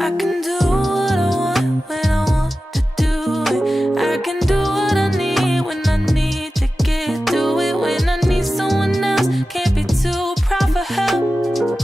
I can do what I want when I want to do it. I can do what I need when I need to get through it. When I need someone else, can't be too proud for help,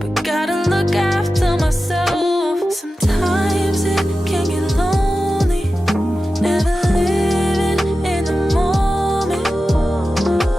but gotta look after myself. Sometimes it can get lonely, never living in the moment.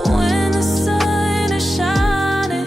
When the sun is shining,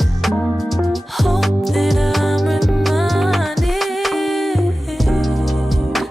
hope that I'm reminded,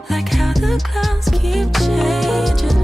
like how the clouds keep changing.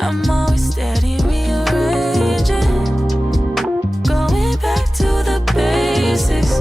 I'm always steady rearranging, going back to the basics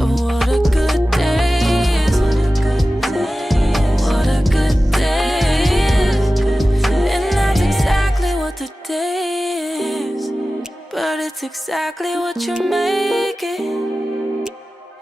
of what a good day is. What a good day is. And that's exactly what the day is. But it's exactly what you make it.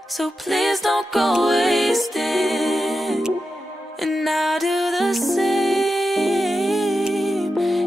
So please don't go wasting. And I'll do the same,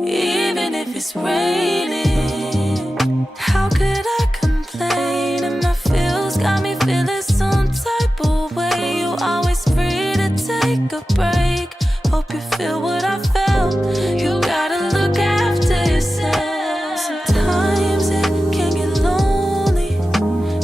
even if it's raining. How could I complain? And my feels got me feeling some type of way. You always free to take a break. Hope you feel what I felt. You gotta look after yourself. Sometimes it can get lonely,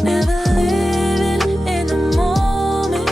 never living in the moment.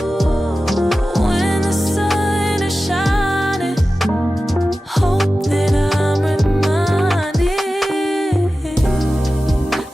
When the sun is shining, hope that I'm reminded,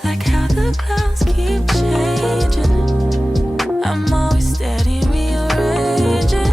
like how the clouds keep changing. I'm always steady rearranging,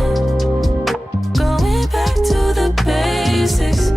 going back to the basics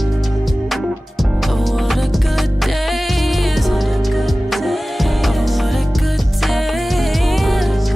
of what a good day is. What a good day is. What a good day is.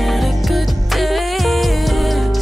What a good day is.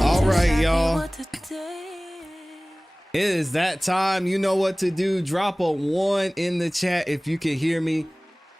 All right, y'all. What the day is. It is that time. You know what to do. Drop a 1 in the chat if you can hear me.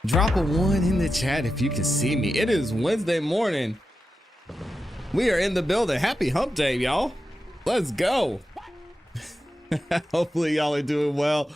Drop a 1 in the chat if you can see me. It is Wednesday morning. We are in the building. Happy hump day, y'all. Let's go. Hopefully y'all are doing well.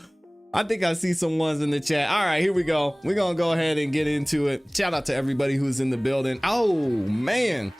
I think I see some ones in the chat. All right, here we go. We're gonna go ahead and get into it. Shout out to everybody who's in the building. Oh man,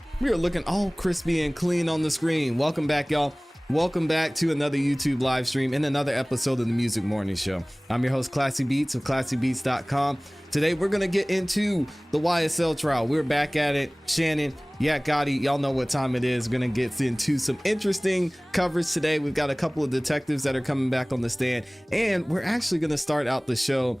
we are looking all crispy and clean on the screen. Welcome back, y'all. Welcome back to another YouTube live stream and another episode of the Music Morning Show. I'm your host, ClassE Beats of ClassEbeats.com. Today, we're gonna get into the YSL trial. We're back at it. Shannon, Yak Gotti, y'all know what time it is. We're gonna get into some interesting coverage today. We've got a couple of detectives that are coming back on the stand, and we're actually gonna start out the show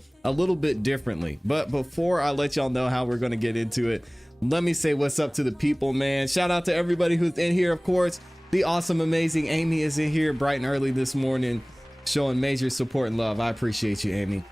a little bit differently. But before I let y'all know how we're gonna get into it, let me say what's up to the people, man. Shout out to everybody who's in here, of course. The awesome, amazing Amy is in here bright and early this morning, showing major support and love. I appreciate you, Amy.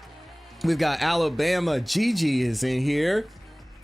We've got Alabama, Gigi is in here.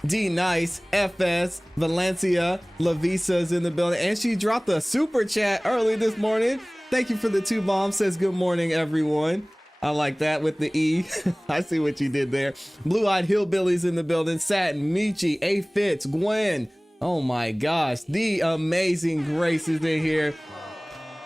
D Nice, FS, Valencia, Lavisa is in the building, and she dropped a super chat early this morning. Thank you for the 2 bombs. Says good morning, everyone. I like that with the E. I see what you did there. Blue Eyed Hillbillies in the building. Satin, Michi, A Fitz, Gwen. Oh my gosh, the amazing Grace is in here.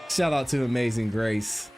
Shout out to Amazing Grace.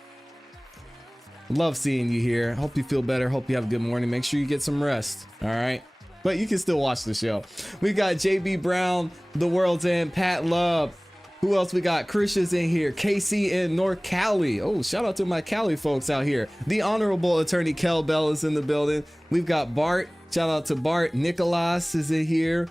Love seeing you here. Hope you feel better. Hope you have a good morning. Make sure you get some rest. All right. But you can still watch the show. We got JB Brown, The World's End, Pat Love. Who else we got? Krisha's in here. KC in North Cali. Oh, shout out to my Cali folks out here. The Honorable Attorney Kel Bell is in the building. We've got Bart. Shout out to Bart. Nicholas is in here.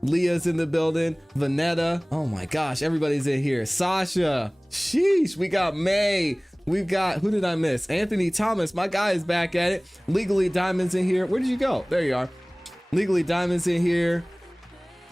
Leah's in the building. Vanetta. Oh my gosh, everybody's in here. Sasha. Sheesh. We got May. We've got, who did I miss? Anthony Thomas. My guy is back at it. Legally Diamonds in here. Where did you go? There you are. Legally Diamonds in here.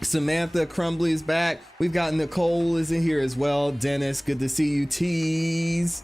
Samantha Crumbly's back. We've got Nicole is in here as well. Dennis, good to see you. Tez.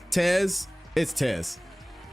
It's Tez.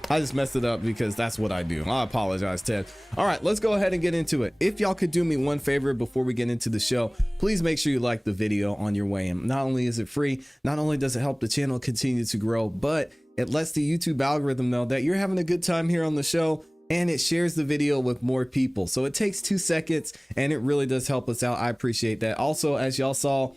I just messed it up because that's what I do. I apologize, Ted. All right, let's go ahead and get into it. If y'all could do me one favor before we get into the show, please make sure you like the video on your way in. Not only is it free, not only does it help the channel continue to grow, but it lets the YouTube algorithm know that you're having a good time here on the show and it shares the video with more people. So it takes 2 seconds and it really does help us out. I appreciate that. Also, as y'all saw,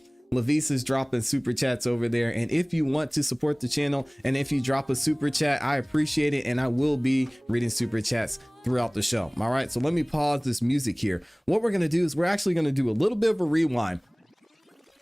Lavis is dropping super chats over there. And if you want to support the channel and if you drop a super chat, I appreciate it. And I will be reading super chats throughout the show. All right, so let me pause this music here. What we're going to do is we're actually going to do a little bit of a rewind.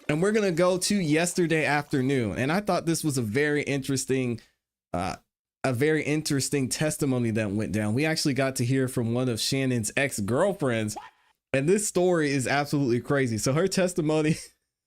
And we're going to go to yesterday afternoon. And I thought this was a very interesting testimony that went down. We actually got to hear from one of Shannon's ex-girlfriends. And this story is absolutely crazy. So her testimony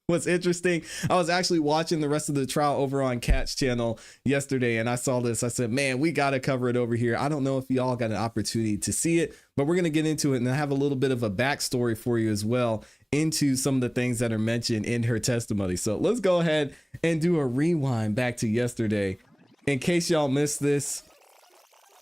was interesting. I was actually watching the rest of the trial over on Cat's channel yesterday, and I saw this. I said, man, we got to cover it over here. I don't know if y'all got an opportunity to see it, but we're going to get into it, and I have a little bit of a backstory for you as well into some of the things that are mentioned in her testimony. So let's go ahead and do a rewind back to yesterday. In case y'all missed this,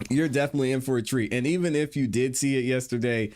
you're definitely in for a treat. And even if you did see it yesterday,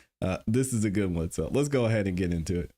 this is a good one. So let's go ahead and get into it.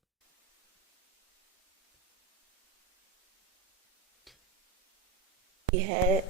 Had.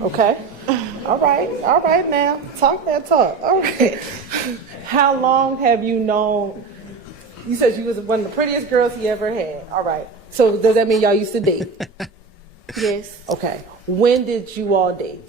Okay. All right now. Talk that talk. All right. How long have you known? You said you was one of the prettiest girls he ever had. All right. So does that mean y'all used to date? Yes. Okay. When did you all date?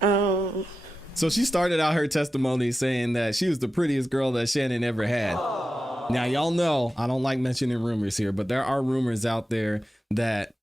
So she started out her testimony saying that she was the prettiest girl that Shannon ever had. Now, y'all know I don't like mentioning rumors here, but there are rumors out there that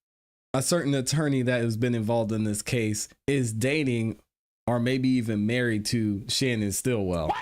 a certain attorney that has been involved in this case is dating or maybe even married to Shannon Stillwell.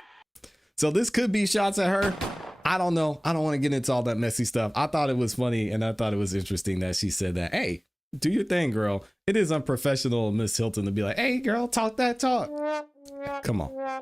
So this could be shots at her. I don't know. I don't want to get into all that messy stuff. I thought it was funny and I thought it was interesting that she said that, hey, do your thing, girl. It is unprofessional of Miss Hilton to be like, hey, girl, talk that talk. Come on.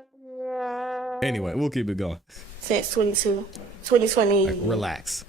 Anyway, we'll keep it going. Since 2020. Like, relax.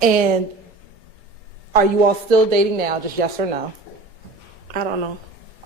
And are you all still dating now? Just yes or no? I don't know.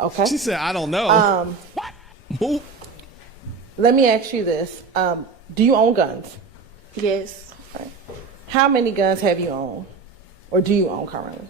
Okay. She said, I don't know. What? Let me ask you this. Do you own guns? Yes. Right. How many guns have you owned? Or do you own currently?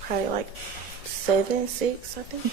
Probably like 7, 6, I think.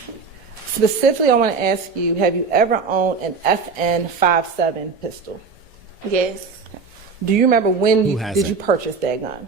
Specifically, I want to ask you, have you ever owned an FN57 pistol? Yes. Do you remember when hasn't? did you purchase that gun?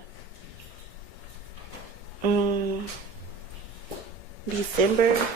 December.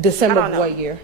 December I don't of know. what year?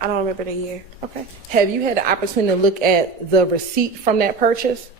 I don't remember the year. Okay. Have you had the opportunity to look at the receipt from that purchase?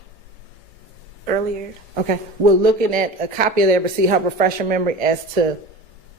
Earlier. Okay. We're looking at a copy of that receipt, help refresh your memory as to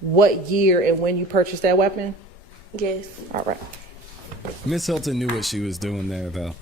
what year and when you purchased that weapon? Yes. All right. Miss Hilton knew what she was doing there, though.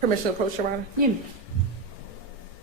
Permission to approach, Your Honor? Yeah.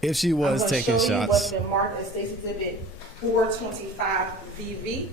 If she was taking shots. What's been marked as State's Exhibit 425 VV.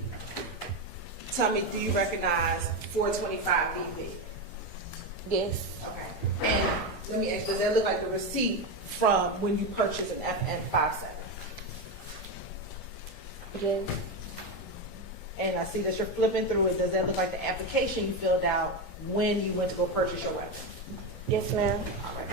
Tell me, do you recognize 425 VV? Yes. Okay. And let me ask, does that look like the receipt from when you purchased an FN57? Yes. And I see that you're flipping through it. Does that look like the application you filled out when you went to go purchase your weapon? Yes, ma'am. All right.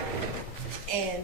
And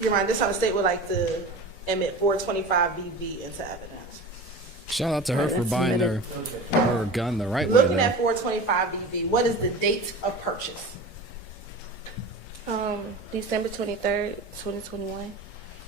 Your Honor, this time the state would like to admit 425 VV into evidence. Shout out to her for buying her gun the right way. Looking though. at 425 VV, what is the date of purchase? December 23rd, 2021.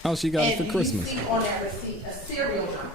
Oh, she got it for Christmas. Do you see on that receipt a serial number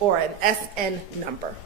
or an SN number?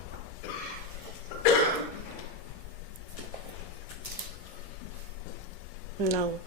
No.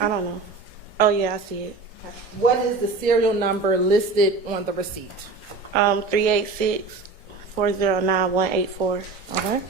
I don't know. Oh, yeah, I see it. What is the serial number listed on the receipt? 386-409-184. Okay.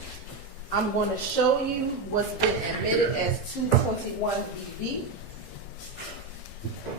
I'm going to show you what's been admitted as 221 VV.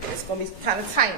It's going to be kind of tiny.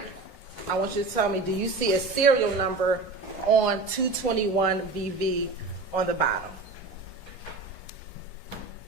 I want you to tell me, do you see a serial number on 221 VV on the bottom?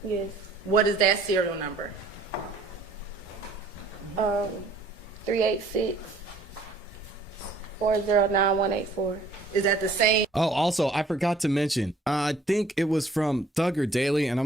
Yes. What is that serial number? 386-409-184. Is that the same? Oh, also, I forgot to mention, I think it was from Thugger Daily, and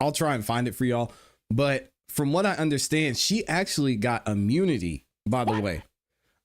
I'll try and find it for y'all. But from what I understand, she actually got immunity, by the way.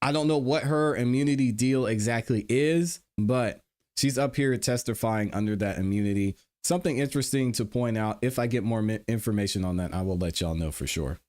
I don't know what her immunity deal exactly is, but she's up here testifying under that immunity. Something interesting to point out. If I get more information on that, I will let y'all know for sure.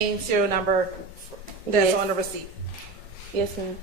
Serial number that's on the receipt. Yes, ma'am.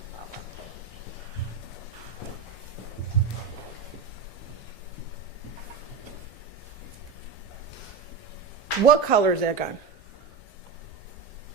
What color is that gun?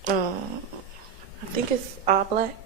I think it's all black.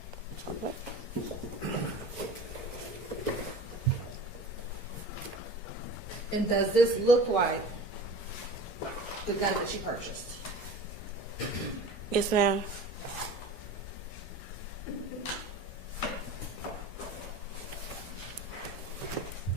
And does this look like the gun that she purchased? Yes, ma'am.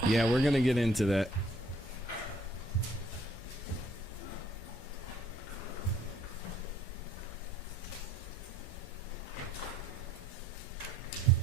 Yeah, we're going to get into that.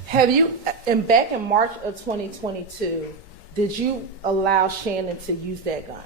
Have you, and back in March of 2022, did you allow Shannon to use that gun?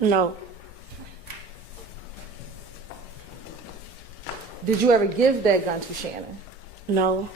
No. Did you ever give that gun to Shannon? No.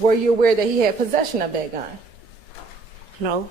Were you aware that he had possession of that gun? No.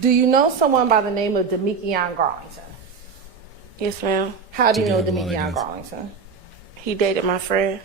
Do you know someone by the name of Demikion Garlington? Yes, ma'am. How do you know Together, Demikion guns. Garlington? He dated my friend.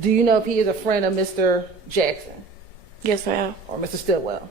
Do you know if he is a friend of Mr. Jackson Yes, ma'am. or Mr. Stillwell?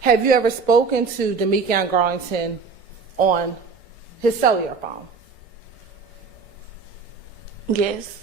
Have you ever spoken to Demikion Garlington on his cellular phone? Yes.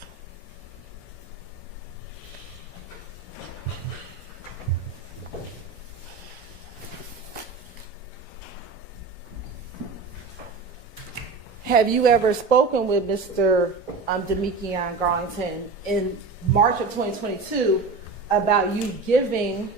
Have you ever spoken with Mr. Demikion Garlington in March of 2022 about you giving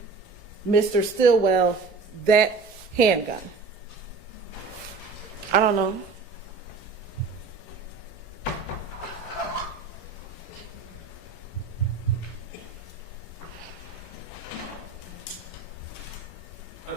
Mr. Stillwell that handgun? I don't know.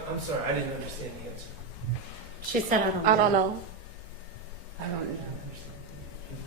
I'm sorry, I didn't understand the answer. She said, I don't know. I don't know. I don't know.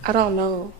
I don't know.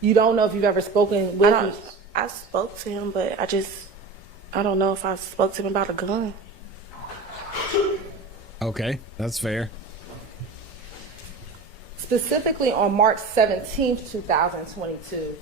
You don't know if you've ever spoken with him? I spoke to him, but I don't know if I spoke to him about a gun. Okay, that's fair. Specifically on March 17th, 2022,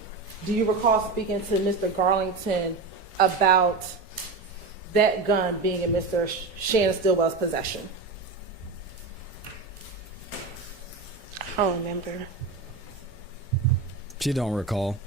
do you recall speaking to Mr. Garlington about that gun being in Mr. Shannon Stillwell's possession? I don't remember. She don't recall.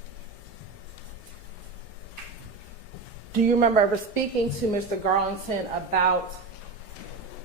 Do you remember ever speaking to Mr. Garlington about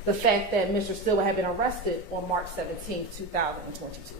the fact that Mr. Stillwell had been arrested on March 17th, 2022?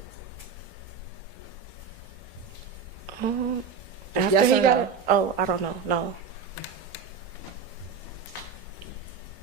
After Yes he or got no? it? Oh, I don't know. No.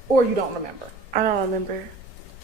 Or you don't remember? I don't remember.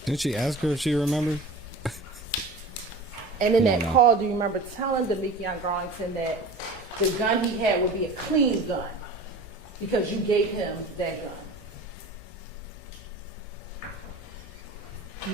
Didn't she ask her if she remembered? And in that No. call, do you remember telling Demikion Garlington that the gun he had would be a clean gun because you gave him that gun?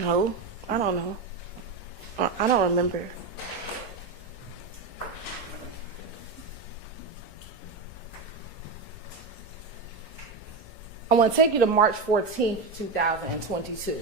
No. I don't know. I don't remember. I want to take you to March 14th, 2022.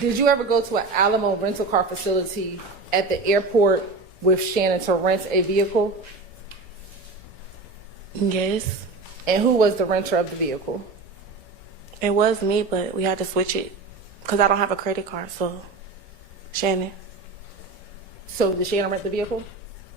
Did you ever go to an Alamo rental car facility at the airport with Shannon to rent a vehicle? Yes. And who was the renter of the vehicle? It was me, but we had to switch it because I don't have a credit card, so Shannon. So did Shannon rent the vehicle?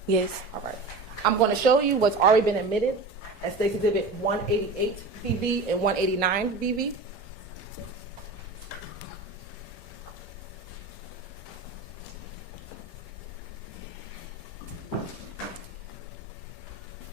Yes. All right. I'm going to show you what's already been admitted as State's Exhibit 188 BV and 189 BV.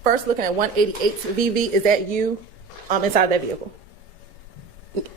First, looking at 188 VV, is that you inside that vehicle?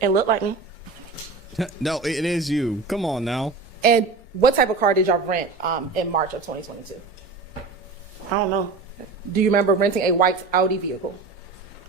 It looked like me. No, it is you. Come on now. And what type of car did y'all rent in March of 2022? I don't know. Do you remember renting a white Audi vehicle?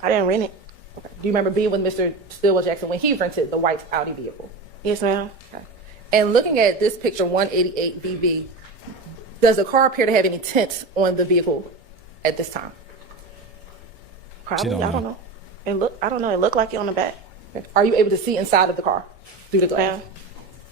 I didn't rent it. Okay. Do you remember being with Mr. Stillwell Jackson when he rented the white Audi vehicle? Yes, ma'am. Okay. And looking at this picture, 188 BB, does the car appear to have any tint on the vehicle at this time? Probably. don't I don't know. know. I don't know. It looked like it on the back. Okay. Are you able to see inside of the car through the glass? Ma'am.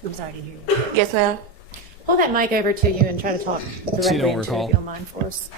I'm sorry to hear you. Yes, ma'am. Pull that mic over to you and try to talk directly don't into it recall. if you don't mind for us.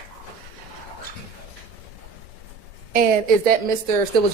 And is that Mr. Stillwell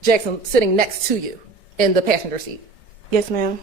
Jackson sitting next to you in the passenger seat? Yes, ma'am.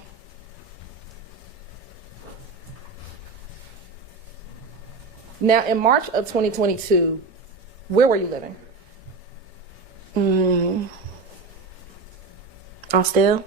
Now, in March of 2022, where were you living? I'm still.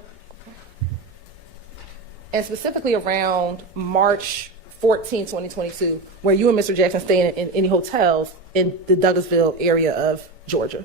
And specifically around March 14, 2022, were you and Mr. Jackson staying in any hotels in the Douglasville area of Georgia?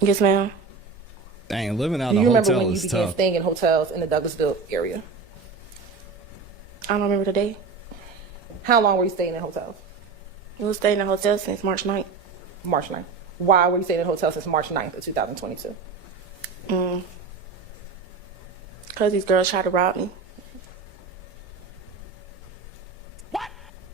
Yes, ma'am. Dang, living out Do of you a remember hotel when you is began tough. staying in hotels in the Douglasville area? I don't remember the day. How long were you staying in hotels? We was staying in a hotel since March 9th. March 9th. Why were you staying in hotels since March 9th of 2022? Because these girls tried to rob me.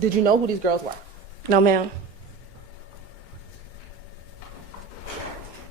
Did you know who these girls were? No, ma'am.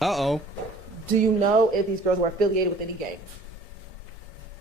Uh-oh. Do you know if these girls were affiliated with any gangs?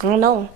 I don't know.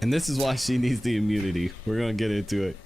And this is why she needs the immunity. We're going to get into it.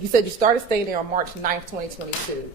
You said you started staying there on March 9th, 2022.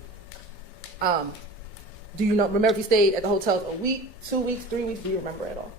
Do you know? Remember if you stayed at the hotels a week, 2 weeks, 3 weeks? Do you remember at all?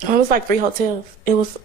It was like 3 hotels. It was.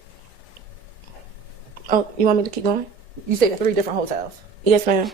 Oh, you want me to keep going? You stayed at 3 different hotels. Yes, ma'am.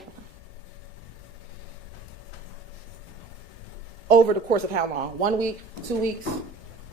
Over the course of how long? 1 week, 2 weeks,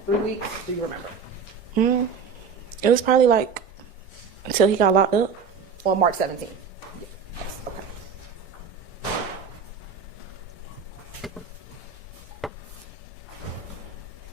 3 weeks? Do you remember? It was probably like until he got locked up. On March 17th. Yes. Okay.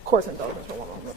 Course indulgence for one moment.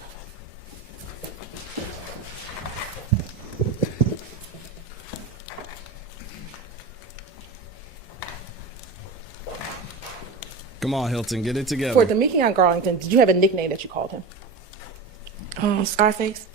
Come on, Hilton, get it together. For Demekion Garlington, did you have a nickname that you called him? Scarface.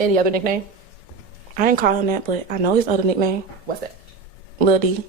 Any other nickname? I didn't call him that, but I know his other nickname, What's that? Lil D.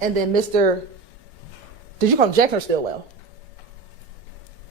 And then Mr. Did you call him Jackson or Stillwell?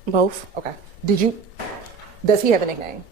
Both. Okay. Does he have a nickname?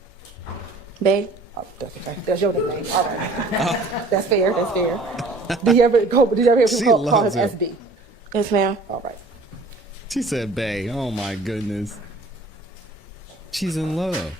Babe. Oh, that's okay. That's your nickname. All right. That's fair. That's fair. Did you ever hear She people call him loves it. SB? Yes, ma'am. All right. She said, bae. Oh, my goodness. She's in love.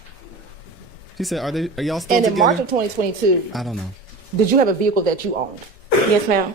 She said, are y'all still And in together? March of 2022, I don't know. did you have a vehicle that you owned? Yes, ma'am.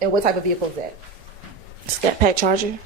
And what type of vehicle is that? Scat Pack Charger.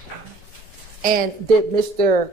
And did Mr.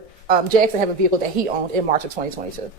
Jackson have a vehicle that he owned in March of 2022?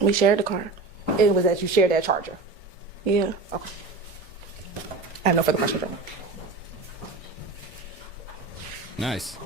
We shared the car. It was that you shared that Charger. Yeah. Okay. I have no further questions. Right now. Nice.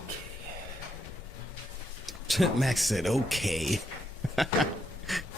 Max said, okay.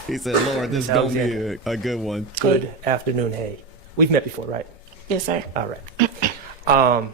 He said, Lord, this is going to be a good one. Good afternoon, hey. We've met before, right? Yes, sir. All right.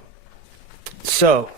So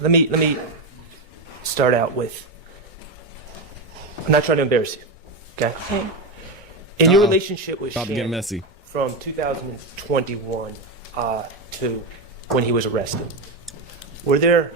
let me start out with, I'm not trying to embarrass you, okay? Okay. In your relationship with About to get Shannon messy. from 2021 to when he was arrested, were there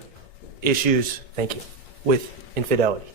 issues, thank you, with infidelity?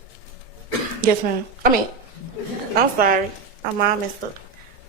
Yes, ma'am. I'm sorry. My messed up.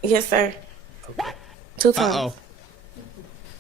Yes, sir. Okay. 2 times. Uh-oh.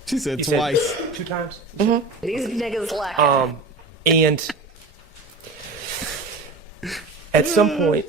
She said You said twice. 2 times? These niggas lack. And at some point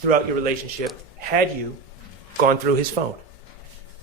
throughout your relationship, had you gone through his phone?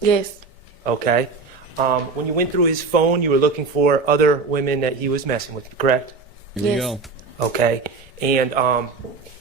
Yes. Okay. When you went through his phone, you were looking for other women that he was messing with, correct? Here we Yes. go. Okay. And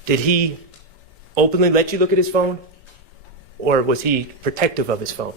did he openly let you look at his phone? Or was he protective of his phone?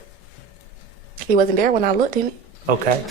He wasn't there when I looked in it. Okay.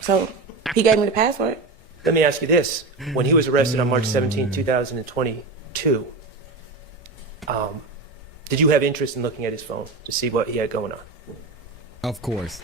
So he gave me the password. Let me ask you this. When he was arrested on March 17, 2020, Two, did you have interest in looking at his phone to see what he had going on? Of course.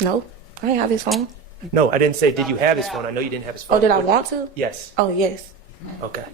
No, I didn't have his phone. No, I didn't say did you have his phone. I know you didn't have his phone. Oh, did I want to? Yes. Oh, yes. Okay.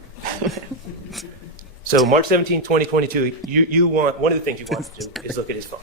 So March 17, 2022, you want, one of the things you want to do is look at his phone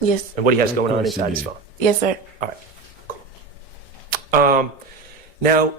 Yes. and what he has going on course you inside his did. phone. Yes, sir. All right, cool. Now,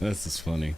This is funny.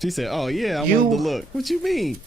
She said, "Oh yeah, I You- wanted to look." What you mean?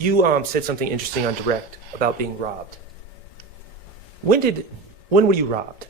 you said something interesting on direct about being robbed. When were you robbed?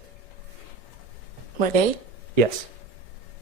What day? Yes.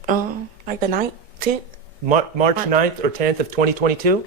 Like the 9th, 10th? March 9th or 10th of 2022?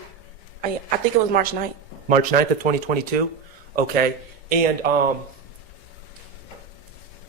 I think it was March 9th. March 9th of 2022? Okay. And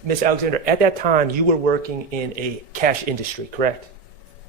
Miss Alexander, at that time you were working in a cash industry, correct?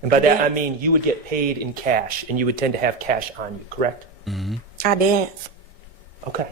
And by that Yeah. I mean you would get paid in cash and you would tend to have cash on you, correct? I danced. Okay.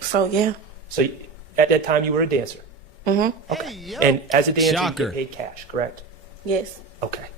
So, yeah. So at that time you were a dancer? Mm-hmm. Okay. And as a dancer Shocker. you get paid cash, correct? Yes. Okay.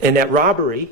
And that robbery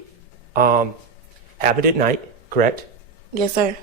happened at night, correct? Yes, sir.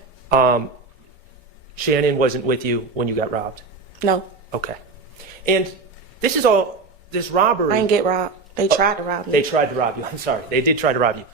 Shannon wasn't with you when you got robbed? No, Okay. And this robbery... I didn't get robbed. They tried to rob me. They tried to rob you. I'm sorry. They did try to rob you.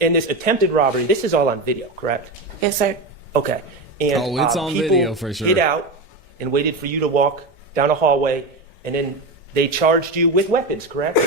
And this attempted robbery, this is all on video, correct? Yes, sir. Okay. And, Oh, it's on people video for sure. hid out and waited for you to walk down a hallway, and then they charged you with weapons, correct?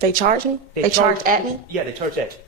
They charged me? They charged at me? Yeah, they charged at you.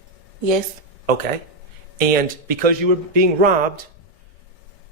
Yes. Okay. And because you were being robbed,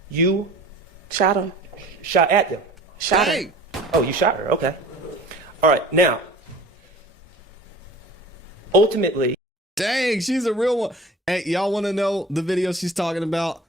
you Shot him. shot at them. Shot Hey, him. Oh, you shot her. Okay. All right. Now, ultimately, dang, she's a real one. Hey, y'all want to know the video she's talking about?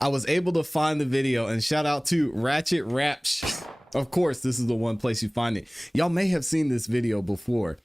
I was able to find the video, and shout out to Ratchet Raps. Of course, this is the one place you find it. Y'all may have seen this video before.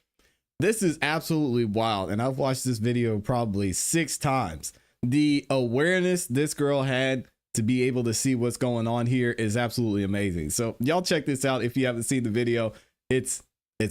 This is absolutely wild, and I've watched this video probably 6 times. The awareness this girl had to be able to see what's going on here is absolutely amazing. So y'all check this out if you haven't seen the video. It's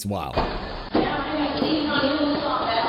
wild.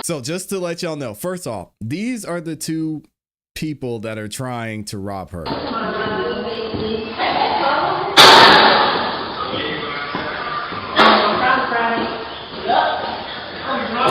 So just to let y'all know, first off, these are the 2 people that are trying to rob her.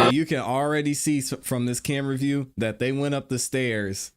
And you can already see from this camera view that they went up the stairs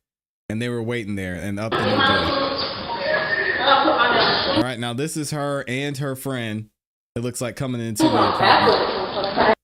and they were waiting there and up the new door. All right, now this is her and her friend. It looks like coming into the apartment.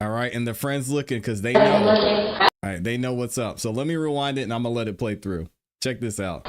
All right, and the friend's looking because they know. All right, they know what's up. So let me rewind it and I'm gonna let it play through. Check this out.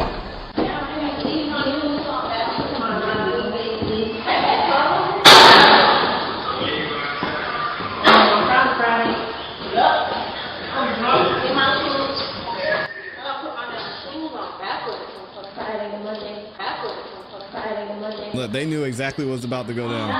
Look, they knew exactly what was about to go down.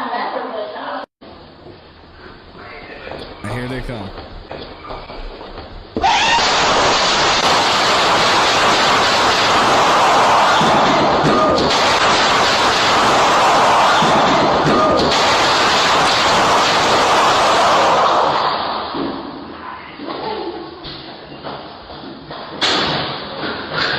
And here they come.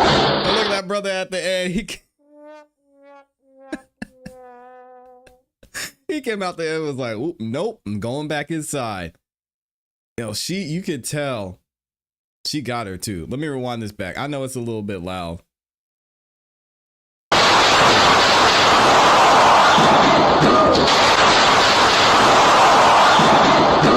Oh, look at that brother at the end. He came out there and was like, "Oop, nope, I'm going back inside." Yo, you could tell she got her too. Let me rewind this back. I know it's a little bit loud.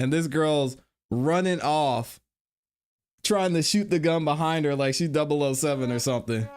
And this girl's running off, trying to shoot the gun behind her like she's 007 or something.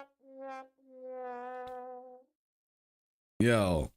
Yo.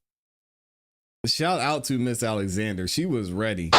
Shout out to Miss Alexander. She was ready.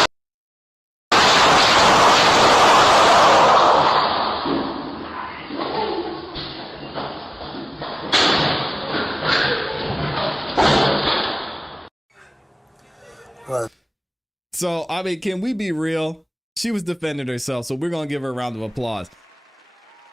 So, I mean, can we be real? She was defending herself, so we're going to give her a round of applause.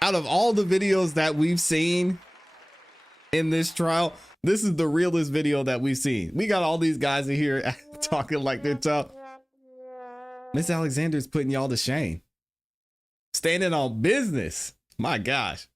Out of all the videos that we've seen in this trial, This is the realest video that we've seen. We got all these guys in here talking like they're tough. Miss Alexander's putting y'all to shame. Standing on business. My gosh.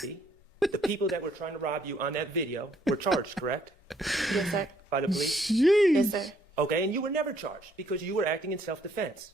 The people that were trying to rob you on that video were charged, correct? Yes, sir. By the police? Jeez. Yes, sir. Okay, and you were never charged because you were acting in self-defense.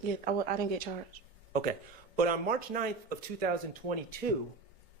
Yeah, I didn't get charged. Okay, but on March 9th of 2022,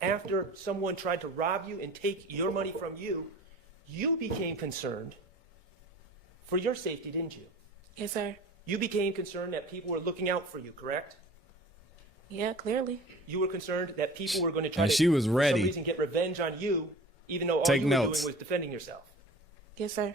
after someone tried to rob you and take your money from you, you became concerned for your safety, didn't you? Yes, sir. You became concerned that people were looking out for you, correct? Yeah, clearly. You were concerned that people were going to try And to, she was for ready. some reason, get revenge on you, even though all Take you were notes. doing was defending yourself. Yes, sir.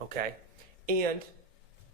Okay, and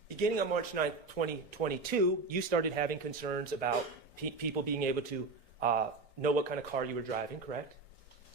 beginning on March 9th, 2022, you started having concerns about people being able to know what kind of car you were driving, correct?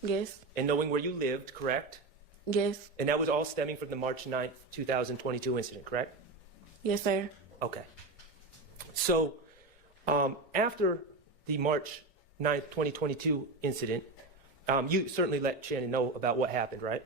Yes. And knowing where you lived, correct? Yes. And that was all stemming from the March 9th, 2022 incident, correct? Yes, sir. Okay. So after the March 9th, 2022 incident, you certainly let Shannon know about what happened, right?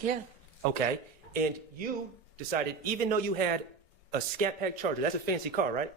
Yeah. Okay. And you decided, even though you had a Scat Pack Charger, that's a fancy car, right?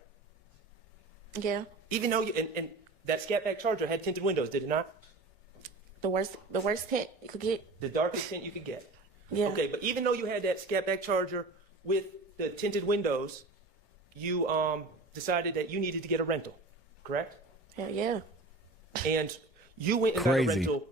Yeah. Even though and that Scat Pack Charger had tinted windows, did it not? The worst tint you could get. The darkest tint you could get. Yeah. Okay, but even though you had that Scat Pack Charger with the tinted windows, you decided that you needed to get a rental, correct? Hell yeah. And you went and Crazy. got a rental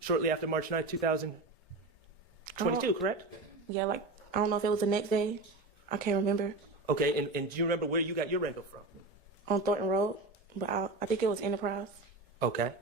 shortly after March 9th, 2022, correct? Yeah, like, I don't know if it was the next day. I can't remember. Okay, and do you remember where you got your rental from? On Thornton Road, but I think it was Enterprise. Okay.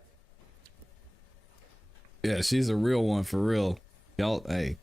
Yeah, she's a real one for real. Y'all, hey.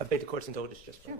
I beg the court's indulgence just for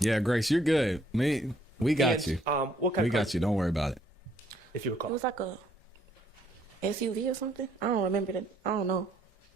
Yeah, Grace, you're good. We got you. What kind We of car, got you. Don't worry about it. if you It recall? was like a SUV or something. I don't remember that. I don't know.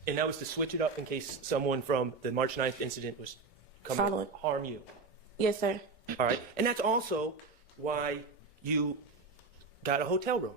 And that was to switch it up in case someone from the March 9th incident was coming Following. to harm you. Yes, sir. All right. And that's also why you got a hotel room,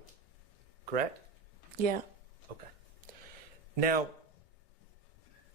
correct? Yeah. Okay. Now,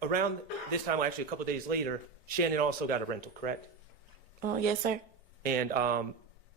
around this time, well, actually a couple of days later, Shannon also got a rental, correct? Yes, sir. And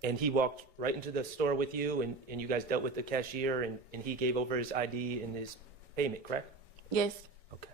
he walked right into the store with you, and you guys dealt with the cashier, and he gave over his ID and his payment, correct? Yes. Okay.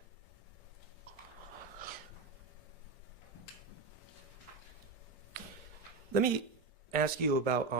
Let me ask you about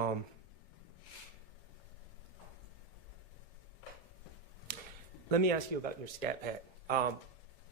your Scat Pack.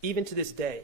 Even to this day,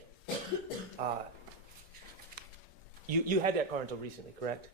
you had that car until recently, correct?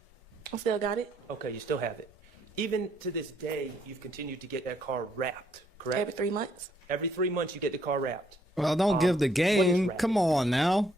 I still got it. Okay, you still have it. Even to this day, you've continued to get that car wrapped, correct? Every 3 months. Every 3 months, you get the car wrapped. Well, don't give the game. wrapped? Come on now.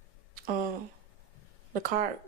The car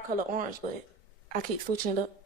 color orange, but I keep switching it up.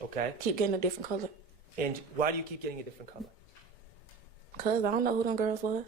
Okay. Keep getting a different color. And why do you keep getting a different color? Cause I don't know who them girls was.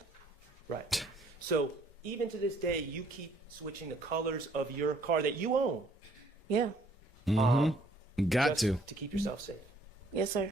Right. So even to this day, you keep switching the colors of your car that you own. Yeah. Got just to. keep yourself safe. Yes, sir.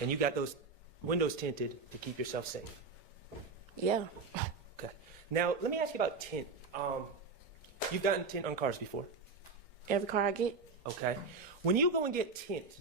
And you got those windows tinted to keep yourself safe. Yeah. Okay. Now let me ask you about tint. You've gotten tint on cars before. Every car I get. Okay. When you go and get tint,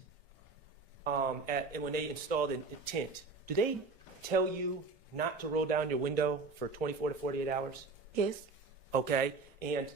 and when they install the tint, do they tell you not to roll down your window for 24 to 48 hours? Yes. Okay. And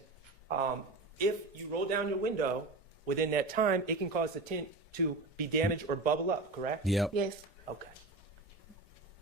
if you roll down your window within that time, it can cause the tint to be damaged or bubble up, correct? Yep. Yes. Okay.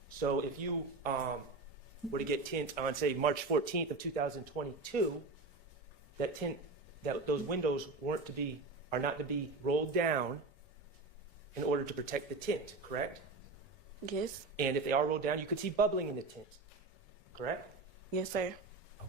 So if you were to get tint on, say, March 14th of 2022, that tint, those windows are not to be rolled down in order to protect the tint, correct? Yes. And if they are rolled down, you could see bubbling in the tint, correct? Yes, sir.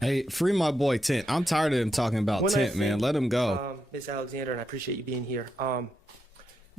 Hey, free my boy Tint. I'm tired of him talking about One Tint, last man. thing, Let him go. Ms. Alexander, and I appreciate you being here. I'm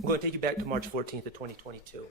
going to take you back to March 14th of 2022.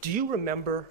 Do you remember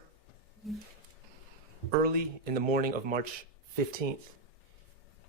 early in the morning of March 15th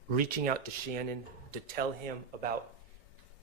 reaching out to Shannon to tell him about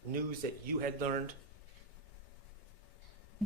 news that you had learned?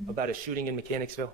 about a shooting in Mechanicsville?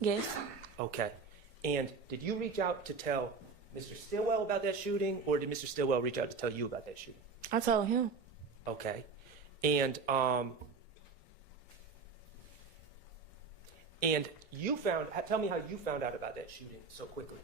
Yes. Okay. And did you reach out to tell Mr. Stillwell about that shooting, or did Mr. Stillwell reach out to tell you about that shooting? I told him. Okay. And tell me how you found out about that shooting so quickly.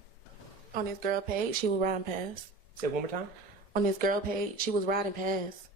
On this girl page, she was riding past. Say it one more time. On this girl page, she was riding past.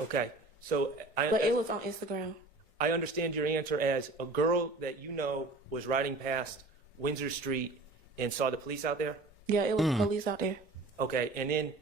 Okay. So But it was on Instagram. I understand your answer as a girl that you know was riding past Windsor Street and saw the police out there? Yeah, it was police out there. Okay, and then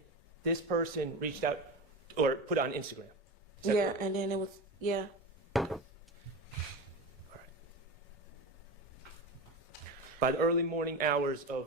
this person reached out or put on Instagram. Is that Yeah, correct? and then it was, yeah. All right. By the early morning hours of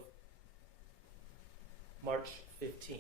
March 15th,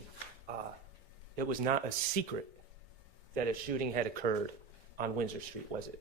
it was not a secret that a shooting had occurred on Windsor Street, was it?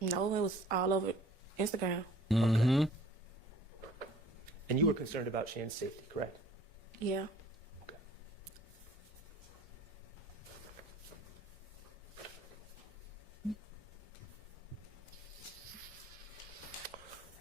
No, it was all over Instagram. Mm-hmm. And you were concerned about Shannon's safety, correct? Yeah. Okay.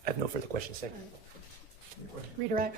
I have no further questions. Thank you. Redirect.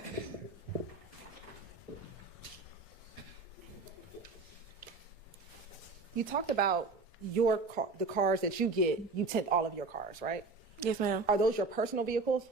You talked about your car, the cars that you get, you tint all of your cars, right? Yes, ma'am. Are those your personal vehicles?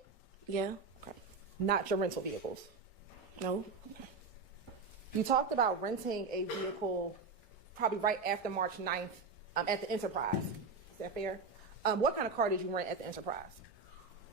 Yeah. Okay. Not your rental vehicles? No. You talked about renting a vehicle probably right after March 9th at the Enterprise. Is that fair? What kind of car did you rent at the Enterprise?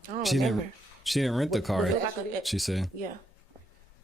I don't She remember. didn't rent the car. was it Like a- She said. Yeah.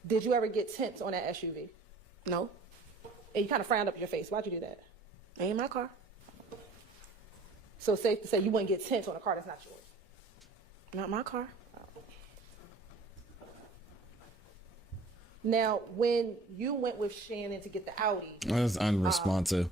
Did you ever get tints on that SUV? No. And you kind of frowned up your face. Why'd you do that? Ain't my car. So it's safe to say you wouldn't get tints on a car that's not yours. Not my car. Now, when you went with Shannon to get the Audi, That's unresponsive.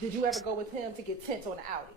did you ever go with him to get tints on the Audi?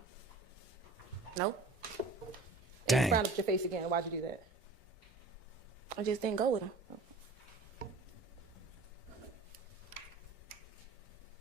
No. And Dang. you frowned up your face again. Why'd you do that? I just didn't go with him.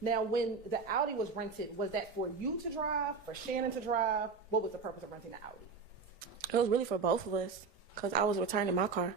Now, when the Audi was rented, was that for you to drive, for Shannon to drive? What was the purpose of renting the Audi? It was really for both of us because I was returning my car.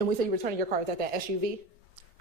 And when you say you returning your car, is that SUV?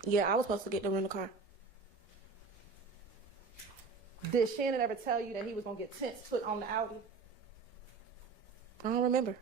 Yeah, I was supposed to get the rental car. Did Shannon ever tell you that he was going to get tints put on the Audi? I don't remember.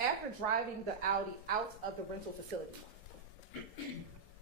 After driving the Audi out of the rental facility,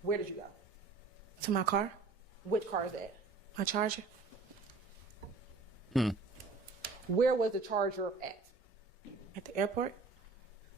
where did you go? To my car, Which car is that? my charger. Where was the Charger at? At the airport.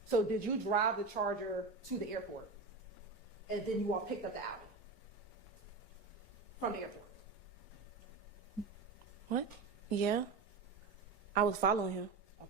So did you drive the Charger to the airport? And then you all picked up the Audi from the airport? What? Yeah. I was following him. Okay.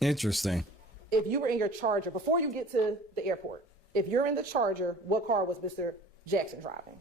Interesting. If you were in your Charger, before you get to the airport, if you're in the Charger, what car was Mr. Jackson driving?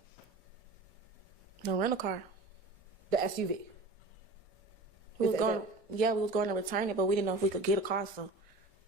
The rental car. The SUV? We Is was that- going. Yeah, we was going to return it, but we didn't know if we could get a car, so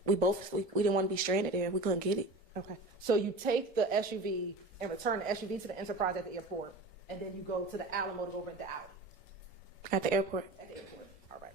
we didn't want to be stranded there. We couldn't get it. Okay. So you take the SUV and return the SUV to the Enterprise at the airport, and then you go to the Alamo to go rent the Audi At the airport. at the airport. All right.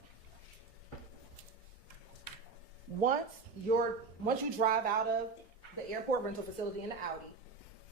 Once you drive out of the airport rental facility in the Audi,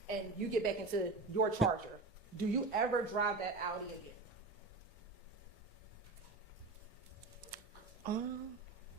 and you get back into your Charger, do you ever drive that Audi again?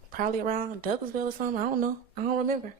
Probably around Douglasville or something. I don't know. I don't remember.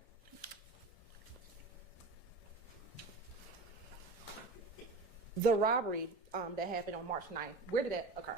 The robbery that happened on March 9th, where did that occur?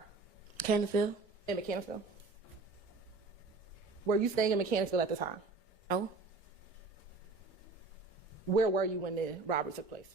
Canonsville? In Mechanicsville? Were you staying in Mechanicsville at the time? No. Where were you when the robbery took place?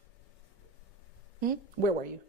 Where were you?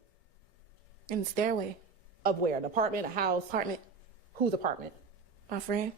In the stairway. Of where? An apartment, a house? Apartment. Whose apartment? My friend.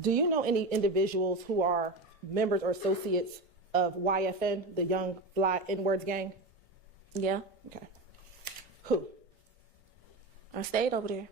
Do you know any individuals who are members or associates of YFN, the Young Fly N-Words gang? Yeah. Okay. Who? I stayed over there.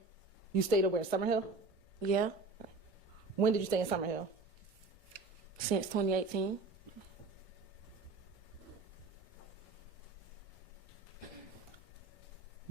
You stayed over at Summerhill? Yeah. When did you stay in Summerhill? Since 2018.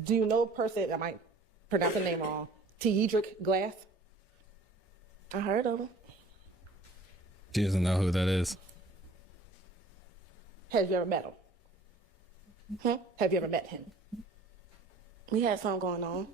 Do you know a person, I might pronounce the name wrong, Teedrick Glass? I heard of him. She doesn't know who that is. Have you ever met him? Have you ever met him? We had something going on.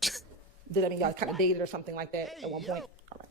Did that mean y'all kind of dated or something like that at one point? All right.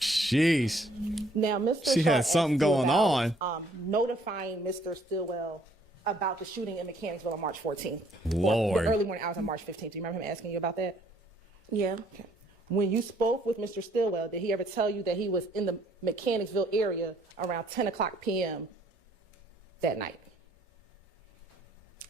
Sheesh. Now, Mr. She Shaw had asked something you going about, notifying Mr. Stillwell about the shooting in Mechanicsville on March 14th. Or Lord. the early morning hours on March 15th. Do you remember him asking you about that? Yeah. Okay. When you spoke with Mr. Stillwell, did he ever tell you that he was in the Mechanicsville area around 10 o'clock p.m. that night?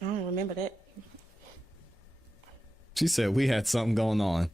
I don't remember that. She said we had something going on.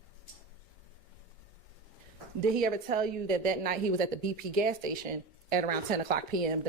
Did he ever tell you that that night he was at the BP gas station at around 10 o'clock p.m.,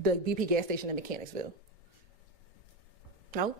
the BP gas station in Mechanicsville? No.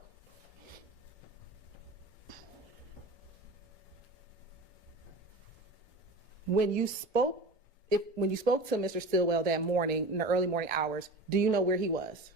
When you spoke to Mr. Stillwell that morning in the early morning hours, do you know where he was?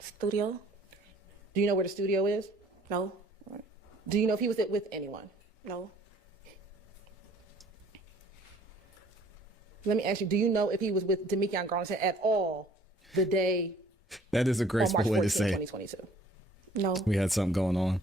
Studio? Do you know where the studio is? No. Do you know if he was with anyone? No. Let me ask you, do you know if he was with Demekion Garlington at all the day That is a on graceful March way 14, to say it. 2022? No. We had something going on.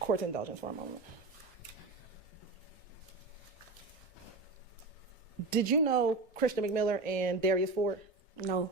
Court's indulgence for a moment. Did you know Christian McMiller and Darius Ford? No.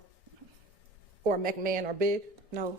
Or McMahon or Big? No.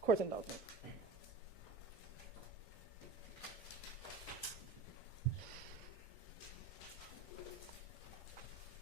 Court's indulgence.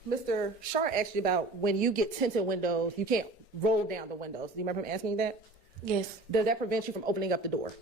Mr. Shar asked you about when you get tinted windows, you can't roll down the windows. Do you remember him asking you that? Yes. Does that prevent you from opening up the door?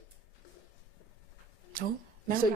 No. No. So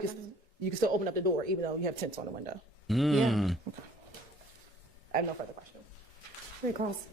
you can still open up the door even though you have tints on the window? Yeah. I have no further questions. Recross.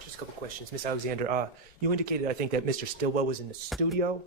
Just a couple questions. Miss Alexander, you indicated, I think, that Mr. Stillwell was in the studio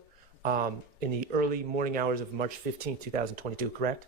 in the early morning hours of March 15, 2022, correct?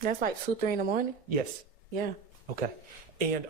That's like 2, 3 in the morning? Yes. Yeah. Okay. And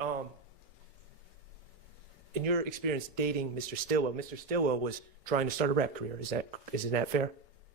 in your experience dating Mr. Stillwell was trying to start a rap career. Isn't that fair?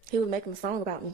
He was making a song about me.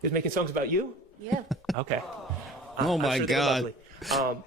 He was making songs about you? Yeah. Okay. Oh I'm my sure they're God. lovely.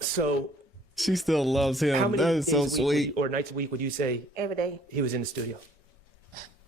So She still loves how him. many That is days so a week sweet. or nights a week would you say Every day. he was in the studio?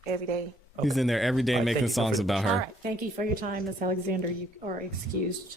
Every day. He's in there every day All right, making thank you. songs about her. All right. Thank you for your time, Ms. Alexander. You are excused.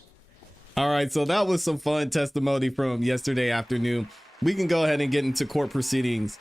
All right, so that was some fun testimony from yesterday afternoon. We can go ahead and get into court proceedings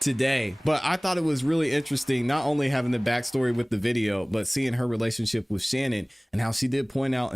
today, but I thought it was really interesting not only having the backstory with the video, but seeing her relationship with Shannon and how she did point out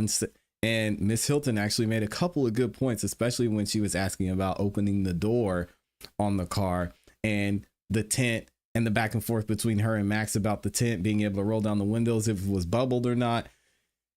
and Miss Hilton actually made a couple of good points, especially when she was asking about opening the door on the car and the tent and the back and forth between her and Max about the tent being able to roll down the windows if it was bubbled or not.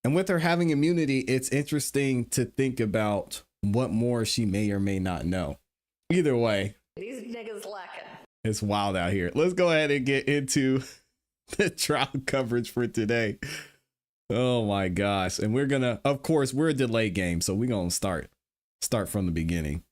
And with her having immunity, it's interesting to think about what more she may or may not know. Either way, These niggas lacking. it's wild out here. Let's go ahead and get into the trial coverage for today. Oh my gosh. And we're gonna, of course, we're a delay game, so we're gonna start from the beginning.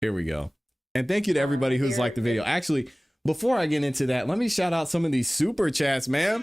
Here we go. And thank you to everybody who's liked the video. Actually, before I get into that, let me shout out some of these super chats, man.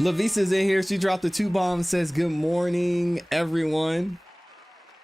Lavisa's in here. She dropped the 2 bombs, says good morning, everyone.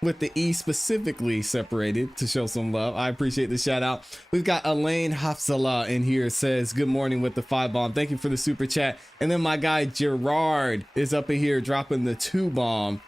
With the E specifically separated to show some love. I appreciate the shout out. We've got Elaine Hafsalah in here, says good morning with the 5 bomb. Thank you for the super chat. And then my guy Gerard is up in here dropping the 2 bomb.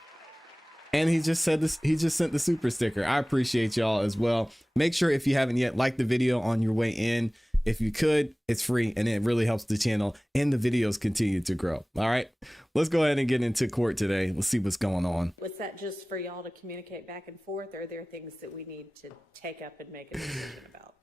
And he just said this, he just sent the super sticker. I appreciate y'all as well. Make sure if you haven't yet, like the video on your way in. If you could, it's free and it really helps the channel and the videos continue to grow. All right, let's go ahead and get into court today. Let's see what's going on. Was that just for y'all to communicate back and forth, or are there things that we need to take up and make a decision about?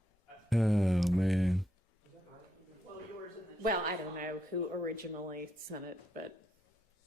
Oh man. Well, I don't know who originally sent it, but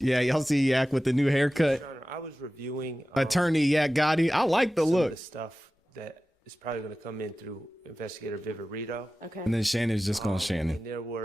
Yeah, y'all see Yak with the new haircut. Your Honor, I was reviewing Attorney Yak Gotti. I like the some of look. the stuff that is probably going to come in through Investigator Viverito. Okay. And then Shannon's just going Shannon. And there were,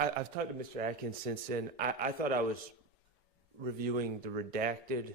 I've talked to Mr. Atkins since then. I thought I was reviewing the redacted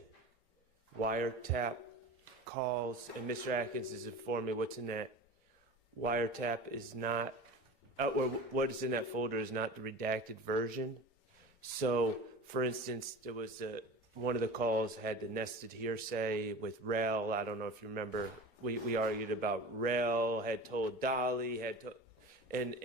wiretap calls, and Mr. Atkins has informed me what's in that wiretap is not, or what is in that folder is not the redacted version. So, for instance, there was one of the calls had the nested hearsay with Rel. I don't know if you remember. We argued about Rel had told Dolly, and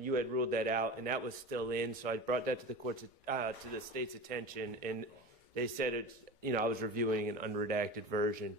you had ruled that out, and that was still in. So I brought that to the court's to the state's attention, and they said it's, I was reviewing an unredacted version.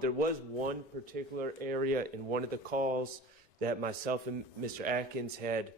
There was one particular area in one of the calls that myself and Mr. Atkins have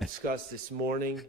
discussed this morning.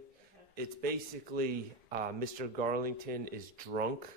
It's basically Mr. Garlington is drunk,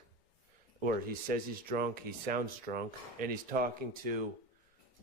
or he says he's drunk, he sounds drunk, and he's talking to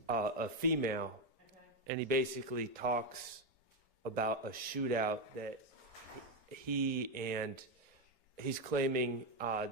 a female, and he basically talks about a shootout that he's claiming on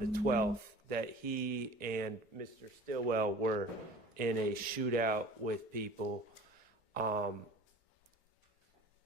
the 12th that he and Mr. Stillwell were in a shootout with people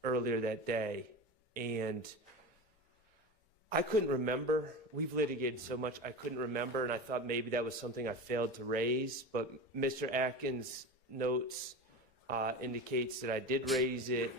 earlier that day. And I couldn't remember. We've litigated so much, I couldn't remember, and I thought maybe that was something I failed to raise. But Mr. Atkins' notes indicates that I did raise it,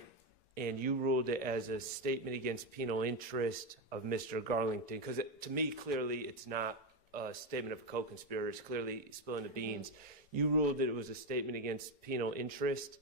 and you ruled it as a statement against penal interest of Mr. Garlington. Because to me, clearly, it's not a statement of co-conspirators, clearly spilling the beans. You ruled that it was a statement against penal interest,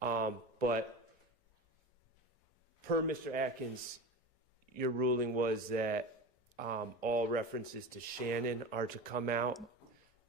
but per Mr. Atkins, your ruling was that all references to Shannon are to come out.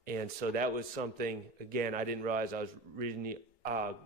And so that was something, again, I didn't realize. I was reading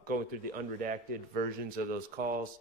going through the unredacted versions of those calls,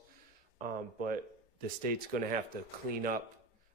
but the state's going to have to clean up,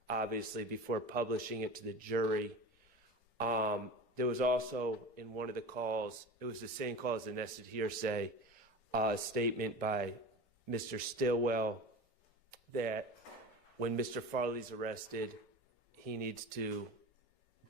obviously, before publishing it to the jury. There was also, in one of the calls, it was the same call as the nested hearsay, a statement by Mr. Stillwell that when Mr. Farley's arrested, he needs to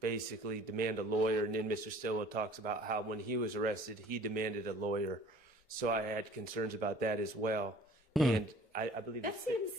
basically demand a lawyer, and then Mr. Stillwell talks about how when he was arrested, he demanded a lawyer. So I had concerns about that as well. And I believe That seems,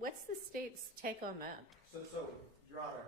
what's the state's take on that? So, Your Honor,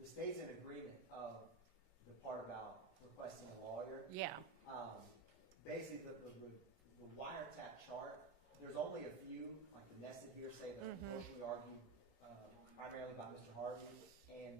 the state's in agreement of the part about requesting a lawyer. Yeah. Basically, the wiretap chart, there's only a few, like the nested hearsay that was mostly argued primarily by Mr. Harvey, and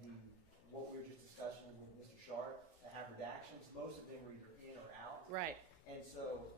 what we were just discussing with Mr. Sharp that have redactions. Most of them were either in or out. Right. And so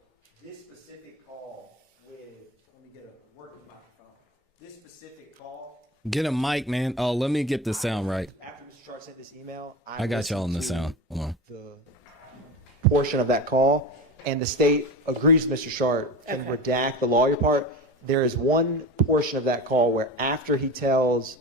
this specific call with, let me get a working microphone. This specific call. Get a mic, man. Oh, let me get the sound right. After Mr. Sharp sent this email, I got y'all on the sound. Hold on. The portion of that call, and the state agrees with Mr. Sharp and redact the lawyer part. There is one portion of that call where after he tells,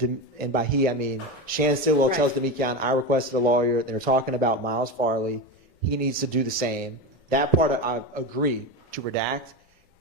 and by he I mean Shannon Stillwell tells Demikian, I requested a lawyer. They're talking about Miles Farley. He needs to do the same. That part I agree to redact.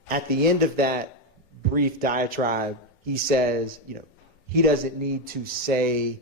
At the end of that brief diatribe, he says, he doesn't need to say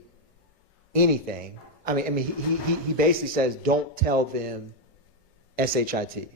anything. I mean, he basically says, don't tell them SHIT.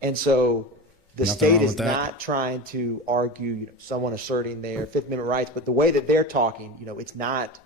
And so the state is not trying to argue, someone asserting their Fifth Amendment rights, but the way that they're talking, it's not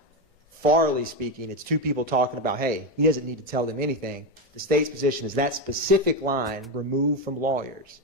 Farley speaking. It's two people talking about, hey, he doesn't need to tell them anything. The state's position is that specific line, removed from lawyers,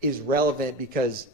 is relevant because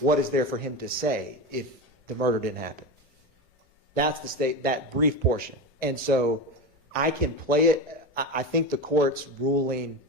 what is there for him to say if the murder didn't happen? That's the state, that brief portion. And so I can play it. I think the court's ruling,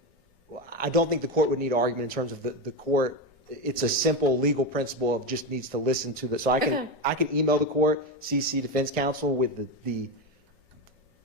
I don't think the court would need argument in terms of the court. It's a simple legal principle of just needs to listen to the, so I can email the court, CC defense counsel with the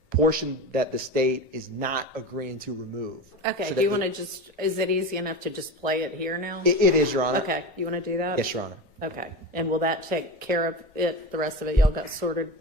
portion that the state is not agreeing to remove. Okay, So do you that want to just, is it easy enough to just play it here now? It is, Your Honor. Okay, you want to do that? Yes, Your Honor. Okay, and will that take care of it, the rest of it, y'all got sorted?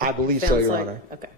I believe so, Sounds Your like- Honor. Okay.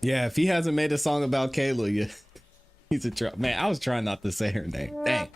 Yeah, if he hasn't made a song about Kayla yet, he's a trouble. Man, I was trying not to say her name. Dang.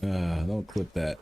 Don't clip that.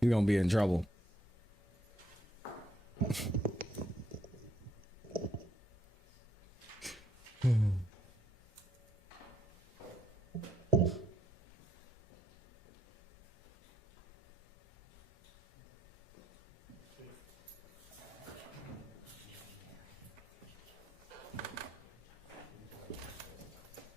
You're gonna be in trouble.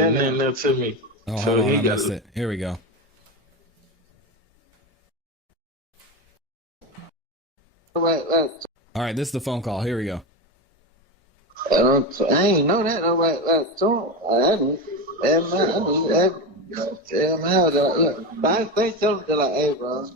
And then that to me. Oh, So hold on, he I got missed it. Here we go. Right. All right, this is the phone call. Here we go. I ain't know that. Right. So I didn't. I say something like, hey, bro.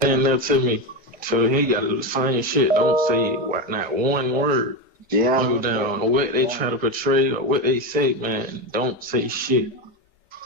and that to me. So he got to do the same shit. Don't say not one word. Yeah. Go down on what they try to portray or what they say, man. Don't say shit.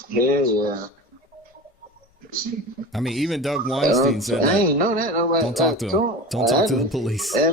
Yeah. I mean, even Doug Weinstein said I that. ain't know that. Right. Don't talk to him. Don't talk to the police. I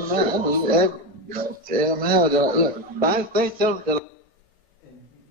say something.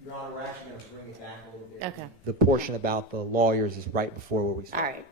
Your Honor, we're actually going to bring it back a little bit. Okay, The portion about the lawyers is right before where we all start. right.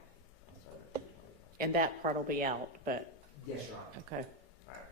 And that part will be out, but, Yes, Your Honor. okay.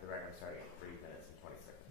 The record starting at 3 minutes and 20 seconds.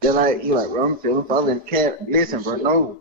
They're like, you like, bro, I'm feeling fucking cat. Listen, bro, no.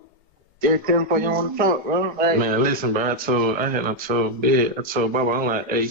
They're telling for you want to talk, bro. Like, Man, listen, bro. I told Baba, I'm like, hey,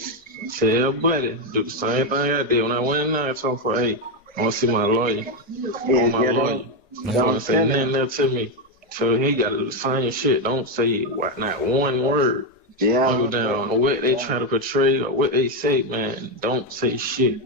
tell buddy, do the same thing I did when I went in there. I told him, for, hey, I want to see my lawyer. I want my lawyer. I want to say nothing else to me. So he got to do the same shit. Don't say not one word. yeah. Go down on what they try to portray or what they say, man. Don't say shit.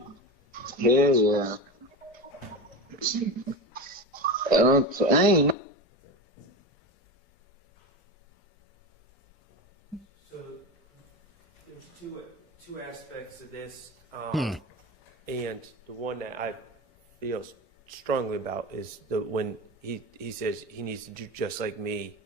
Yeah. I ain't. So there's two aspects of this, and the one that I feel strongly about is the when he says he needs to do just like me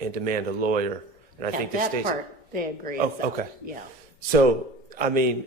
and demand a lawyer, and I think the That state's part, they agree. Oh, is okay. Yeah. So, I mean,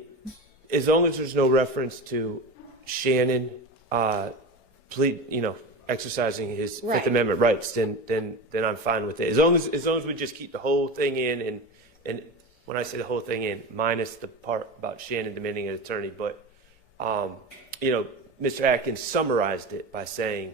as long as there's no reference to Shannon, exercising his Right. Fifth Amendment rights, then I'm fine with it. As long as we just keep the whole thing in, and when I say the whole thing in, minus the part about Shannon demanding an attorney, but Mr. Atkins summarized it by saying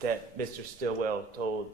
that Mr. Stillwell told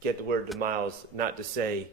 get the word to Miles not to say,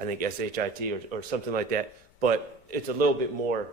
I think SHIT or something like that, but it's a little bit more,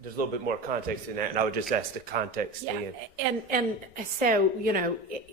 there's a little bit more context in that, and I would just ask the context. Yeah, and so,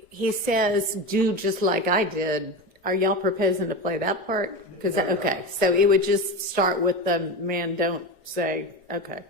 he says, do just like I did. Are y'all proposing to play that part? Because, okay, so it would just start with the man, don't say, okay.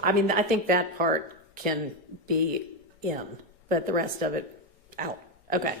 I mean, I think that part can be in, but the rest of it out. Okay.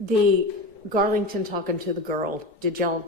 The Garlington talking to the girl, did y'all,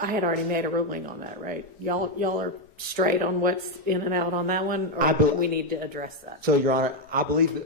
I had already made a ruling on that, right? Y'all are straight on what's in and out on that one, or we need to address that? So, Your Honor, I believe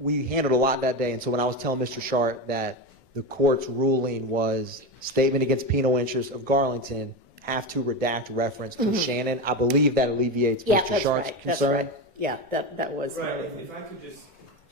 we handled a lot that day, and so when I was telling Mr. Sharp that the court's ruling was statement against penal interest of Garlington have to redact reference to Shannon, I believe that alleviates Mr. Sharp's concern. That's right. Yeah, that was. Right, if I could just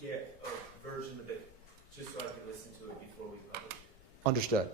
get a version of it, just so I could listen to it before we publish it. Understood.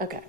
Okay.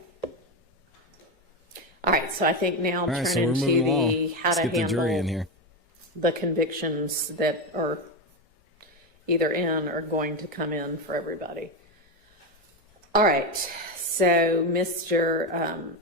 All right, so I think now All right, so turn we're into moving along. the how Let's to get the jury in handle here. the convictions that are either in or going to come in for everybody. All right, so Mr.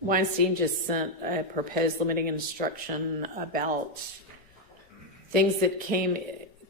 Weinstein just sent a proposed limiting instruction about things that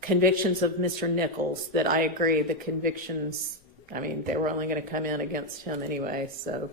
convictions of Mr. Nichols that I agree the convictions, I mean, they were only going to come in against him anyway, so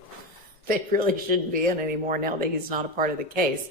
they really shouldn't be in anymore now that he's not a part of the case.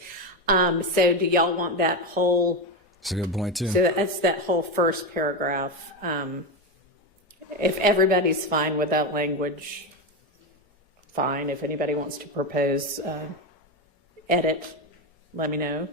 So do y'all want that whole? That's a good point too. So that's that whole first paragraph. If everybody's fine with that language, fine. If anybody wants to propose edit, let me know.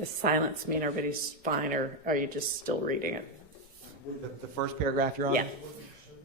Does silence mean everybody's fine, or are you just still reading it? The first paragraph, Your Honor? Yeah.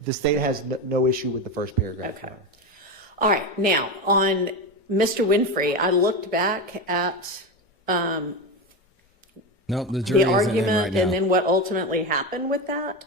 The state has no issue with the first paragraph. Okay. All right. Now, on Mr. Winfrey, I looked back at Nope, the jury the isn't in argument right now. and then what ultimately happened with that.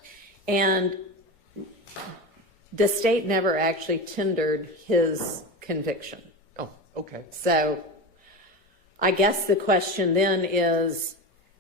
And the state never actually tendered his conviction. Oh, okay. So I guess the question then is,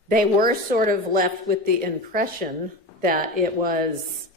they were sort of left with the impression that it was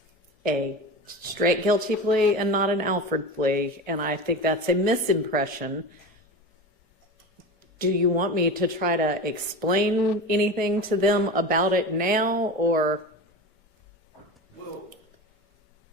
a straight guilty plea and not an Alfred plea, and I think that's a misimpression. Do you want me to try to explain anything to them about it now, or? Well,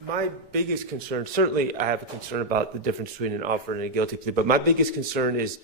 my biggest concern, certainly I have a concern about the difference between an offer and a guilty plea, but my biggest concern is,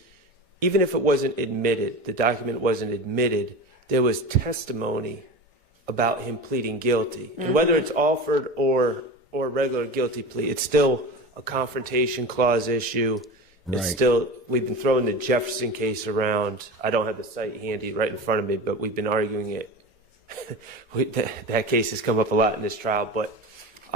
even if it wasn't admitted, the document wasn't admitted, there was testimony about him pleading guilty. And whether it's offered or regular guilty plea, it's still a confrontation clause issue. It's Right. still, we've been throwing the Jefferson case around. I don't have the site handy right in front of me, but we've been arguing it. That case has come up a lot in this trial, but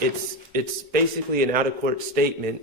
it's basically an out-of-court statement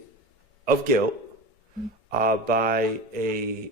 of guilt by a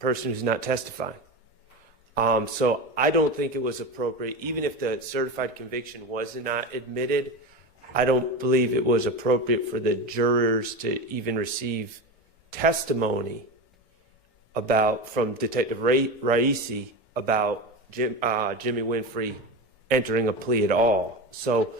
person who's not testifying. So I don't think it was appropriate, even if the certified conviction was not admitted, I don't believe it was appropriate for the jurors to even receive testimony from Detective Raisi about Jimmy Winfrey entering a plea at all. So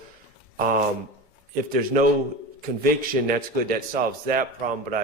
if there's no conviction, that's good, that solves that problem, but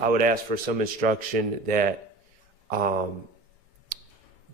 I would ask for some instruction that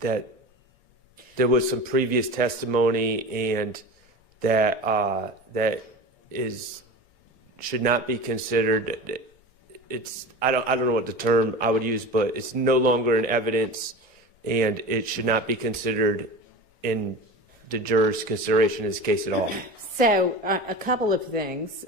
that there was some previous testimony and that should not be considered. I don't know what the term I would use, but it's no longer in evidence, and it should not be considered in the jurors' consideration in this case at all. So a couple of things.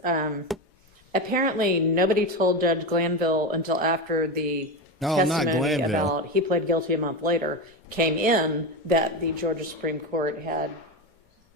Apparently, nobody told Judge Glanville until after the testimony about he pled guilty a month later came in that the Georgia Supreme Court had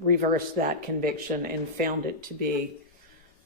reversed that conviction and found it to be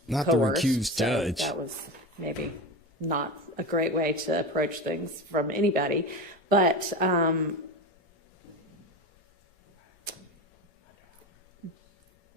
not coerced. The recused judge. That was maybe not a great way to approach things from anybody, but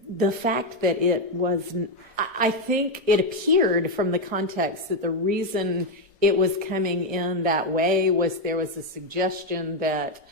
the fact that it was, I think it appeared from the context that the reason it was coming in that way was there was a suggestion that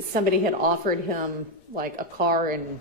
somebody had offered him like a car and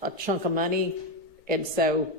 a chunk of money, and so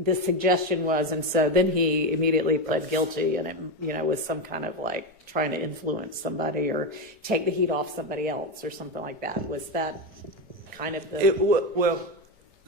the suggestion was, and so then he immediately pled guilty, and it was some kind of like trying to influence somebody or take the heat off somebody else or something like that. Was that kind of the? Well,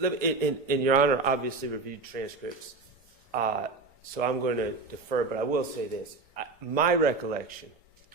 and Your Honor obviously reviewed transcripts, so I'm going to defer, but I will say this. My recollection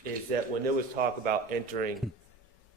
is that when there was talk about entering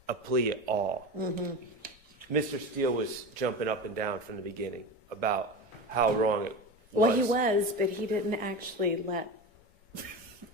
a plea at all, Mr. Steele was jumping up and down from the beginning about how wrong it was. Well, he was, but he didn't actually let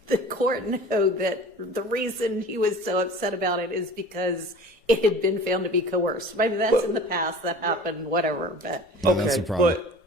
the court know that the reason he was so upset about it is because it had been found to be coerced. Maybe that's in the past, that happened, whatever, but. Okay, that's the problem. But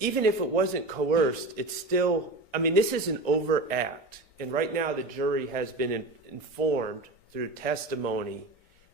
even if it wasn't coerced, it's still, I mean, this is an overt act. And right now the jury has been informed through testimony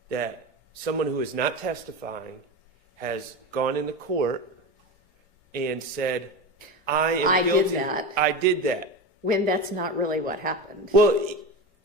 that someone who is not testifying has gone into court and said, I am guilty. I did that. When that's not really what happened. Well,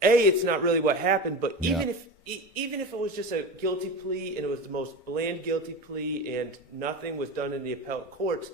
it's not really what happened, but even if it was just a guilty plea and it was the most bland guilty plea and nothing was done in the appellate courts,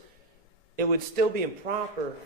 it would still be improper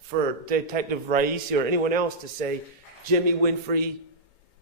for Detective Raisi or anyone else to say Jimmy Winfrey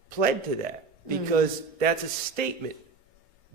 pled to that, because that's a statement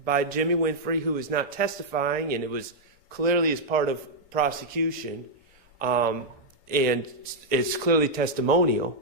by Jimmy Winfrey, who is not testifying, and it was clearly as part of prosecution, and it's clearly testimonial.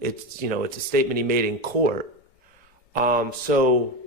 It's it's a statement he made in court. So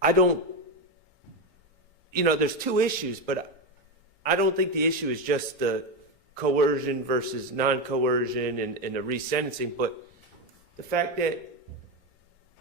I don't, there's two issues, but I don't think the issue is just the coercion versus non-coercion and the resentencing, but the fact that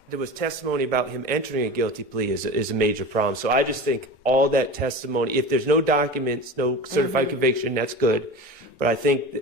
there was testimony about him entering a guilty plea is a major problem. So I just think all that testimony, if there's no documents, no certified conviction, that's good. But I think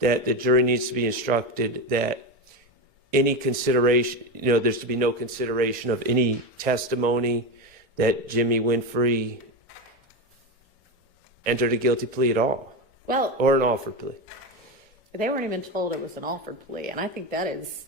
that the jury needs to be instructed that any consideration, there's to be no consideration of any testimony that Jimmy Winfrey entered a guilty plea at all. Well, or an offered plea. they weren't even told it was an offered plea, and I think that is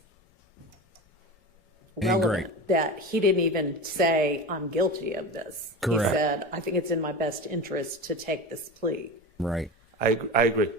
Great. relevant that he didn't even say, I'm guilty of this. Correct. He said, I think it's in my best interest to take this plea. Right. I agree.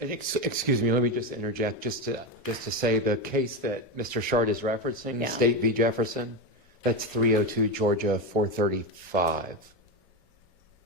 And excuse me, let me just interject just to say the case that Mr. Shard is referencing, Yeah. State v. Jefferson, that's 302 Georgia 435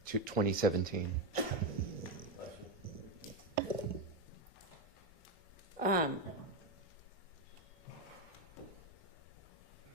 to 2017.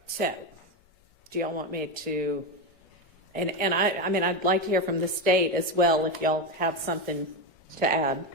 So, do y'all want me to, and I mean, I'd like to hear from the state as well if y'all have something to add.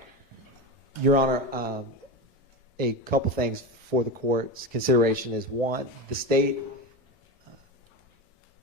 Your Honor, a couple things for the court's consideration is, one, the state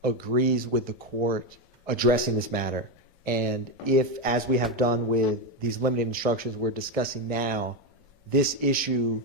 agrees with the court addressing this matter. And if, as we have done with these limited instructions we're discussing now, this issue,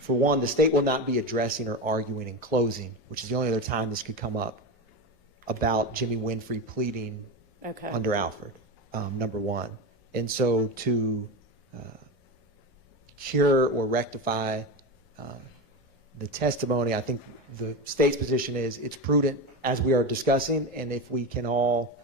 for one, the state will not be addressing or arguing in closing, which is the only other time this could come up, about Jimmy Winfrey pleading under Alford, number one. And so to cure or rectify the testimony, I think the state's position is it's prudent as we are discussing, and if we can all,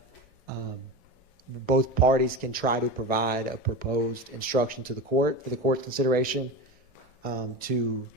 both parties can try to provide a proposed instruction to the court for the court's consideration, to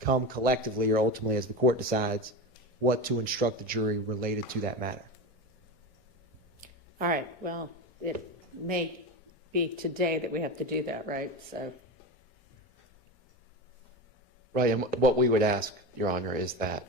come collectively or ultimately as the court decides what to instruct the jury related to that matter. All right, well, it may be today that we have to do that, right? So. Right, and what we would ask, Your Honor, is that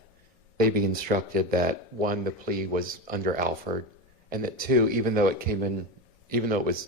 they be instructed that, one, the plea was under Alford, and that, two, even though it was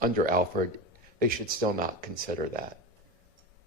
under Alford, they should still not consider that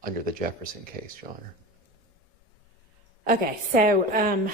under the Jefferson case, Your Honor. Okay, so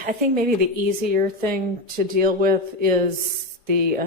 I think maybe the easier thing to deal with is the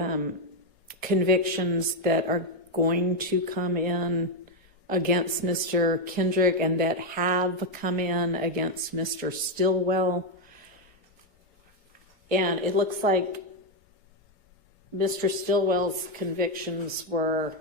convictions that are going to come in against Mr. Kendrick and that have come in against Mr. Stillwell. And it looks like Mr. Stillwell's convictions were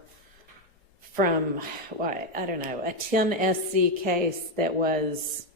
from, I don't know, a 10 SC case that was,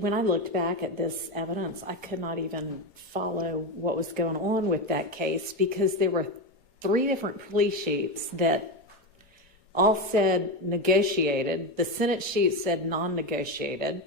when I looked back at this evidence, I could not even follow what was going on with that case because there were 3 different plea sheets that all said negotiated. The Senate sheet said non-negotiated,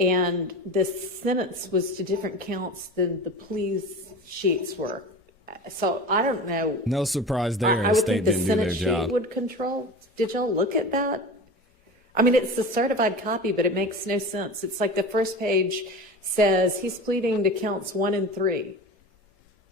and the sentence was to different counts than the pleas sheets were. So I don't know. No surprise there. I would State think the didn't do Senate their sheet job. would control. Did y'all look at that? I mean, it's a certified copy, but it makes no sense. It's like the first page says he's pleading to counts 1 and 3.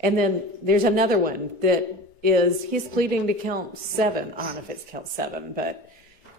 And then there's another one that is he's pleading to count 7. I don't know if it's count 7, but,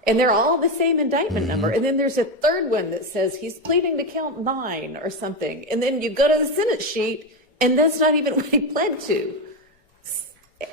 and they're all the same indictment number. And then there's a third one that says he's pleading to count 9 or something. And then you go to the Senate sheet and that's not even what he pled to.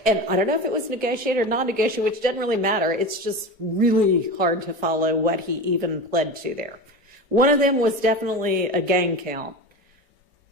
And I don't know if it was negotiated or non-negotiated, which doesn't really matter. It's just really hard to follow what he even pled to there. One of them was definitely a gang count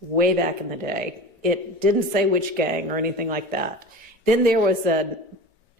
way back in the day. It didn't say which gang or anything like that. Then there was an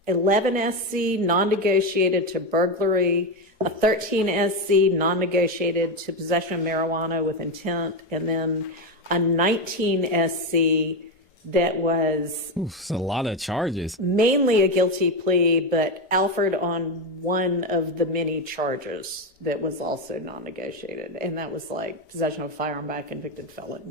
11 SC non-negotiated to burglary, a 13 SC non-negotiated to possession of marijuana with intent, and then a 19 SC that was It's a lot of charges. mainly a guilty plea, but Alford on one of the many charges that was also non-negotiated. And that was like possession of a firearm by a convicted felon,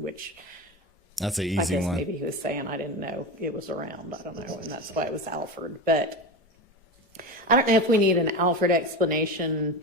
which That's an I easy guess one. maybe he was saying I didn't know it was around. I don't know, and that's why it was Alford. But I don't know if we need an Alford explanation,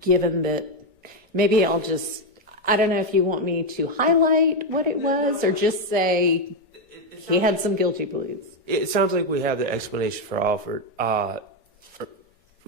given that maybe I'll just, I don't know if you want me to highlight what it was or just say he had some guilty pleas. It sounds like we have the explanation for Alford.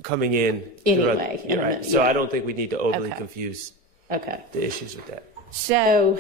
coming in. Anyway, Yeah, in a right. minute, So yeah. I don't think we need to overly Okay. confuse Okay. the issues with that. So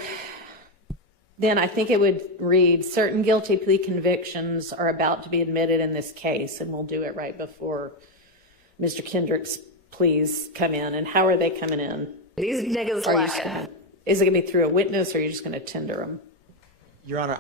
then I think it would read, certain guilty plea convictions are about to be admitted in this case, and we'll do it right before Mr. Kendrick's pleas come in. And how are they coming in? These niggas Is it going to be through a witness, or are you just going to tender them? Your Honor,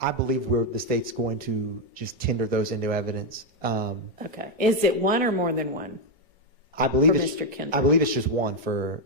I believe the state's going to just tender those into evidence. Okay. Is it one or more than one? I believe For it's Mr. Kendrick. I believe it's just one for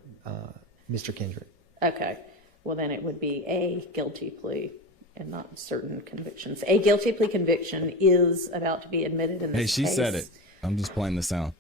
Mr. Kendrick. Okay. Well, then it would be a guilty plea and not certain convictions. A guilty plea conviction is about to be admitted in this Hey, case. she said it. I'm just playing the sound.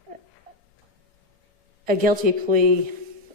A guilty plea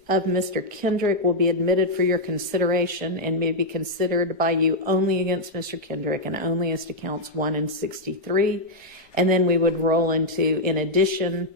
of Mr. Kendrick will be admitted for your consideration and may be considered by you only against Mr. Kendrick and only as to counts 1 and 63. And then we would roll into, in addition,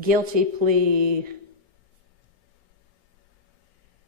guilty plea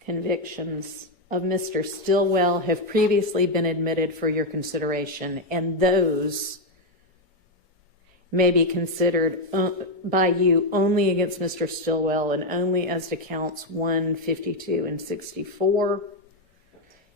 convictions of Mr. Stillwell have previously been admitted for your consideration, and those may be considered by you only against Mr. Stillwell and only as to counts 1, 52, and 64.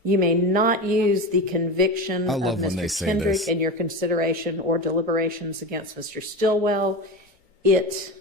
You may not use the conviction I of love when they Mr. say Kendrick this. in your consideration or deliberations against Mr. Stillwell. It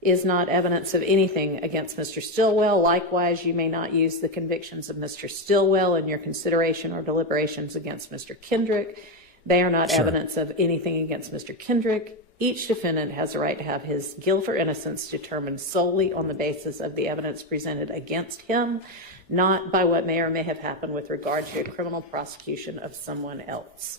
is not evidence of anything against Mr. Stillwell. Likewise, you may not use the convictions of Mr. Stillwell in your consideration or deliberations against Mr. Kendrick. They are not evidence of anything against Mr. Kendrick. Each defendant has a right to have his guilt or innocence determined solely on the basis of the evidence presented against him, not by what may or may have happened with regard to a criminal prosecution of someone else.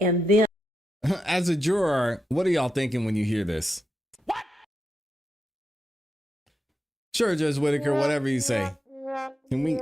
And then, as a juror, what are y'all thinking when you hear this? What? Sure, Judge Whitaker, whatever you say. Can we,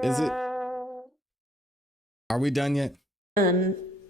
are we done yet?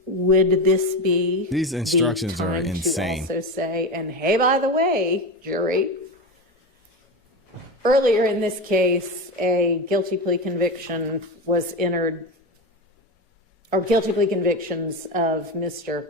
would this be These instructions the are time insane. to also say, and hey, by the way, jury, earlier in this case, a guilty plea conviction was entered, or guilty plea convictions of Mr.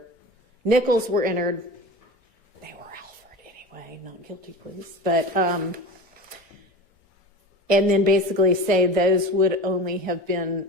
Nichols were entered. They were Alford anyway, not guilty pleas, but and then basically say those would only have been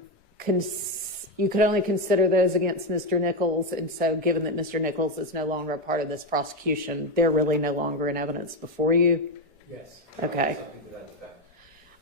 you could only consider those against Mr. Nichols, and so given that Mr. Nichols is no longer a part of this prosecution, they're really no longer in evidence before you? Yes. Okay.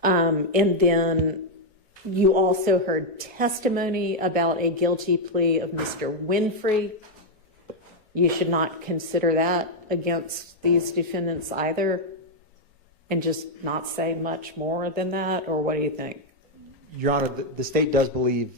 And then you also heard testimony about a guilty plea of Mr. Winfrey. You should not consider that against these defendants either, and just not say much more than that, or what do you think? Your Honor, the state does believe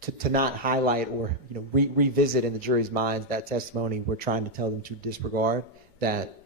to not highlight or revisit in the jury's minds that testimony. We're trying to tell them to disregard that.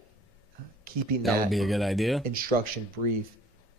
Keeping that would be a good idea. Instruction brief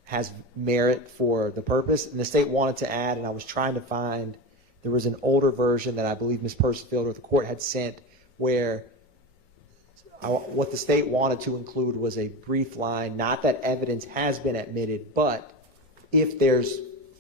has merit for the purpose, and the state wanted to add, and I was trying to find, there was an older version that I believe Ms. Percifield or the court had sent where what the state wanted to include was a brief line, not that evidence has been admitted, but if there's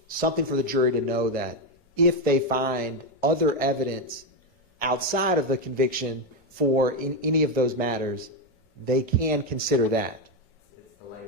something for the jury to know that if they find other evidence outside of the conviction for any of those matters, they can consider that.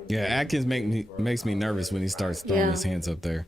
Yeah, Atkins makes me nervous when he starts throwing his hands up there.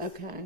Okay.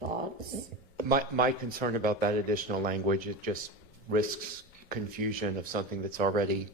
Thoughts? My concern about that additional language, it just risks confusion of something that's already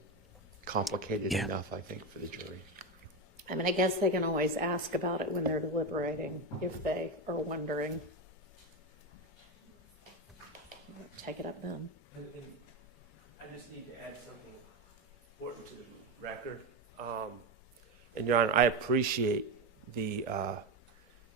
complicated enough, I think, for the jury. I mean, I guess they can always ask about it when they're deliberating if they are wondering. Take it up then. I just need to add something important to the record. And Your Honor, I appreciate the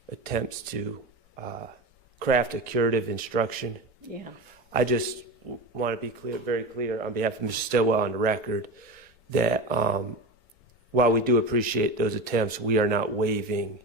attempts to craft a curative instruction. Yeah. I just want to be clear, very clear on behalf of Mr. Stillwell on the record that while we do appreciate those attempts, we are not waiving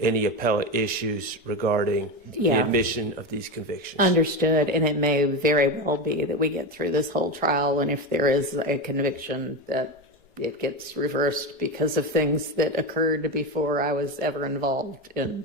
any appellate issues regarding the admission of these convictions. Understood, and it may very well be that we get through this whole trial, and if there is a conviction, that it gets reversed because of things that occurred before I was ever involved in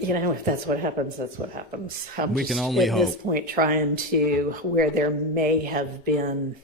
You know, if that's what happens, that's what happens. I'm We can just, only at this hope. point, trying to, where there may have been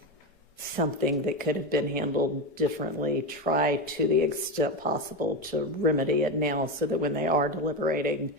something that could have been handled differently, try to the extent possible to remedy it now so that when they are deliberating,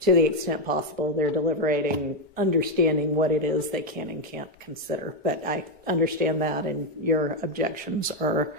to the extent possible, they're deliberating, understanding what it is they can and can't consider. But I understand that, and your objections are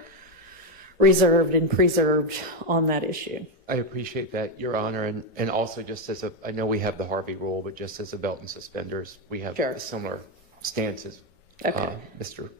reserved and preserved on that issue. I appreciate that, Your Honor, and also just as a, I know we have the Harvey rule, but just as a belt and suspenders, we have Sure. a similar stances. Okay. Mr.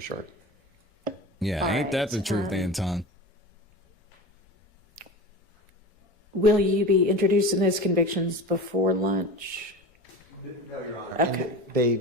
Short. Yeah, All ain't right, that the truth, Anton? Will you be introducing those convictions before lunch? No, Your Honor. Okay. And they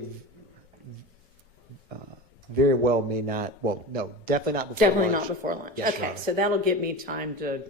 very well may not, well, no, definitely not before Definitely lunch. not before lunch. Yes, Your Okay, Honor. so that'll give me time to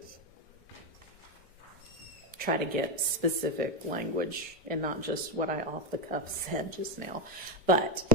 try to get specific language and not just what I off the cuff said just now. But,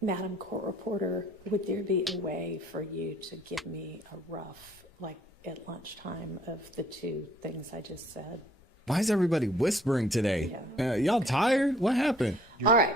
Madam Court Reporter, would there be a way for you to give me a rough, like at lunchtime, of the two things I just said? Why is everybody whispering today? Y'all tired? What happened? All right.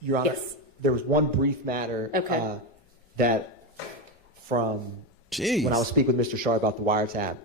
Your Honor, Yes. there was one brief matter Okay. that from when I was speaking with Mr. Sharp about the wiretap,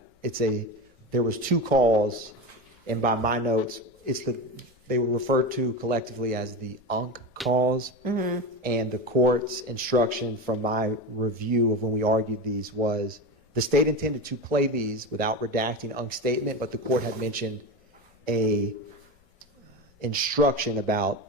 there was two calls, and by my notes, they were referred to collectively as the UNC calls, and the court's instruction from my review of when we argued these was the state intended to play these without redacting UNC's statement, but the court had mentioned a instruction about,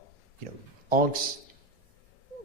UNC's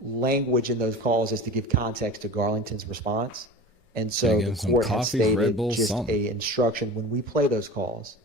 language in those calls is to give context to Garlington's response. And so Yeah, give the some court has coffees, Red stated Bulls, just something. a instruction when we play those calls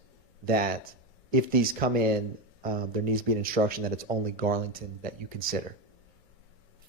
that if these come in, there needs to be an instruction that it's only Garlington that you consider.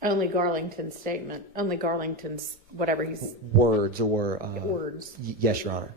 Only Garlington's statement, only Garlington's whatever he's, Words or words. Yes, Your Honor.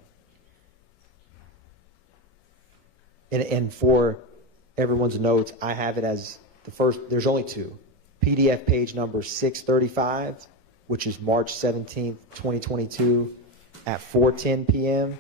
And for everyone's notes, I have it as the first. There's only two. PDF page number 635, which is March 17th, 2022, at 4:10 p.m.,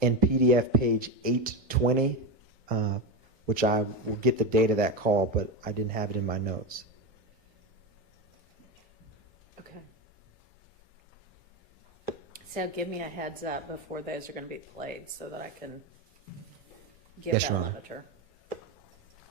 and PDF page 820, which I will get the date of that call, but I didn't have it in my notes. Okay. So give me a heads up before those are going to be played so that I can give Yes, that Your Honor. limiter.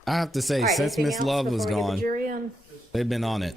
I have to say, All right, since anything Miss else Love was before we get the gone, jury in? they've been on it.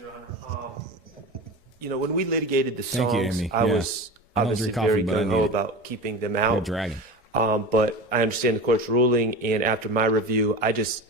When we litigated the Thank you, songs, Amy. I Yeah. was I don't obviously drink coffee, very but I need gung-ho it. about keeping them They're out. dragging. But I understand the court's ruling, and after my review, I just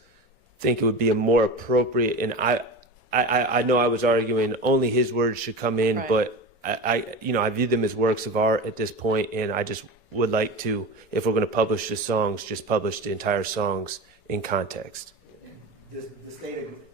think it would be a more appropriate, and I know I was arguing only his words should come in, Right. but I view them as works of art at this point, and I just would like to, if we're going to publish the songs, just publish the entire songs in context.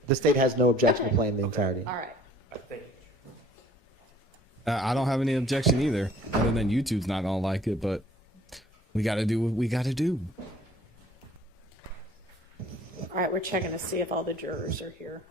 The state has no objection to playing the entirety. All right. Thank you. I don't have any objection either, other than YouTube's not gonna like it, but we gotta do what we gotta do. All right, we're checking to see if all the jurors are here.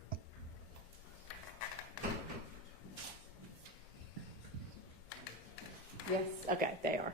Yes, okay, they are.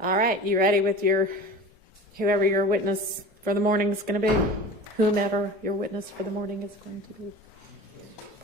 All right, you ready with whoever your witness for the morning is going to be? Whomever your witness for the morning is going to be?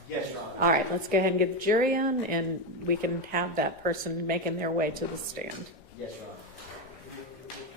Yes, Your Honor. All right, let's go ahead and get the jury in, and we can have that person making their way to the stand. Yes, Your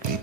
Honor.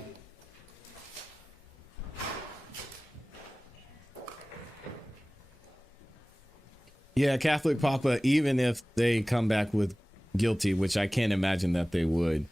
Yeah, Catholic Papa, even if they come back with guilty, which I can't imagine that they would,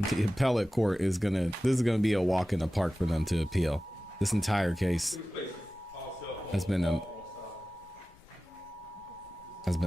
the appellate court this is gonna be a walk in the park for them to appeal. This entire case has been a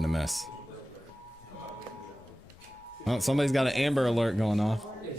mess. Oh, somebody's got an Amber Alert going off. So I found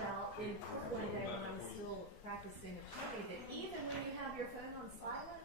out in court one day when I was still practicing attorney that even when you have your phone on silent,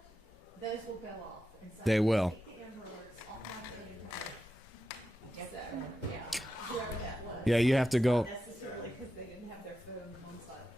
those will go off. And so They will. take the Amber Alerts off my phone. So, yeah, whoever that was. Yeah, you have to go. Not necessarily because they didn't have their phone on silent.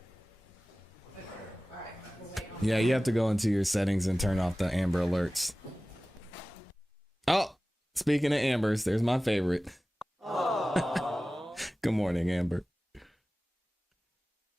Okay, all right, we'll wait on Yeah, you have to go into your settings and turn off the Amber Alerts. Speaking of Ambers, there's my favorite. Good morning, Amber.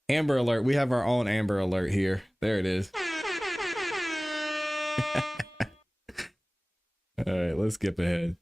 Amber alert. We have our own Amber alert here. There it is. All right, let's skip ahead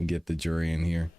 and get the jury in here.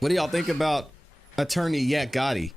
What do y'all think about Attorney Yak Gotti?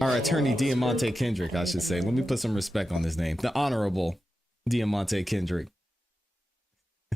Or Attorney Diamante Kendrick, I should say. Let me put some respect on his name. The Honorable Diamante Kendrick.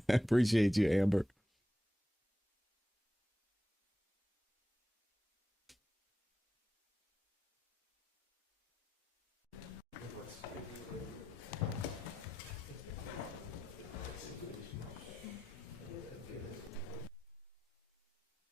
Appreciate you, Amber.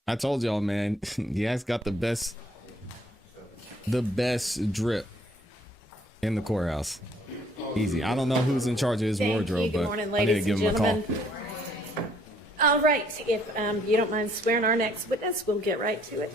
I told y'all, man, Yak's got the best drip in the courthouse. Easy. I don't know who's in charge of his wardrobe, Good but morning, I need to ladies give and him a call. gentlemen. All right, if you don't mind swearing our next witness, we'll get right to it.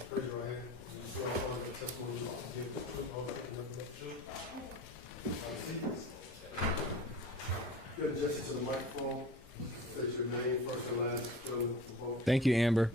Thank you, Amber.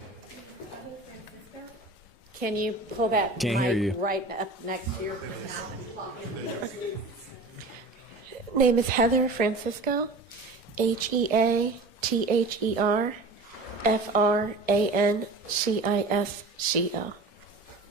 Can you pull that Can't hear you. mic right up next to your mouth and talk into it? Name is Heather Francisco, HeatherFrancisco.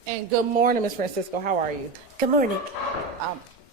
And good morning, Ms. Francisco. How are you? Good morning.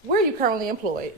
Where are you currently employed?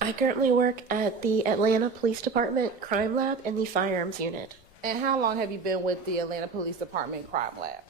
I currently work at the Atlanta Police Department Crime Lab in the Firearms Unit. And how long have you been with the Atlanta Police Department Crime Lab?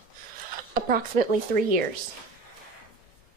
Approximately 3 years.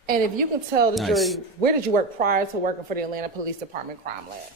And if you can tell the Nice. jury, where did you work prior to working for the Atlanta Police Department Crime Lab?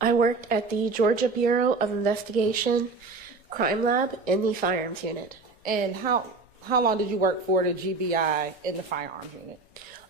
I worked at the Georgia Bureau of Investigation Crime Lab in the Firearms Unit. And how long did you work for the GBI in the Firearms Unit?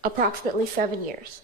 Approximately 7 years.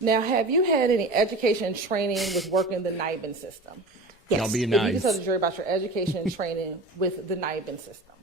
Now, have you had any education and training with working in the NIBIN system? Yes. Y'all be If you nice. can tell the jury about your education and training with the NIBIN system.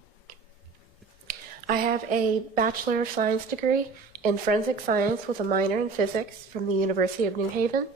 I have a Bachelor of Science degree in Forensic Science with a minor in Physics from the University of New Haven.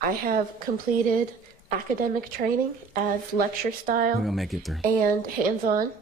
I have completed academic training as lecture style We're gonna make it through. and hands-on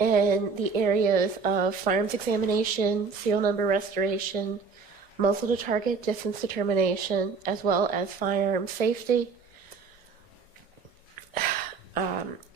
in the areas of firearms examination, serial number restoration, muzzle to target distance determination, as well as firearm safety,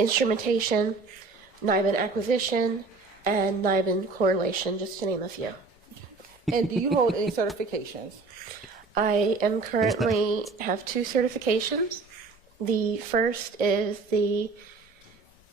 instrumentation, NIBIN acquisition, and NIBIN correlation, just to name a few. And do you hold any certifications? I am currently have 2 certifications. The first is the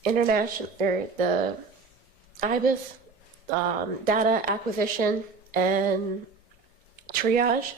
international, or the IBIS data acquisition and triage,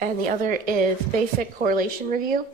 and the other is basic correlation review.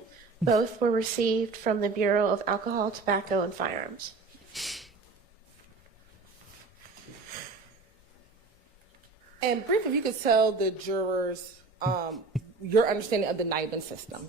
Both were received from the Bureau of Alcohol, Tobacco, and Firearms. And briefly, if you could tell the jurors your understanding of the NIBIN system.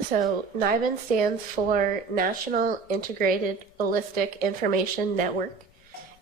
So NIBIN stands for National Integrated Ballistic Information Network.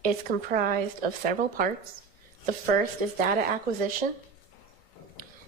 It's comprised of several parts. The first is data acquisition.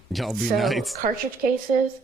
Y'all be So nice. cartridge cases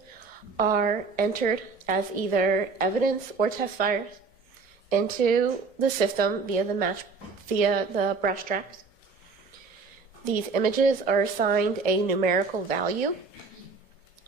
are entered as either evidence or test fires into the system via the brush tracks. These images are assigned a numerical value.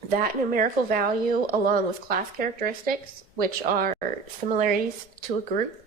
That numerical value, along with class characteristics, which are similarities to a group,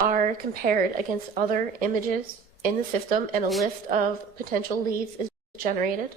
are compared against other images in the system, and a list of potential leads is generated.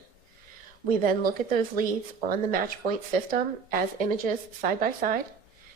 We then look at those leads on the match point system as images side by side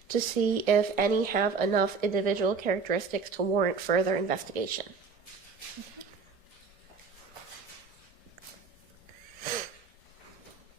to see if any have enough individual characteristics to warrant further investigation.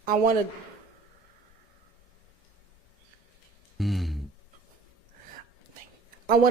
I want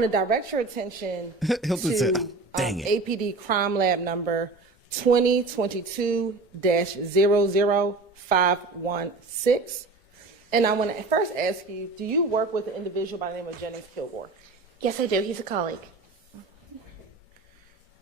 to direct your attention Hilton to said, "Dang it." APD Crime Lab number 2022-00516. And I want to first ask you, do you work with an individual by the name of Jennings Kilgore? Yes, I do. He's a colleague.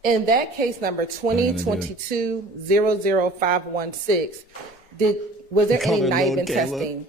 In that case number 2022-00516, was there Call any it NIBIN Lord Caleb. testing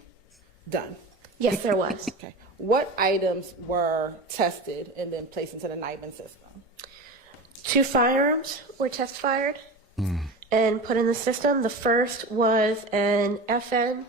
done? Yes, there was. Okay. What items were tested and then placed into the NIBIN system? 2 firearms were test fired and put in the system. The first was an FN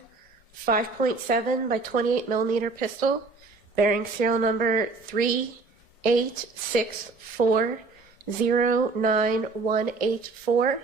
5.7 by 28 millimeter pistol bearing serial number 386409184.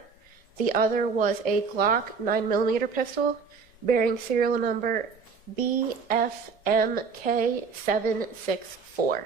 The other was a Glock 9 millimeter pistol bearing serial number BFMK764.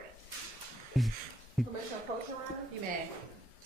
Permission to approach your honor? You may.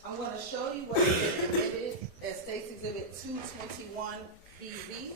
I'm going to show you what is admitted as State's Exhibit 221 BV.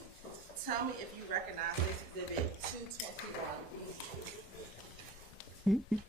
Tell me if you recognize this Exhibit 221 BV.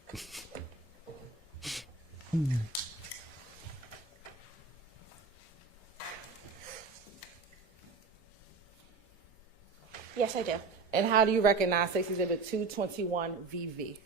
Yes, I do. And how do you recognize State's Exhibit 221 VV?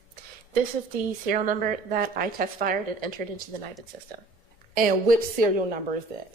This is the serial number that I test fired and entered into the NIBIN system. And which serial number is that?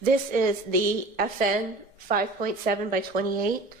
This is the FN 5.7 by 28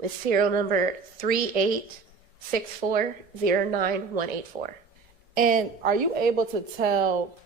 with serial number 386409184. And are you able to tell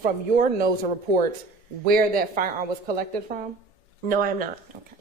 from your notes or reports where that firearm was collected from? No, I'm not. Okay.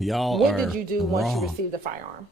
Y'all What are did you do once you wrong. received the firearm?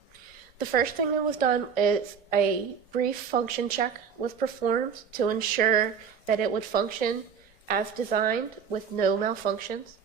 The first thing that was done is a brief function check was performed to ensure that it would function as designed with no malfunctions.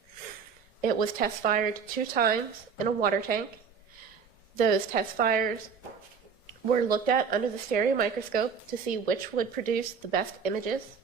It was test fired 2 times in a water tank. Those test fires were looked at under the stereo microscope to see which would produce the best images.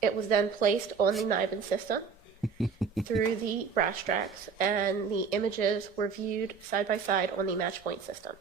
It was then placed on the NIBIN system through the brass tracks, and the images were viewed side by side on the match point system.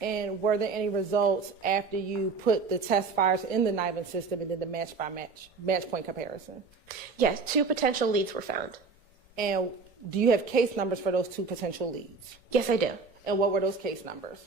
And were there any results after you put the test fires in the NIBIN system and did the match point comparison? Yes, 2 potential leads were found. And do you have case numbers for those 2 potential leads? Yes, I do. And what were those case numbers?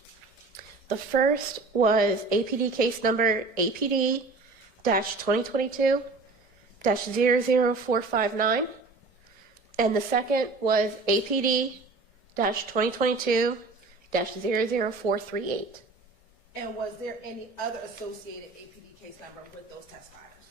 The first was APD case number APD-2022-00459, and the second was APD-2022-00438. And was there any other associated APD case number with those test fires?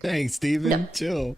Thanks, Steven. No. Chill.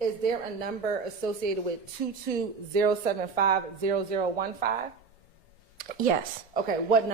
Is there a number associated with 220750015? Yes. Okay, what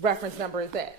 reference number is that?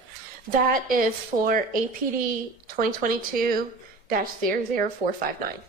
That is for APD 2022-00459.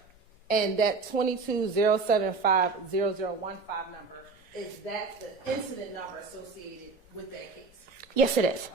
And that 220750015 number, is that the incident number associated with that case? Yes, it is.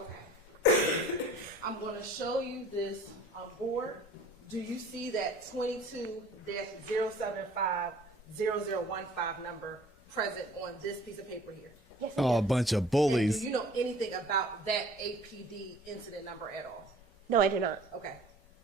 Okay. I'm going to show you this board. Do you see that 22-0750015 number present on this piece of paper here? Yes. Oh, a bunch of And bullies. do you know anything about that APD incident number at all? No, I do not. Okay.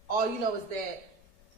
All you know is that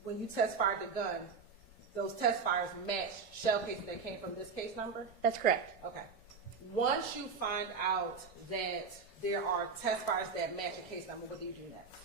when you test fired the gun, those test fires match shell casing that came from this case number? That's correct. Okay. Once you find out that there are test fires that match a case number, what do you do next?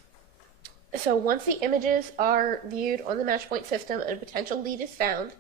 So once the images are viewed on the match point system and a potential lead is found,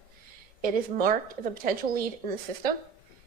it is marked as a potential lead in the system.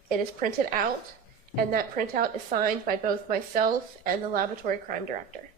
It is printed out, and that printout is signed by both myself and the laboratory crime director.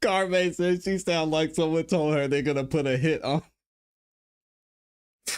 Carme says she sounds like someone told her they're gonna put a hit on.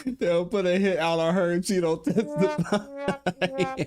They'll put a hit out on her and she don't testify.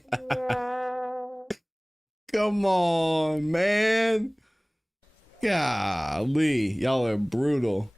Come on, man. Golly, y'all are brutal.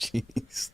Jeez.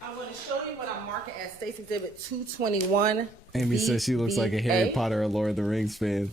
I'm going to show you what I'm marking State's Exhibit 221. Amy says she looks like a Harry VVA. Potter or Lord of the Rings fan.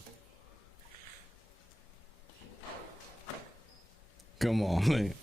Come on, man.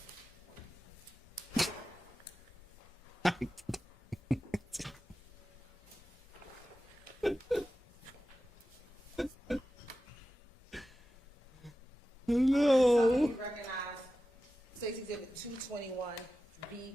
No. Recognize State's Exhibit 221 VVA.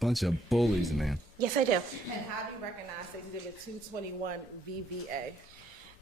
Bunch of bullies, man. Yes, I do. And how do you recognize State's Exhibit 221 VVA?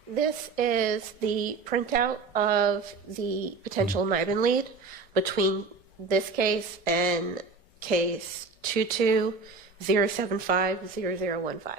This is the printout of the potential NIBIN lead between this case and case 22-075-0015.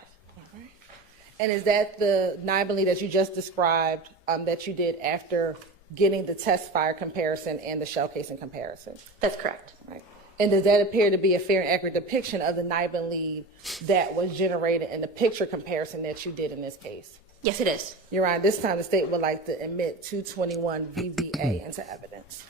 And is that the NIBIN lead that you just described that you did after getting the test fire comparison and the shell casing comparison? That's correct. Right. And does that appear to be a fair and accurate depiction of the NIBIN lead that was generated in the picture comparison that you did in this case? Yes, it is. Your Honor, this time the state would like to admit 221 VVA into evidence.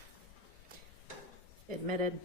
Admitted.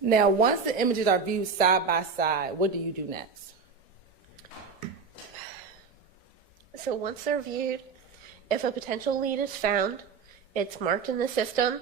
Now, once the images are viewed side by side, what do you do next? So once they're viewed, if a potential lead is found, it's marked in the system,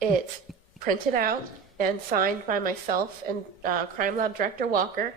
it's printed out and signed by myself and Crime Lab Director Walker.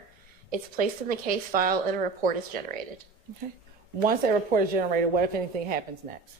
It's placed in the case file and a report is generated. Okay. Once that report is generated, what, if anything, happens next?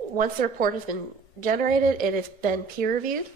Once the report has been generated, it is then peer reviewed.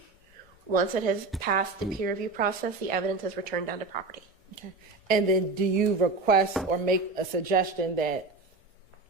Once it has passed the peer review process, the evidence is returned down to property. Okay. And then do you request or make a suggestion that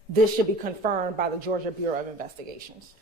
this should be confirmed by the Georgia Bureau of Investigations?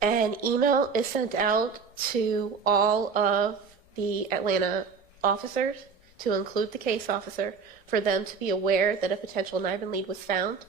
An email is sent out to all of the Atlanta officers, to include the case officer, for them to be aware that a potential NIBIN lead was found.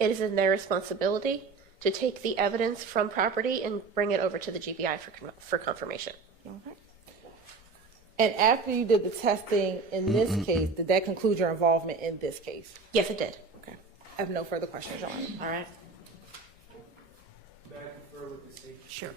It is in their responsibility to take the evidence from property and bring it over to the GBI for confirmation. Okay. And after you did the testing in this case, did that conclude your involvement in this case? Yes, it did. Okay. I have no further questions, Your Honor. All right. Sure.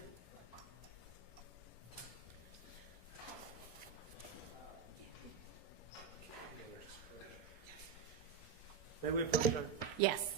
May we approach her? Yes.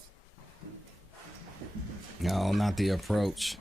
No, not the approach.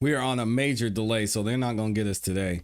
We are on a major delay, so they're not going to get us today.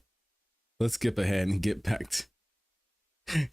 Let's skip ahead and get back to...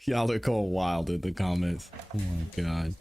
Y'all are going wild in the comments. Oh my God.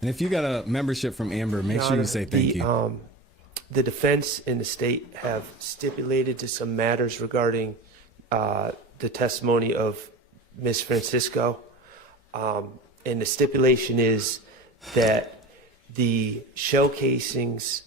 And if you got a membership from Amber, make sure you say thank you. The defense and the state have stipulated to some matters regarding the testimony of Ms. Francisco. And the stipulation is that the shell casings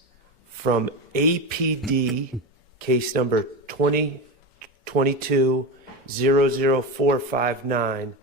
from APD case number 2022-00459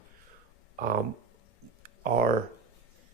are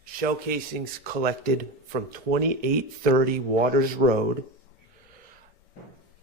shell casings collected from 2830 Waters Road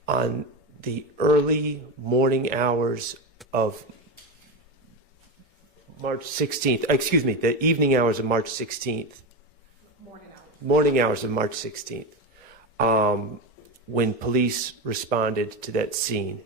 on the early morning hours of March 16th, excuse me, the evening hours of March 16th. Morning hours of March 16th, when police responded to that scene.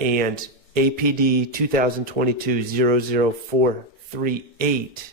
And APD 2022-00438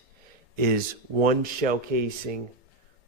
is one shell casing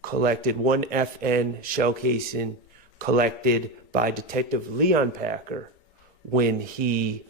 collected, one FN shell casing collected by Detective Leon Packer when he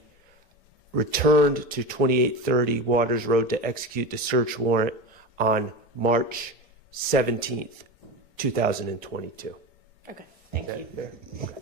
returned to 2830 Waters Road to execute the search warrant on March 17th, 2022. Okay, thank you. Okay.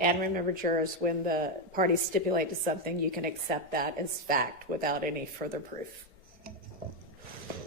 And remember, jurors, when the parties stipulate to something, you can accept that as fact without any further proof.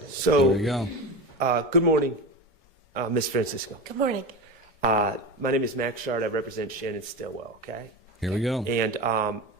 So, there we go. Good morning, Ms. Francisco. Good morning. My name is Max Shard. I represent Shannon Stillwell, okay? Here we go. And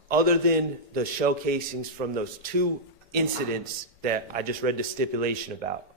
other than the shell casings from those two incidents that I just read the stipulation about,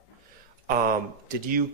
did you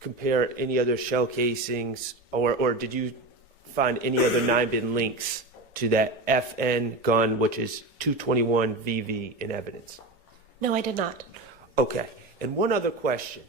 compare any other shell casings or did you find any other 9-bin links to that FN gun, which is 221 VV in evidence? No, I did not. Okay. And one other question.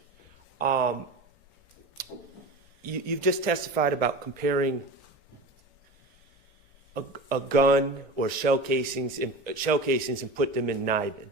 You've just testified about comparing a gun or shell casings and put them in NIBIN.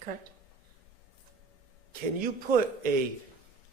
Correct. Can you put a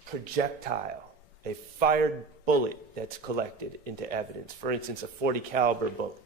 projectile, a fired bullet that's collected into evidence, for instance, a .40 caliber bullet?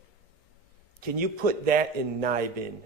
Can you put that in NIBIN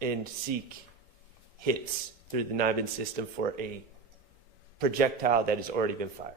and seek hits through the NIBIN system for a projectile that has already been fired?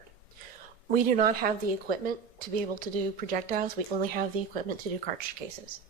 We do not have the equipment to be able to do projectiles. We only have the equipment to do cartridge cases.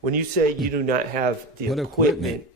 When you say you do not have the equipment,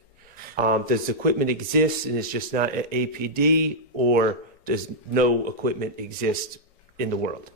does the equipment exist and it's just not at APD, or does no equipment exist in the world?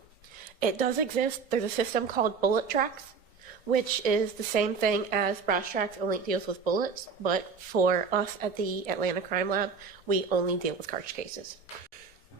It does exist. There's a system called bullet tracks, which is the same thing as brass tracks, only it deals with bullets. But for us at the Atlanta Crime Lab, we only deal with cartridge cases.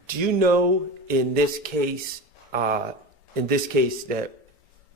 Do you know in this case that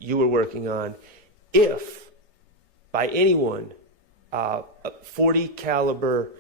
you were working on, if by anyone 40 caliber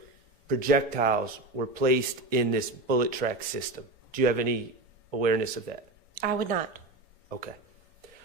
projectiles were placed in this bullet track system? Do you have any awareness of that? I would not. Okay.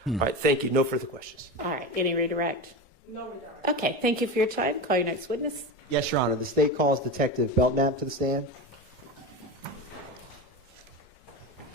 All right. Thank you. No further questions. All right, any redirect? No redirect. Okay, thank you for your time. Call your next witness. Yes, Your Honor. The state calls Detective Belnap to the stand.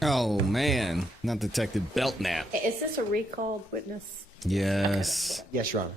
Oh man, not Detective Belnap. Is this a recalled witness? Yes. Okay. Yes, Your Honor.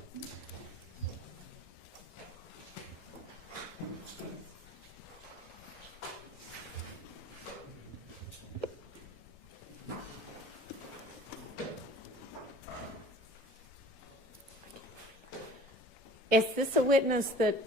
Is this a witness that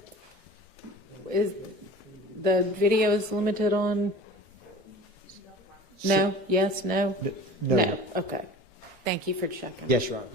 is, the video is limited on? No? Yes? No? No. Okay. Thank you for checking. Yes, Your Honor.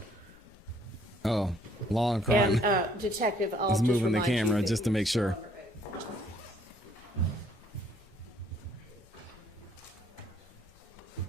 Oh, law and crime. And Detective, I'll He's just moving the remind you camera that- just to make sure.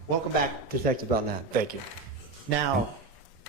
Welcome back, Detective Belnap. Thank you. Now,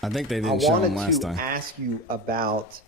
I think they I didn't show him wanted last to time. ask you about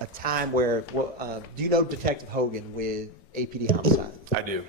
a time where, do you know Detective Hogan with APD Homicide? I do.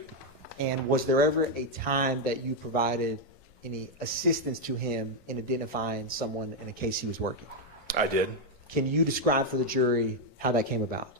And was there ever a time that you provided any assistance to him in identifying someone in a case he was working? I did. Can you describe for the jury how that came about?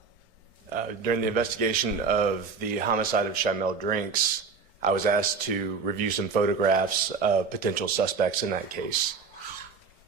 During the investigation of the homicide of Shamel Drinks, I was asked to review some photographs of potential suspects in that case.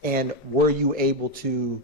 And were you able to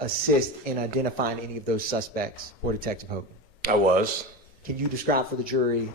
assist in identifying any of those suspects for Detective Hogan? I was. Can you describe for the jury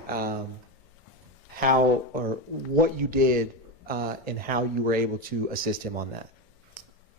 how or what you did and how you were able to assist him on that?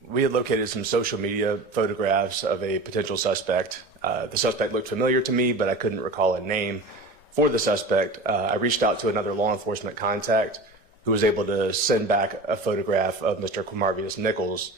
We had located some social media photographs of a potential suspect. The suspect looked familiar to me, but I couldn't recall a name for the suspect. I reached out to another law enforcement contact who was able to send back a photograph of Mr. Quamarvius Nichols,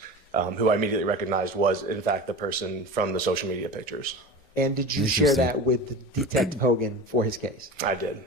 who I immediately recognized was, in fact, the person from the social media pictures. And did you share that with Detective Hogan for his case? I did.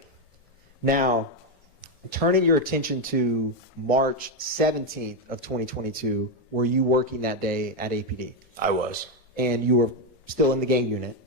Now, turning your attention to March 17th of 2022, were you working that day at APD? I was. And you were still in the gang unit?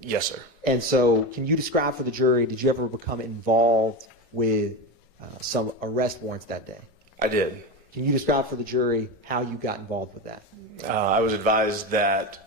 Yes, sir. And so can you describe for the jury, did you ever become involved with some arrest warrants that day? I did. Can you describe for the jury how you got involved with that? I was advised that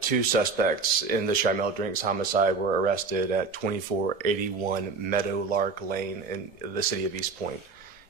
two suspects in the Shamel Drinks homicide were arrested at 2481 Meadowlark Lane in the city of East Point.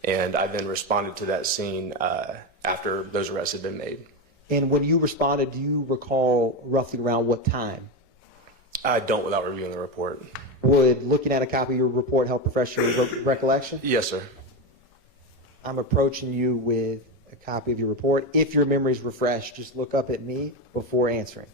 And I then responded to that scene after those arrests had been made. And when you responded, do you recall roughly around what time? I don't without reviewing the report. Would looking at a copy of your report help refresh your recollection? Yes, sir. I'm approaching you with a copy of your report. If your memory is refreshed, just look up at me before answering.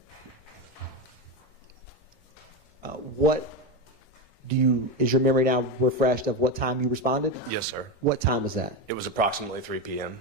Is your memory now refreshed of what time you responded? Yes, sir. What time was that? It was approximately 3 p.m.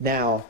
Now,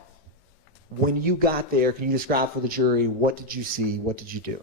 when you got there, can you describe for the jury, what did you see? What did you do?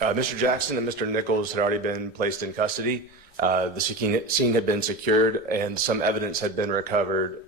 Mr. Jackson and Mr. Nichols had already been placed in custody. The scene had been secured and some evidence had been recovered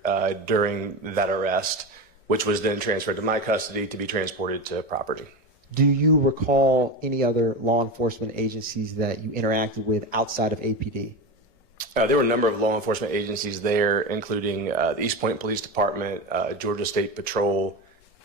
during that arrest. which was then transferred to my custody to be transported to property. Do you recall any other law enforcement agencies that you interacted with outside of APD? There were a number of law enforcement agencies there, including the East Point Police Department, Georgia State Patrol,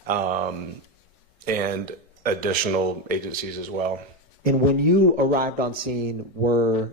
and additional agencies as well. And when you arrived on scene, were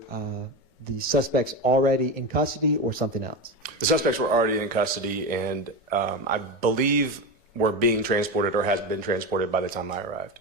the suspects already in custody or something else? The suspects were already in custody, and I believe were being transported or has been transported by the time I arrived.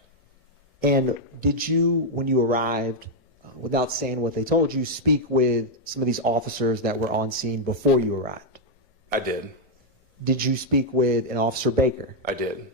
And did you, when you arrived, without saying what they told you, speak with some of these officers that were on scene before you arrived? I did. Did you speak with an Officer Baker? I did.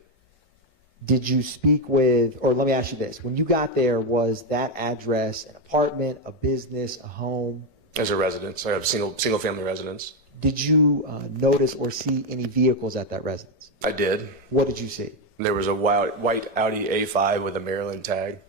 Did you speak with, or let me ask you this, when you got there, was that address an apartment, a business, a home? As a residence, I have single family residence. Did you notice or see any vehicles at that residence? I did. What did you see? There was a white Audi A5 with a Maryland tag.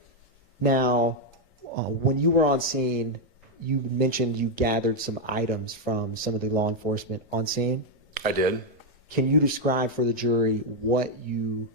Now, when you were on scene, you mentioned you gathered some items from some of the law enforcement on scene. I did. Can you describe for the jury what you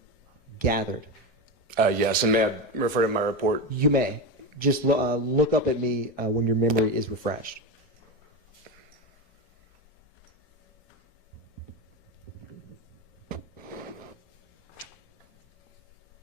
gathered? Yes, and may I refer to my report? You may. Just look up at me when your memory is refreshed.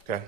Okay.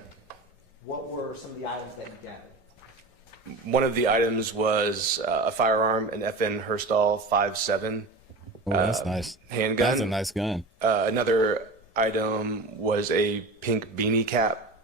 What were some of the items that you gathered? One of the items was a firearm, an FN Herstal 5.7. Oh, that's nice. Handgun. That's a nice gun. Another item was a pink beanie cap.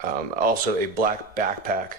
Also a black backpack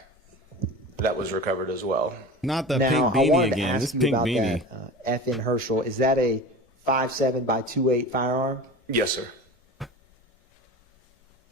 that was recovered as well. Not the now, pink I beanie wanted again. To ask This you pink about beanie. That, FN Herschel, is that a 5.7 by 2.8 firearm? Yes, sir.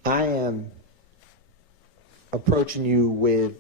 I am approaching you with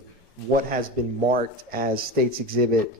what has been marked as State's Exhibit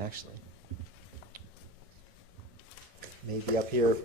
actually. Maybe up here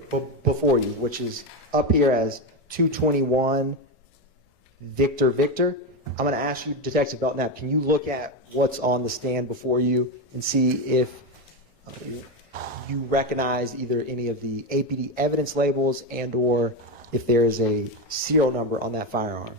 before you, which is up here as 221 Victor Victor. I'm going to ask you, Detective Belnap, can you look at what's on the stand before you and see if you recognize either any of the APD evidence labels and or if there is a serial number on that firearm?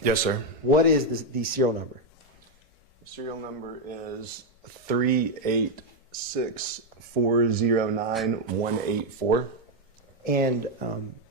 Yes, sir. What is the serial number? The serial number is 386409184. And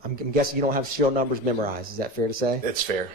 I'm guessing you don't have serial numbers memorized. Is that fair to say? It's fair.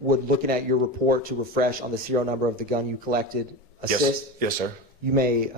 Would looking at your report to refresh on the serial number of the gun you collected assist? Yes, yes, sir. You may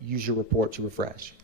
use your report to refresh.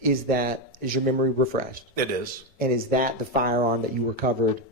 Is your memory refreshed? It is. And is that the firearm that you recovered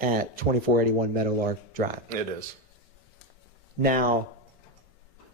at 2481 Meadowlark Drive? It is. Now,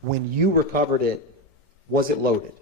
when you recovered it, was it loaded?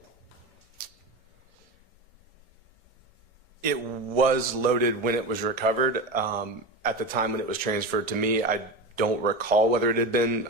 It was loaded when it was recovered. At the time when it was transferred to me, I don't recall whether it had been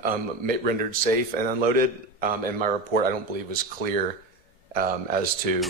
rendered safe and unloaded. And my report, I don't believe, was clear as to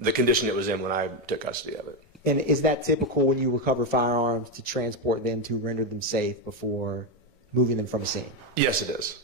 the condition it was in when I took custody of it. And is that typical when you recover firearms to transport them to render them safe before moving them from a scene? Yes, it is.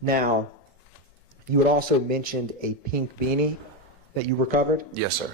Now, you had also mentioned a pink beanie that you recovered. Yes, sir.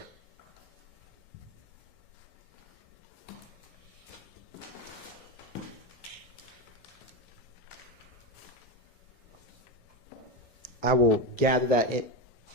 I will gather that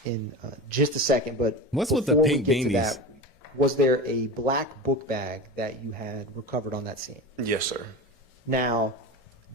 in just a second, but what's with the before we pink get to beanies? that, was there a black book bag that you had recovered on that scene? Yes, sir. Now,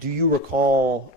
do you recall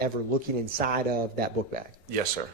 ever looking inside of that book bag? Yes, sir.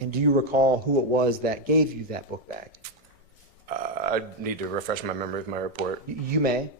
And do you recall who it was that gave you that book bag? I need to refresh my memory with my report. You may.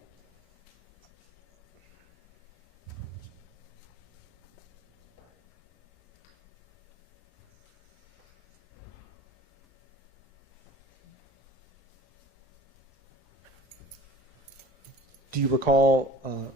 Do you recall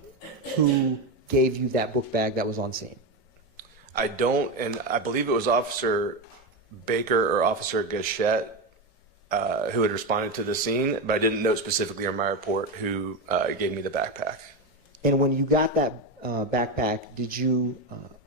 who gave you that book bag that was on scene? I don't, and I believe it was Officer Baker or Officer Gachette, who had responded to the scene, but I didn't note specifically on my report who gave me the backpack. And when you got that backpack, did you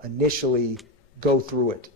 initially go through it?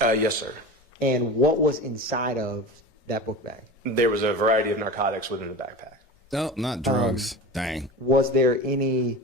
Yes, sir. And what was inside of that book bag? There was a variety of narcotics within the backpack. No, not drugs. Dang. Was there any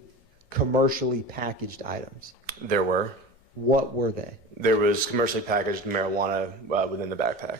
commercially packaged items? There were. What were they? There was commercially packaged marijuana within the backpack.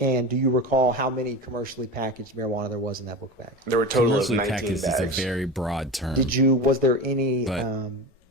And do you recall how many commercially packaged marijuana there was in that book bag? There were a total of Commercially 19 packaged bags. is a very broad term. Was there any But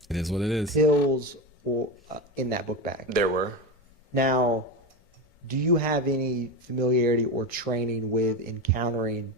it is what it is. pills or, in that book bag? There were. Now, do you have any familiarity or training with encountering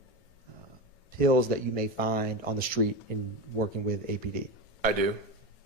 pills that you may find on the street in working with APD? I do.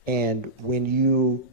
And when you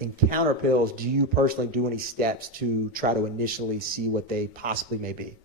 encounter pills, do you personally do any steps to try to initially see what they possibly may be?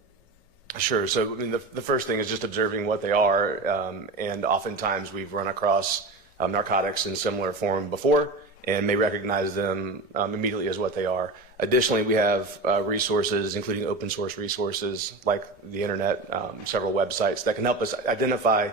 Sure. So I mean, the first thing is just observing what they are, and oftentimes we've run across narcotics in similar form before and may recognize them immediately as what they are. Additionally, we have resources, including open source resources like the internet, several websites that can help us identify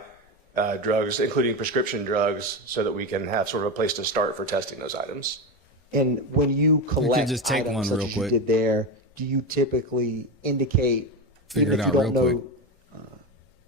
drugs, including prescription drugs, so that we can have sort of a place to start for testing those items. And when you collect just take items one such real as quick. you did there, do you typically indicate, Figure even it if out you don't real know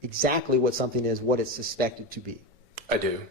exactly what something is, what it's suspected to be? I do.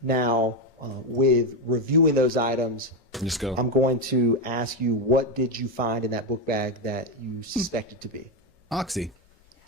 Now, with reviewing those items, Just go. I'm going to ask you, what did you find in that book bag that you suspected to be? Oxy.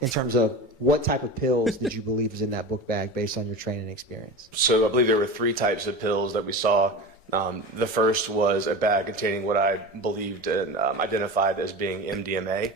In terms of what type of pills did you believe was in that book bag based on your training experience? So I believe there were 3 types of pills that we saw. The first was a bag containing what I believed and identified as being MDMA.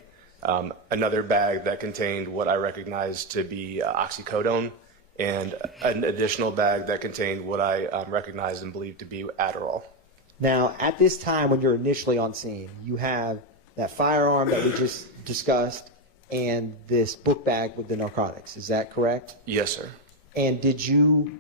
Another bag that contained what I recognized to be oxycodone, and an additional bag that contained what I recognized and believed to be Adderall. Now, at this time when you're initially on scene, you have that firearm that we just discussed and this book bag with the narcotics. Is that correct? Yes, sir. And did you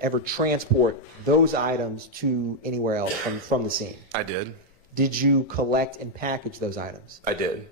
ever transport those items to anywhere else from the scene? I did. Did you collect and package those items? I did.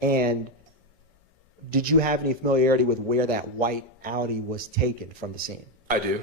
And did you have any familiarity with where that white Audi was taken from the scene? I do.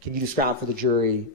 Can you describe for the jury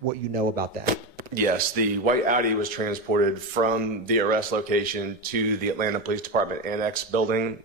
what you know about that? Yes, the white Audi was transported from the arrest location to the Atlanta Police Department Annex building,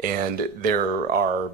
and there are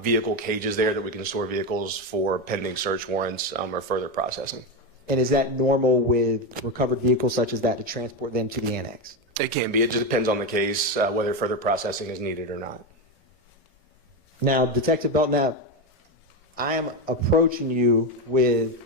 vehicle cages there that we can store vehicles for pending search warrants or further processing. And is that normal with recovered vehicles such as that to transport them to the annex? It can be. It just depends on the case, whether further processing is needed or not. Now, Detective Belnap, I am approaching you with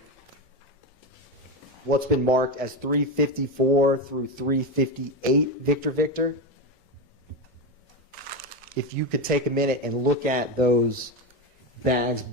what's been marked as 354 through 358 Victor. If you could take a minute and look at those bags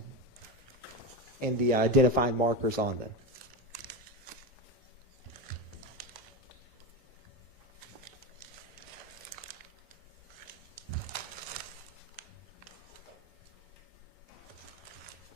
and the identifying markers on them.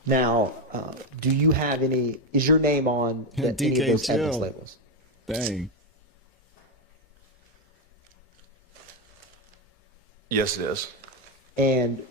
Now, do you have any, is your name on any of those evidence labels? Dang. Yes, it is. And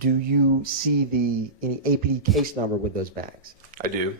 do you see any APD case number with those bags? I do.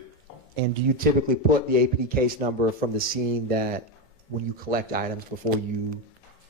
And do you typically put the APD case number from the scene that when you collect items before you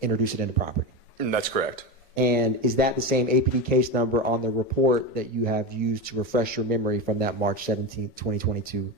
introduce it into property? That's correct. And is that the same APD case number on the report that you have used to refresh your memory from that March 17th, 2022?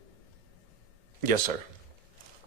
Yes, sir.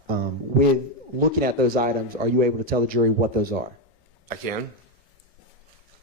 With looking at those items, are you able to tell the jury what those are? I can.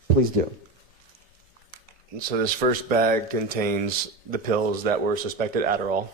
Please do. So this first bag contains the pills that were suspected Adderall.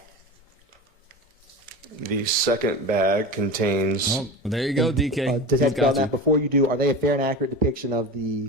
The second bag contains... Oh, there you go, DK. Detective Belnap, before you do, are they a fair and accurate depiction of the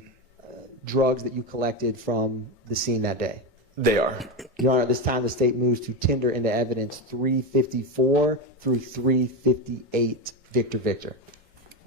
drugs that you collected from the scene that day? They are. Your Honor, at this time, the state moves to tender into evidence 354 through 358 Victor.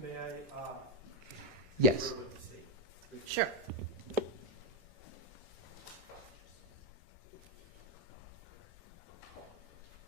May I? Yes. Sure.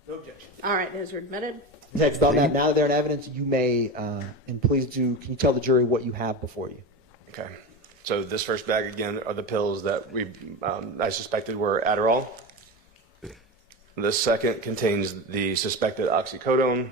No objection. All right, those are admitted. Detective Belnap, now that they're in evidence, you may, and please do, can you tell the jury what you have before you? Okay. So this first bag, again, are the pills that I suspected were Adderall. The second contains the suspected oxycodone.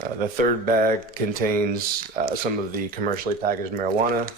The third bag contains some of the commercially packaged marijuana.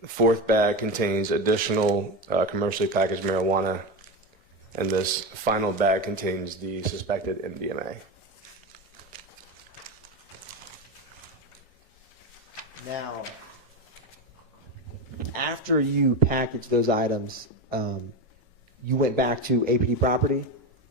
The fourth bag contains additional commercially packaged marijuana. And this final bag contains the suspected MDMA. Now, after you packaged those items, you went back to APD property,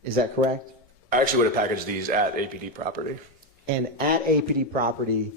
is that correct? I actually would have packaged these at APD property. And at APD property,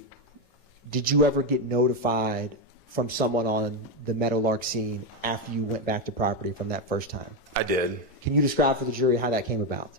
did you ever get notified from someone on the Meadowlark scene after you went back to property from that first time? I did. Can you describe for the jury how that came about?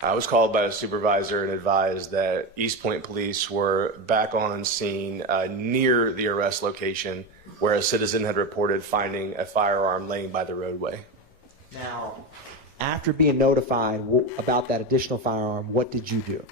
I was called by a supervisor and advised that East Point police were back on scene near the arrest location where a citizen had reported finding a firearm laying by the roadway. Now, after being notified about that additional firearm, what did you do?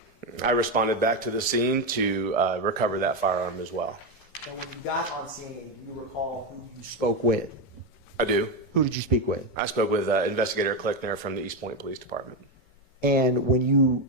I responded back to the scene to recover that firearm as well. And when you got on scene, do you recall who you spoke with? I do. Who did you speak with? I spoke with Investigator Klickner from the East Point Police Department. And when you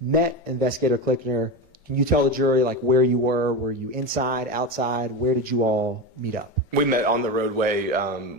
met Investigator Klickner, can you tell the jury like where you were? Were you inside, outside? Where did you all meet up? We met on the roadway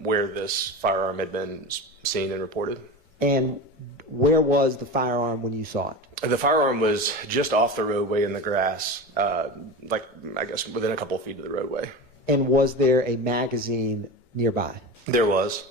where this firearm had been seen and reported. And where was the firearm when you saw it? The firearm was just off the roadway in the grass, like I guess within a couple of feet of the roadway. And was there a magazine nearby? There was.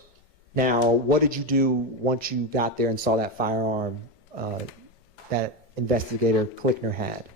Now, what did you do once you got there and saw that firearm that Investigator Klickner had?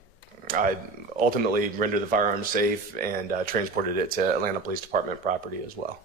I ultimately rendered the firearm safe and transported it to Atlanta Police Department property as well.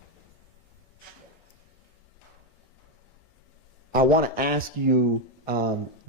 I want to ask you,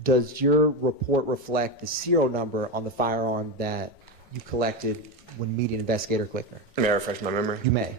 does your report reflect the serial number on the firearm that you collected when meeting Investigator Klickner? May I refresh my memory? You may.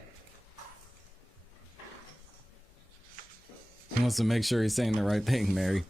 He wants to make sure he's saying the right thing, Mary.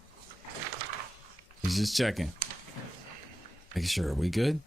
He's just checking. Making sure. Are we good?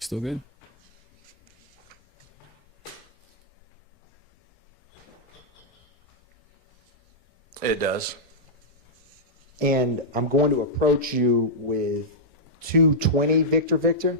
Still good? It does. And I'm going to approach you with 220 Victor Victor.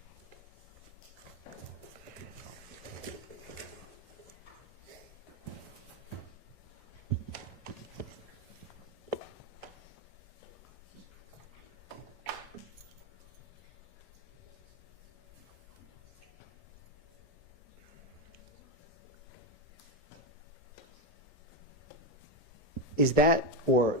Is that, or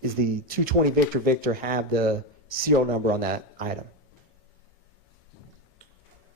is the 220 Victor Victor have the serial number on that item?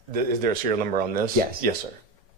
Is there a serial number on this? Yes. Yes, sir.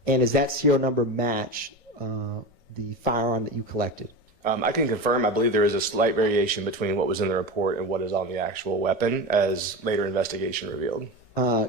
And does that serial number match the firearm that you collected? I can confirm, I believe there is a slight variation between what was in the report and what is on the actual weapon, as later investigation revealed.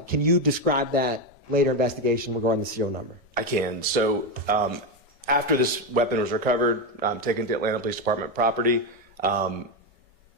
Can you describe that later investigation regarding the serial number? I can. So after this weapon was recovered, taken to Atlanta Police Department property,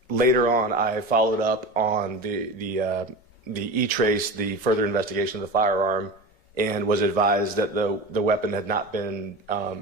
later on I followed up on the E-trace, the further investigation of the firearm, and was advised that the weapon had not been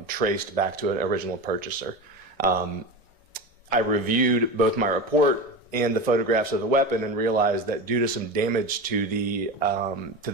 traced back to an original purchaser. I reviewed both my report and the photographs of the weapon and realized that due to some damage to the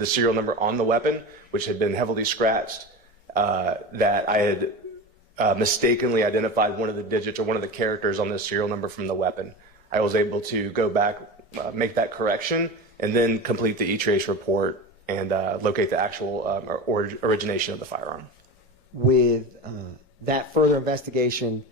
serial number on the weapon, which had been heavily scratched, that I had mistakenly identified one of the digits or one of the characters on this serial number from the weapon. I was able to go back, make that correction, and then complete the E-trace report and locate the actual origination of the firearm. With that further investigation,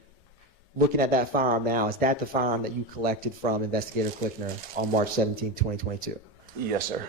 looking at that firearm now, is that the firearm that you collected from Investigator Klickner on March 17, 2022? Yes, sir.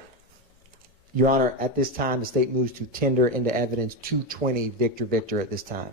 Your Honor, at this time, the state moves to tender into evidence 220 Victor Victor at this time.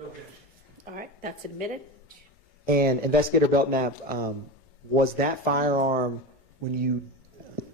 All right, that's admitted. And Investigator Belnap, was that firearm, when you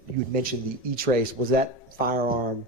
had mentioned the E-trace, was that firearm,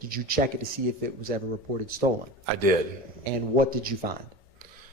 did you check it to see if it was ever reported stolen? I did. And what did you find?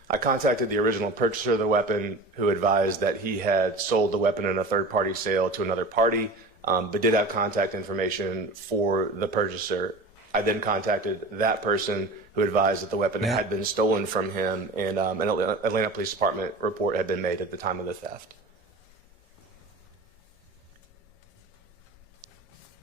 I contacted the original purchaser of the weapon, who advised that he had sold the weapon in a third-party sale to another party, but did have contact information for the purchaser. I then contacted that person, who advised that the weapon had been stolen from him, and an Atlanta Police Department report had been made at the time of the theft.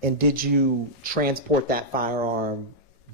And did you transport that firearm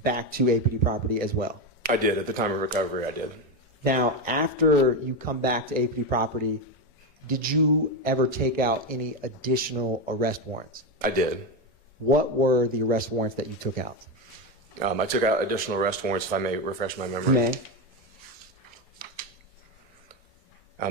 back to APD property as well? I did. At the time of recovery, I did. Now, after you come back to APD property, did you ever take out any additional arrest warrants? I did. What were the arrest warrants that you took out? I took out additional arrest warrants, if I may refresh my memory. You may.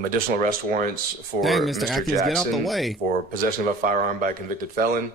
Additional arrest warrants for Dang, Mr. Mr. Atkins, get out the Jackson way. for possession of a firearm by a convicted felon,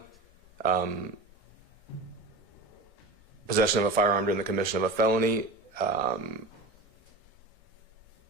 possession of a firearm during the commission of a felony,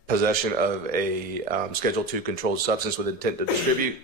possession of a Schedule II controlled substance with intent to distribute,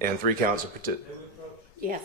and 3 counts of Yes.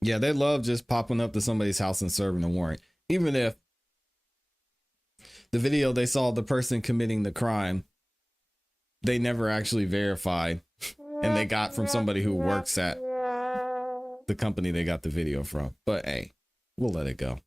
Yeah, they love just popping up to somebody's house and serving a warrant. Even if the video they saw the person committing the crime, they never actually verified, and they got from somebody who works at the company they got the video from. But hey, we'll let it go.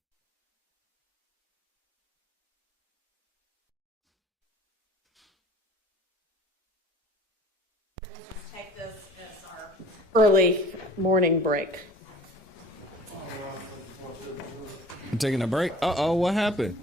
Take this as our early morning break. I'm taking a break. Uh-oh, what happened?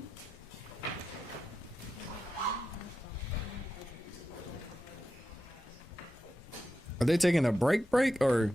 Are they taking a break or?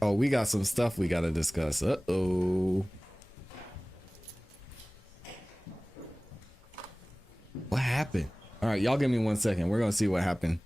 Oh, we got some stuff we got to discuss. Uh-oh. What happened? All right, y'all give me 1 second. We're going to see what happened.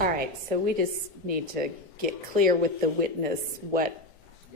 All right, so we just need to get clear with the witness what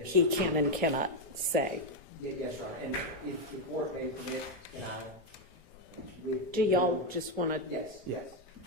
he can and cannot say. Yes, sir. And if the court may permit, can I? Do y'all just want to Yes.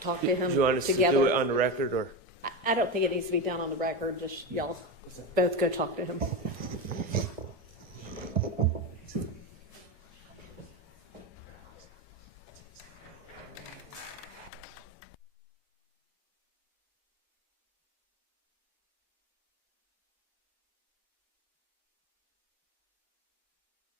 talk to him Do you want us together? to do it on the record, or? I don't think it needs to be done on the record. Just y'all both go talk to him.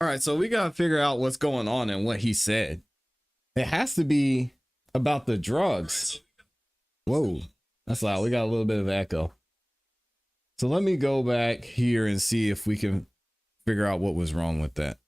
All right, so we got to figure out what's going on and what he said. It has to be about the drugs. Whoa, that's loud. We got a little bit of echo. So let me go back here and see if we can figure out what was wrong with that.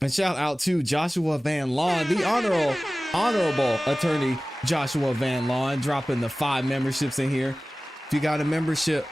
And shout out to Joshua Van Lawn, the honorable attorney Joshua Van Lawn, dropping the 5 memberships in here. If you got a membership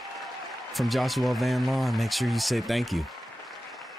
from Joshua Van Lawn, make sure you say thank you.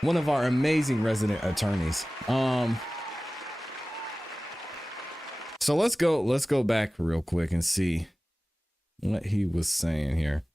One of our amazing resident attorneys. So let's go back real quick and see what he was saying here.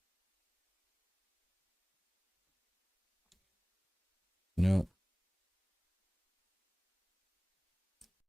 No.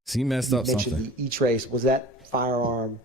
So he messed up something. You mentioned the E-Trace. Was that firearm,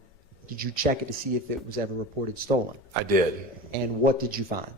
did you check it to see if it was ever reported stolen? I did. And what did you find?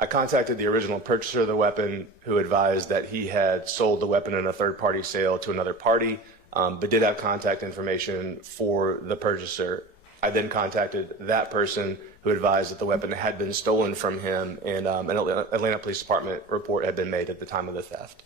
I contacted the original purchaser of the weapon, who advised that he had sold the weapon in a third-party sale to another party, but did have contact information for the purchaser. I then contacted that person who advised that the weapon had been stolen from him, and an Atlanta Police Department report had been made at the time of the theft.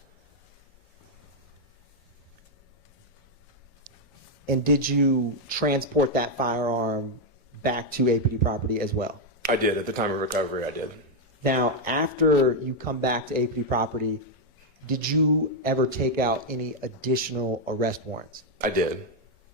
And did you transport that firearm back to APD property as well? I did. At the time of recovery, I did. Now, after you come back to APD property, did you ever take out any additional arrest warrants? I did.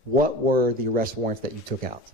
What were the arrest warrants that you took out?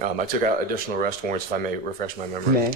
I took out additional arrest warrants, if I may refresh my memory. May.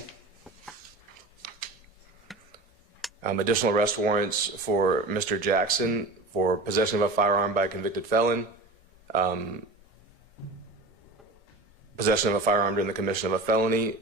Additional arrest warrants for Mr. Jackson for possession of a firearm by a convicted felon, possession of a firearm during the commission of a felony,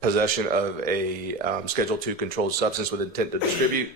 possession of a Schedule II controlled substance with intent to distribute,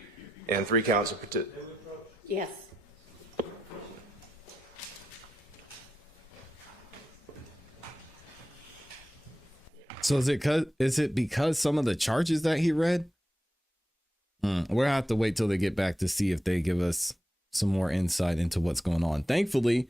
and 3 counts of Yes. So is it because some of the charges that he read? We'll have to wait till they get back to see if they give us some more insight into what's going on. Thankfully,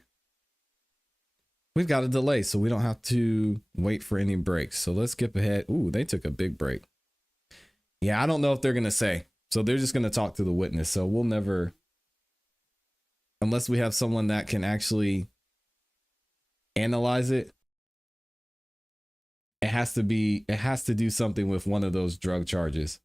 we've got a delay, so we don't have to wait for any breaks. So let's skip ahead. Ooh, they took a big break. Yeah, I don't know if they're going to say. So they're just going to talk to the witness. So we'll never, unless we have someone that can actually analyze it. It has to do something with one of those drug charges.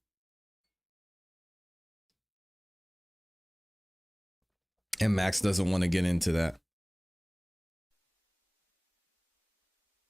And Max doesn't want to get into that.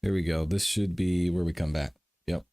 Here we go. This should be where we come back. Yep.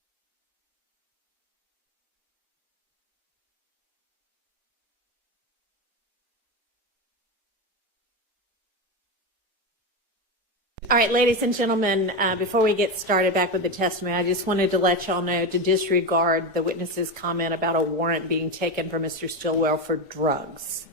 All right, ladies and gentlemen, before we get started back with the testimony, I just wanted to let y'all know to disregard the witness's comment about a warrant being taken for Mr. Stillwell for drugs.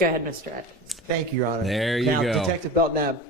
Go ahead, Mr. Atkins. Thank you, Your Honor. There you now, go. Detective Belnap,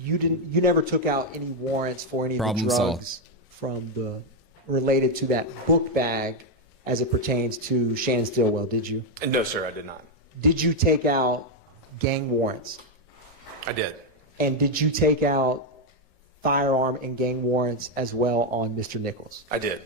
you never took out any warrants for any of the drugs related to that book bag as it pertains to Shannon Stillwell, did you? No, sir, I did not. Did you take out gang warrants? I did. And did you take out firearm and gang warrants as well on Mr. Nichols? I did.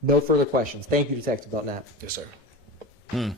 No further questions. Thank you, Detective Belknap. Yes, sir. Good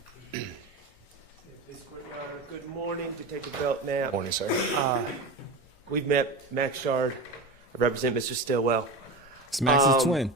morning, Detective Belknap. Morning, sir. We've met Max Shard. I represent Mr. Stillwell. It's Max's twin.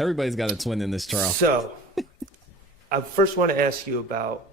Everybody's got a twin in this trial. So, I first want to ask you about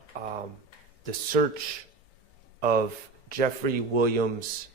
the search of Jeffrey Williams'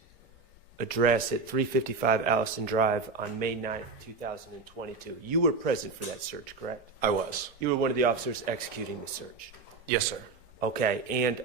address at 355 Allison Drive on May 9th, 2022. You were present for that search, correct? I was. You were one of the officers executing the search. Yes, sir. Okay, and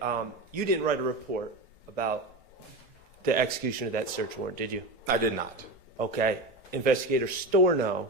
you didn't write a report about the execution of that search warrant, did you? I did not. Okay. Investigator Storno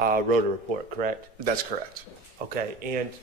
wrote a report, correct? That's correct. Okay, and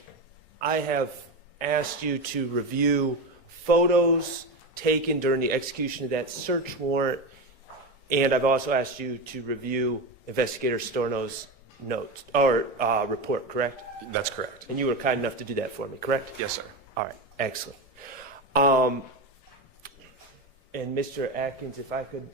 I have asked you to review photos taken during the execution of that search warrant, and I've also asked you to review Investigator Storno's notes or report, correct? That's correct. And you were kind enough to do that for me, correct? Yes, sir. All right, excellent. And Mr. Atkins, if I could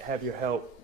have your help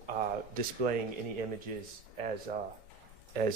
displaying any images as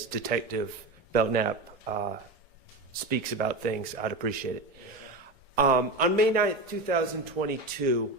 Detective Belknap speaks about things, I'd appreciate it. On May 9th, 2022,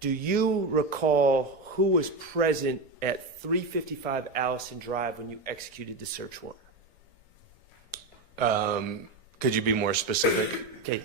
do you recall who was present at 355 Allison Drive when you executed the search warrant? Could you be more specific? Okay.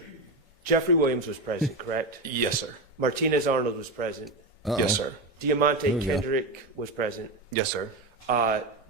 Jeffrey Williams was present, correct? Yes, sir. Martinez Arnold was present. Yes, sir. Diamante Kendrick was present. Yes, sir.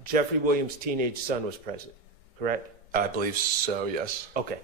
Jeffrey Williams' teenage son was present, correct? I believe so, yes. Okay.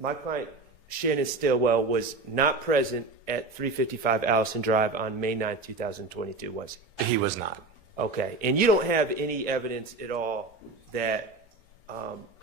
My client, Shannon Stillwell, was not present at 355 Allison Drive on May 9th, 2022, was he? He was not. Okay. And you don't have any evidence at all that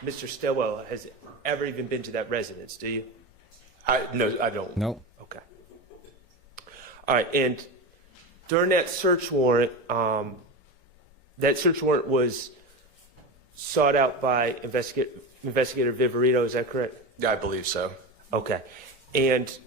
Mr. Stillwell has ever even been to that residence, do you? No, I don't. Nope. Okay. All right. And during that search warrant was sought out by Investigator Viverito, is that correct? Yeah, I believe so. Okay. And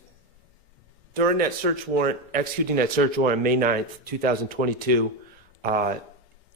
during that search warrant, executing that search warrant on May 9th, 2022,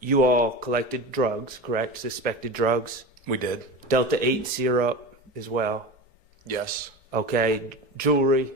you all collected drugs, correct? Suspected drugs? We did. Delta 8 syrup as well. Yes. Okay. Jewelry,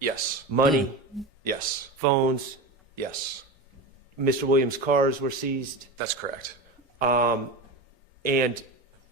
Yes. money, Yes. phones. Yes. Mr. Williams' cars were seized. That's correct. And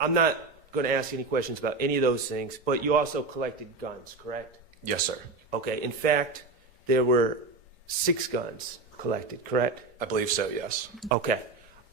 I'm not going to ask any questions about any of those things, but you also collected guns, correct? Yes, sir. Okay. In fact, there were 6 guns collected, correct? I believe so, yes. Okay.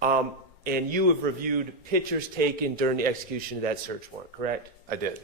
And you have reviewed pictures taken during the execution of that search warrant, correct? I did.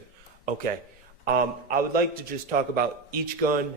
Okay. I would like to just talk about each gun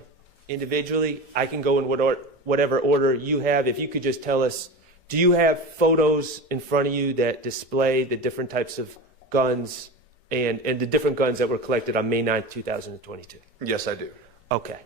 individually. I can go in whatever order you have. If you could just tell us, do you have photos in front of you that display the different types of guns and the different guns that were collected on May 9th, 2022? Yes, I do. Okay.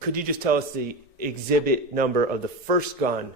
Could you just tell us the exhibit number of the first gun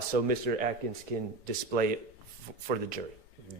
so Mr. Atkins can display it for the jury?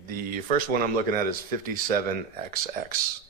The first one I'm looking at is 57XX.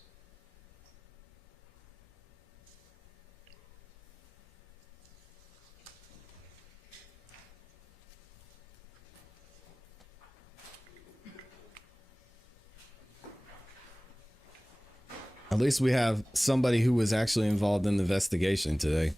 At least we have somebody who was actually involved in the investigation today.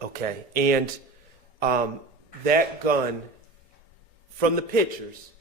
Okay, and that gun, from the pictures,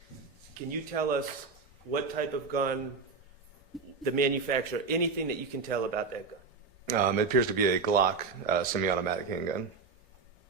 can you tell us what type of gun, the manufacturer, anything that you can tell about that gun? It appears to be a Glock semi-automatic handgun.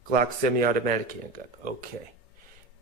Glock semi-automatic handgun, okay.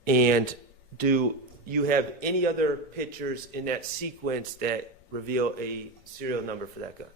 And do you have any other pictures in that sequence that reveal a serial number for that gun?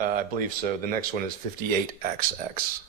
I believe so. The next one is 58XX.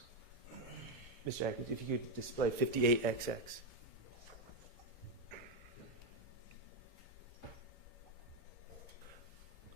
Mr. Atkins, if you could display 58XX.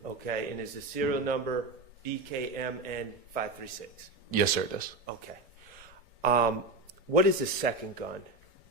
Okay, and is the serial number BKMN536? Yes, sir, it does. Okay. What is the second gun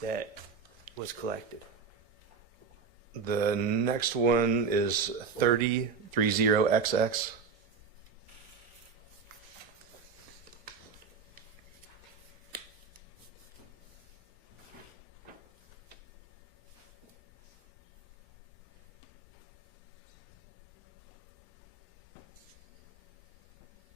that was collected? The next one is 30XX.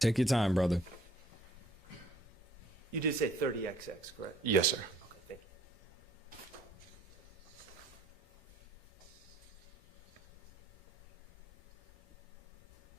Take your time, brother. You did say 30XX, correct? Yes, sir. Okay, thank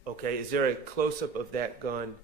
you. Okay, is there a close-up of that gun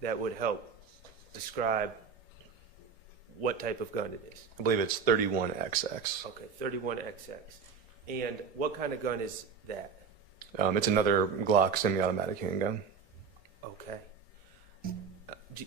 that would help describe what type of gun it is? I believe it's 31XX. Okay, 31XX. And what kind of gun is that? It's another Glock semi-automatic handgun. Okay.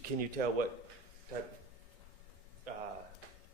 Can you tell what type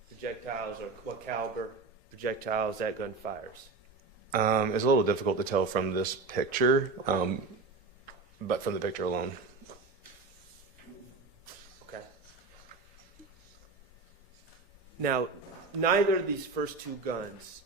projectiles or what caliber projectiles that gun fires? It's a little difficult to tell from this picture, but from the picture alone. Okay. Now, neither of these first 2 guns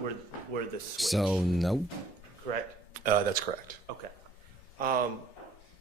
were the switch. So, no. Correct? That's correct. Okay.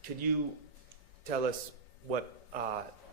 Could you tell us what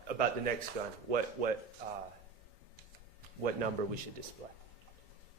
about the next gun? What number we should display?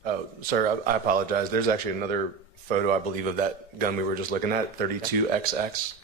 Oh, sir, I apologize. There's actually another photo, I believe, of that gun we were just looking at, 32XX.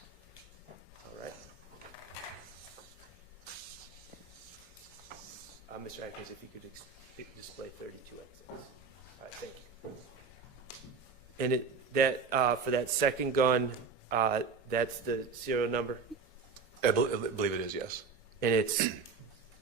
All right. Mr. Atkins, if you could display 32XX. All right, thank you. And for that second gun, that's the serial number? I believe it is, yes. And it's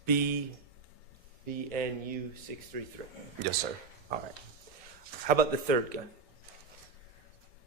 BNU633. Yes, sir. All right. How about the third gun?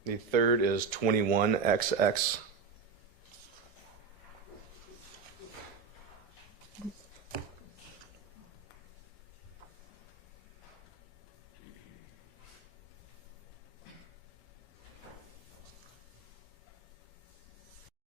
The third is 21XX.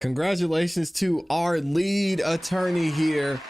Congratulations to our lead attorney here.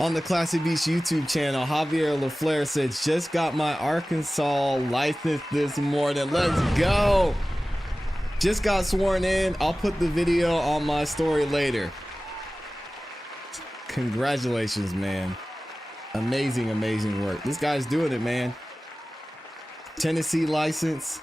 On the Classy Beach YouTube channel, Javier LaFleur says, just got my Arkansas license this morning. Let's go. Just got sworn in. I'll put the video on my story later. Congratulations, man. Amazing, amazing work. This guy's doing it, man. Tennessee license,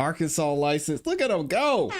Arkansas license. Look at him go.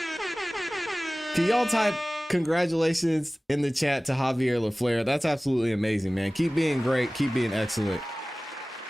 Can y'all type congratulations in the chat to Javier LaFleur? That's absolutely amazing, man. Keep being great. Keep being excellent.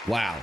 Wow.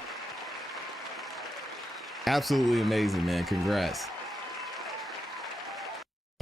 Absolutely amazing, man. Congrats.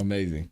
Amazing.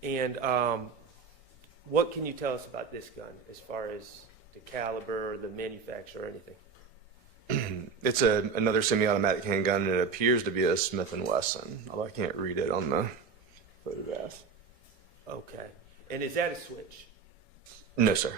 And what can you tell us about this gun as far as the caliber, the manufacturer, or anything? It's another semi-automatic handgun, and it appears to be a Smith & Wesson, although I can't read it on the photograph. Okay. And is that a switch? No, sir.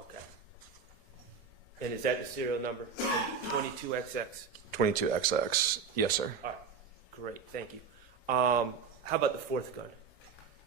Okay. And is that the serial number? 22XX? 22XX. Yes, sir. All right. Great. Thank you. How about the fourth gun?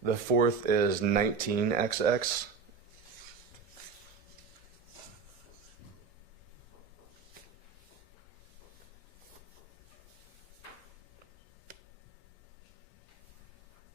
The fourth is 19XX.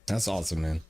That's awesome, man.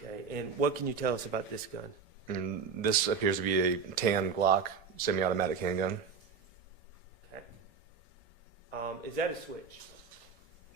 Okay. And what can you tell us about this gun? And this appears to be a tan Glock semi-automatic handgun. Okay. Is that a switch?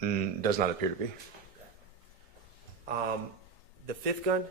Does not appear to be. The fifth gun?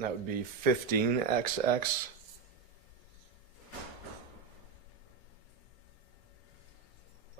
That would be 15XX.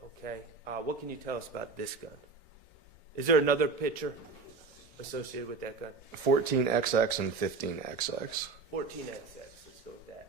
Okay. What can you tell us about this gun? Is there another picture associated with that gun? 14XX and 15XX. 14XX. Let's go with that.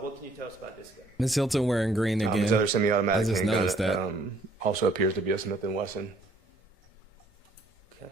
What can you tell us about this gun? Miss Hilton wearing green again. It's another semi-automatic I just handgun. noticed that. Also appears to be a Smith & Wesson. Okay.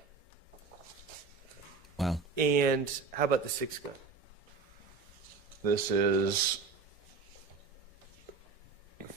Wow. And how about the sixth gun? This is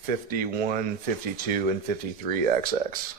51, 52, and 53XX.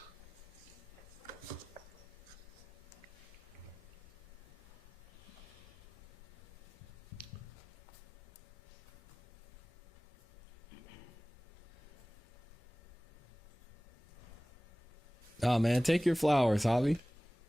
Oh man, take your flowers, Javi.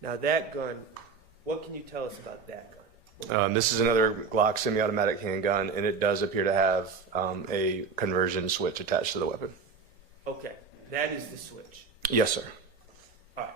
Now that gun, what can you tell us about that gun? This is another Glock semi-automatic handgun, and it does appear to have a conversion switch attached to the weapon. Okay, that is the switch. Yes, sir. All right,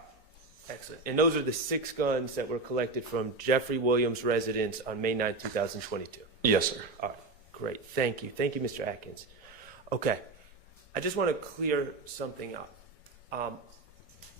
excellent. And those are the 6 guns that were collected from Jeffrey Williams' residence on May 9, 2022. Yes, sir. All right, great. Thank you. Thank you, Mr. Atkins. Okay, I just want to clear something up.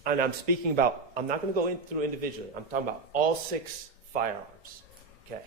And I'm speaking about, I'm not going to go through individually. I'm talking about all 6 firearms. Okay.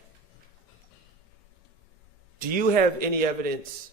Do you have any evidence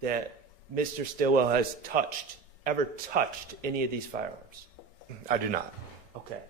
that Mr. Stillwell has ever touched any of these firearms? I do not. Okay.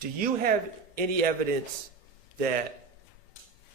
Do you have any evidence that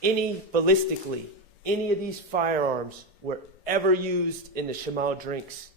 ballistically, any of these firearms were ever used in the Shamal Drinks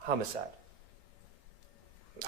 homicide?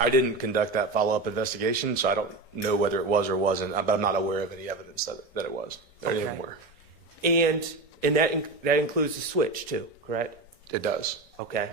I didn't conduct that follow-up investigation, so I don't know whether it was or wasn't, but I'm not aware of any evidence that it was. Or any of them were. And that includes the switch too, correct? It does. Okay.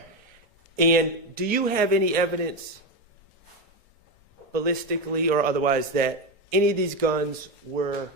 And do you have any evidence, ballistically or otherwise, that any of these guns were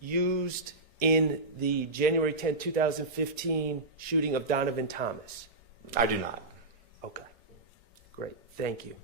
used in the January 10, 2015 shooting of Donovan Thomas? I do not. Okay. Great. Thank you.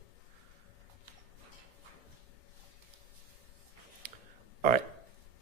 All right.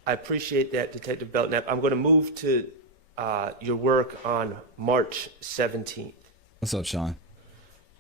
I appreciate that, Detective Belnap. I'm going to move to your work on March 17th. What's up, Sean?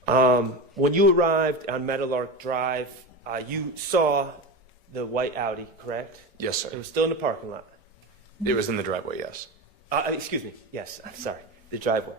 When you arrived on Meadowlark Drive, you saw the white Audi, correct? Yes, sir. It was still in the parking lot. It was in the driveway, yes. Excuse me. Yes, I'm sorry. The driveway.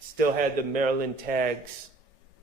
Still had the Maryland tags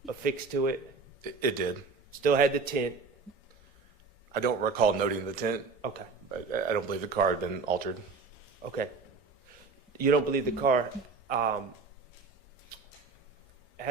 affixed to it? It did. Still had the tint? I don't recall noting the tint. Okay. I don't believe the car had been altered. Okay. You don't believe the car had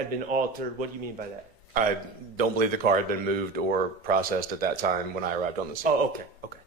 been altered? What do you mean by that? I don't believe the car had been moved or processed at that time when I arrived on the scene. Oh, okay, okay.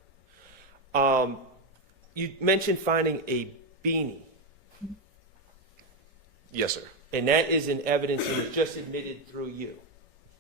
You mentioned finding a beanie. Yes, sir. And that is an evidence that was just admitted through you.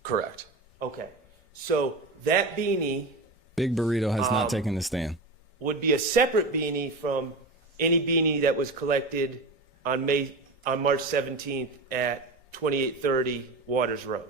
Correct. Okay. So that beanie Big Burrito has not taken the stand. would be a separate beanie from any beanie that was collected on March 17th at 2830 Waters Road.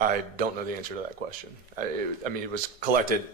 I don't know the answer to that question. I mean, it was collected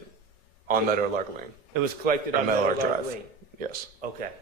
on Meadowlark Lane. It was collected on Meadowlark Meadowlark Drive. Lane. Yes. Okay.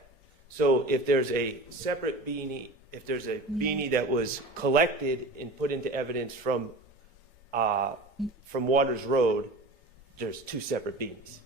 So if there's a separate beanie, if there's a beanie that was collected and put into evidence from Waters Road, there's two separate beanies,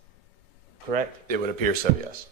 correct? It would appear so, yes.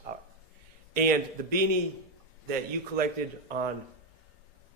And the beanie that you collected on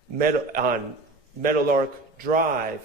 Meadowlark Drive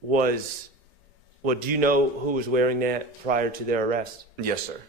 was, well, do you know who was wearing that prior to their arrest? Yes, sir.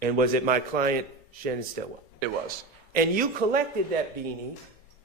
And was it my client, Shannon Stillwell? It was. And you collected that beanie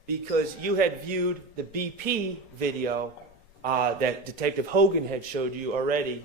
because you had viewed the BP video that Detective Hogan had showed you already,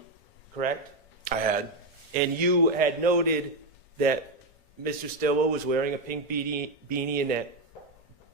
correct? I had. And you had noted that Mr. Stillwell was wearing a pink beanie in that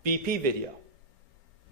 BP video.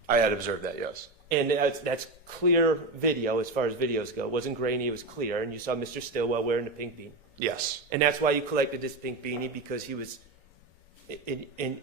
I had observed that, yes. And that's clear video as far as videos go. It wasn't grainy, it was clear. And you saw Mr. Stillwell wearing the pink beanie. Yes. And that's why you collected this pink beanie, because he was, in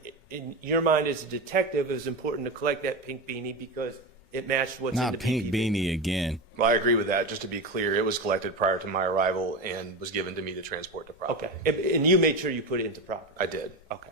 your mind as a detective, it was important to collect that pink beanie because it matched what's in the Not pink BP. beanie again. Well, I agree with that. Just to be clear, it was collected prior to my arrival and was given to me to transport to property. Okay. And you made sure you put it into property? I did. Okay.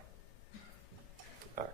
All right.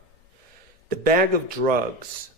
The bag of drugs.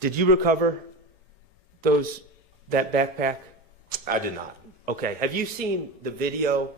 Did you recover that backpack? I did not. Okay. Have you seen the video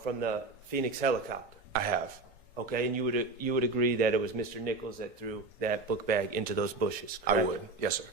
from the Phoenix helicopter? I have. Okay, and you would agree that it was Mr. Nichols that threw that book bag into those bushes, correct? I would. Yes, sir.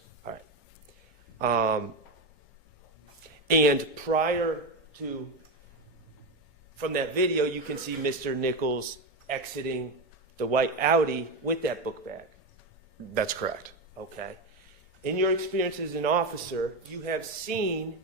All right. And prior to, from that video, you can see Mr. Nichols exiting the white Audi with that book bag. That's correct. Okay. In your experience as an officer, you have seen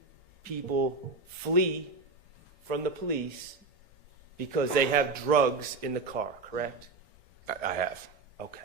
people flee from the police because they have drugs in the car, correct? I have. Okay.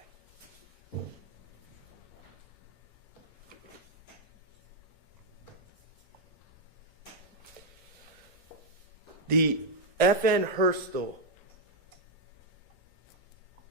The FN Hurstel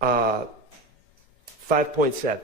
5.7,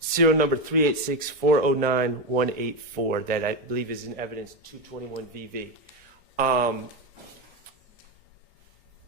serial number 386409184, that I believe is in evidence 221 VV.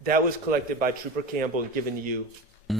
That was collected by Trooper Campbell and given to you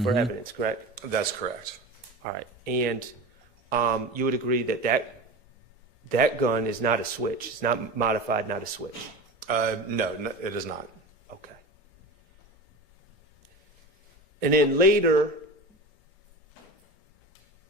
for evidence, correct? That's correct. All right. And you would agree that that gun is not a switch. It's not modified, not a switch. No, it is not. Okay. And then later,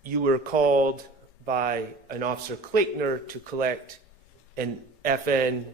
you were called by an Officer Klickner to collect an FNX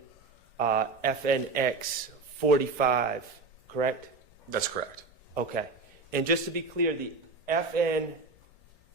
45, correct? That's correct. Okay. And just to be clear, the FN,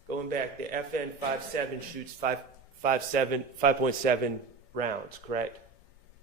going back, the FN 57 shoots 5.7 rounds, correct?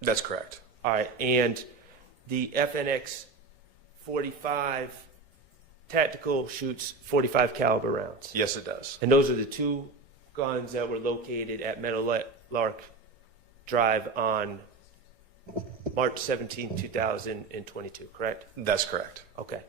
That's correct. All right. And the FNX 45 tactical shoots 45 caliber rounds. Yes, it does. And those are the two guns that were located at Meadowlark Drive on March 17, 2022, correct? That's correct. Okay.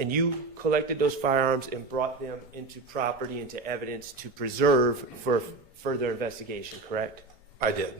And you collected those firearms and brought them into property, into evidence to preserve for further investigation, correct? I did.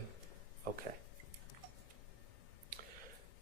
Okay.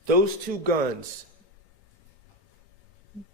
Those two guns,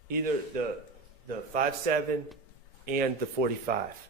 either the 5.7 and the 45,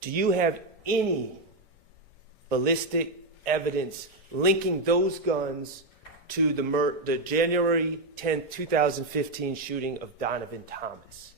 do you have any ballistic evidence linking those guns to the January 10, 2015 shooting of Donovan Thomas?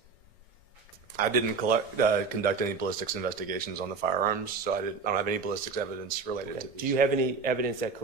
I didn't conduct any ballistics investigations on the firearms, so I don't have any ballistics evidence related to these. Do you have any evidence that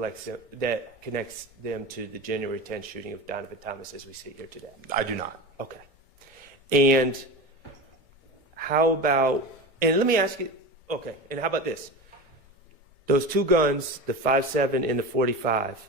connects them to the January 10th shooting of Donovan Thomas as we sit here today? I do not. Okay. And how about, and let me ask you, okay, and how about this? Those two guns, the 5.7 and the 45,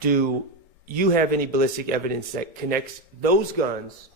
do you have any ballistic evidence that connects those guns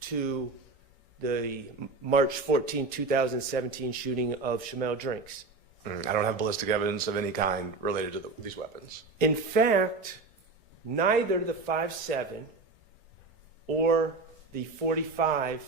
to the March 14, 2017 shooting of Shamel Drinks? I don't have ballistic evidence of any kind related to these weapons. In fact, neither the 5.7 or the 45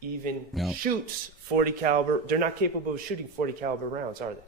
even shoots 40 caliber. They're not capable of shooting 40 caliber rounds, are they?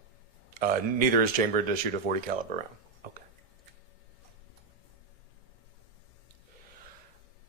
Neither is chambered to shoot a 40 caliber round. Okay.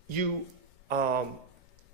You,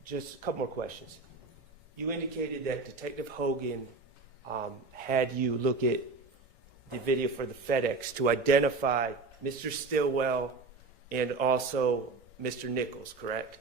just a couple more questions. You indicated that Detective Hogan had you look at the video for the FedEx to identify Mr. Stillwell and also Mr. Nichols, correct?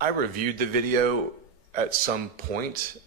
I reviewed the video at some point.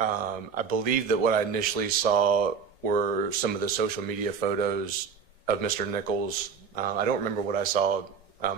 I believe that what I initially saw were some of the social media photos of Mr. Nichols. I don't remember what I saw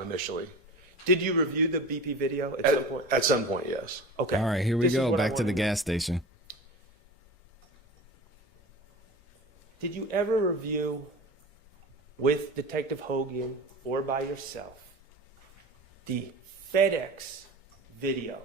initially. Did you review the BP video at some point? At some point, yes. Okay. All right, here we go. Back to the gas station. Did you ever review with Detective Hogan or by yourself the FedEx video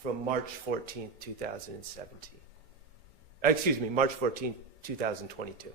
from March 14, 2017? Excuse me, March 14, 2022.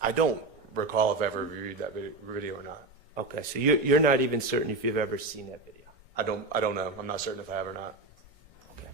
I don't recall if I ever reviewed that video or not. Okay, so you're not even certain if you've ever seen that video? I don't know. I'm not certain if I have or not. Okay.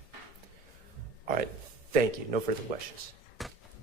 All right, thank you. No further questions.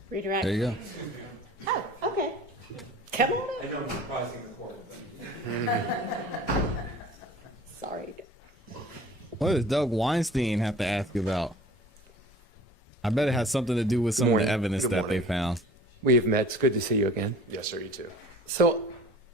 Redirect. There you go. Oh, okay. Come on I know I'm surprising the court. Sorry. What does Doug Weinstein have to ask you about? I bet it has something to do with some of the evidence that they found. We have met. It's good to see you again. Yes, sir, you too. So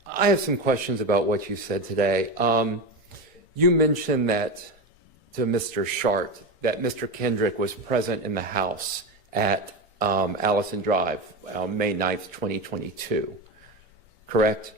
I have some questions about what you said today. You mentioned that to Mr. Shart that Mr. Kendrick was present in the house at Allison Drive on May 9th, 2022, correct?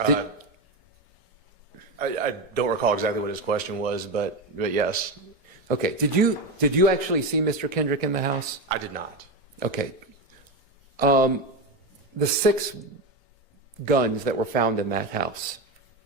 I don't recall exactly what his question was, but yes. Okay. Did you actually see Mr. Kendrick in the house? I did not. Okay. The 6 guns that were found in that house,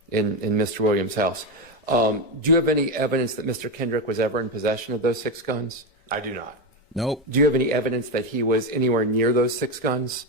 in Mr. Williams' house, do you have any evidence that Mr. Kendrick was ever in possession of those 6 guns? I do not. Nope. Do you have any evidence that he was anywhere near those 6 guns?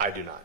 I do not.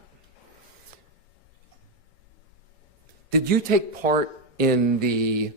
Did you take part in the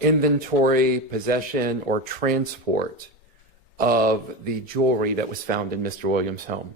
inventory, possession, or transport of the jewelry that was found in Mr. Williams' home?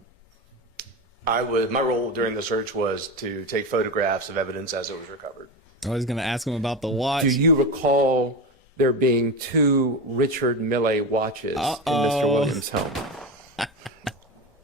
My role during the search was to take photographs of evidence as it was recovered. I was going to ask him about the watch. Do you recall there being 2 Richard Mille watches in Mr. Williams' home?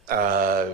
I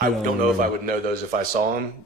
don't know if I would know those if I saw them.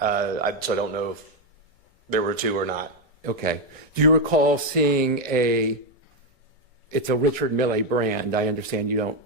So I don't know if there were 2 or not. Okay. Do you recall seeing it's a Richard Mille brand. I understand you don't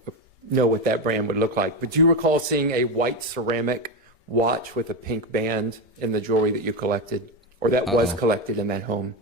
know what that brand would look like, but do you recall seeing a white ceramic watch with a pink band in the jewelry that you collected, or that was collected in that home?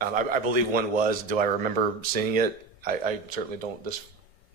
I believe one was. Do I remember seeing it? I certainly don't.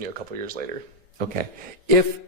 A couple years later. Okay. If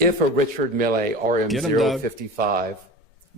a Richard Mille RM055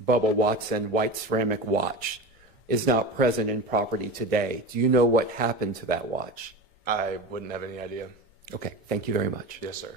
Bubba Watson white ceramic watch is not present in property today, do you know what happened to that watch? I wouldn't have any idea. Okay. Thank you very much. Yes, sir.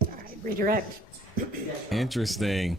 All right, redirect. Interesting.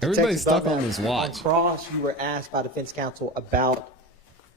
Everybody's stuck on this watch. On cross, you were asked by defense counsel about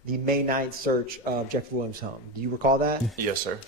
the May 9th search of Jeff Williams' home. Do you recall that? Yes, sir.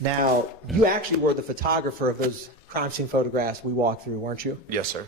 Now, you actually were the photographer of those crime scene photographs we walked through, weren't you? Yes, sir.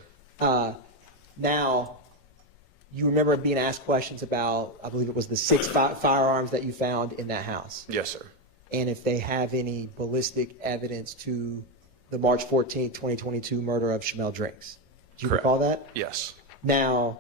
Now, you remember being asked questions about, I believe it was the 6 firearms that you found in that house. Yes, sir. And if they have any ballistic evidence to the March 14, 2022 murder of Shamel Drinks. Do you Correct. recall that? Yes. Now,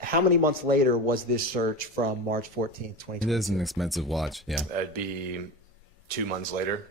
How many months later was this search from March 14th, 2020? It is an expensive watch, yeah. That'd be 2 months later.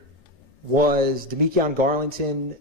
Was Demekion Garlington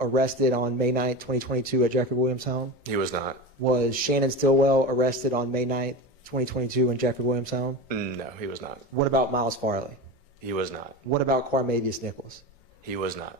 arrested on May 9th, 2022 at Jeffrey Williams' home? He was not. Was Shannon Stillwell arrested on May 9th, 2022 in Jeffrey Williams' home? No, he was not. What about Miles Farley? He was not. What about Quarmavius Nichols? He was not.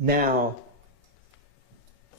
Now,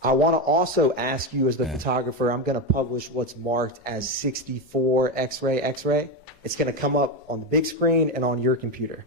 I want to also ask you as the photographer, I'm going to publish what's marked as 64 X-ray X-ray. It's going to come up on the big screen and on your computer.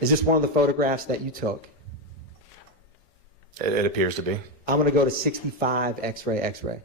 Is this one of the photographs that you took? It appears to be. I'm going to go to 65 X-ray X-ray.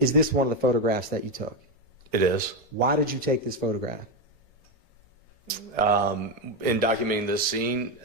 Is this one of the photographs that you took? It is. Why did you take this photograph? In documenting this scene,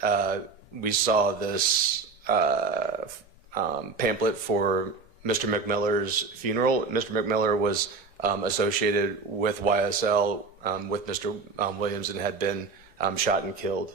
we saw this pamphlet for Mr. McMiller's funeral. Mr. McMiller was associated with YSL, with Mr. Williams, and had been shot and killed.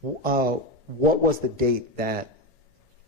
What was the date that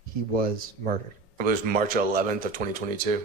he was murdered? It was March 11th of 2022.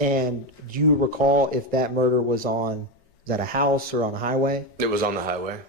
And do you recall if that murder was at a house or on a highway? It was on the highway.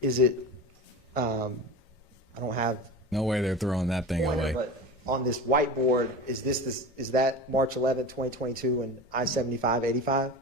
Is it, I don't have. No way they're throwing that thing away. But on this whiteboard, is that March 11th, 2022 and I-75-85?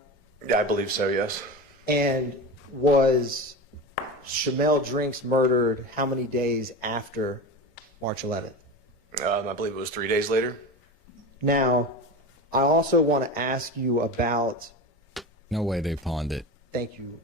Yeah, I believe so, yes. And was Shamel Drinks murdered how many days after March 11th? I believe it was 3 days later. Now, I also want to ask you about. No way they pawned it. Thank you,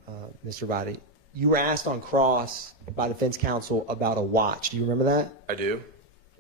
Mr. Vadi. You were asked on cross by defense counsel about a watch. Do you remember that? I do.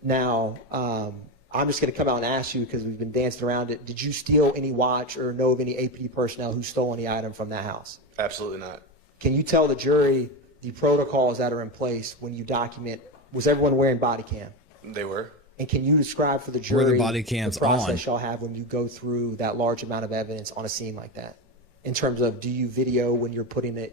Now, I'm just going to come out and ask you because we've been dancing around it. Did you steal any watch or know of any APD personnel who stole any item from that house? Absolutely not. Can you tell the jury the protocols that are in place when you document? Was everyone wearing body cam? They were. And can you describe for the jury Were the body cams the process on? y'all have when you go through that large amount of evidence on a scene like that? In terms of, do you video when you're putting it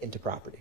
into property?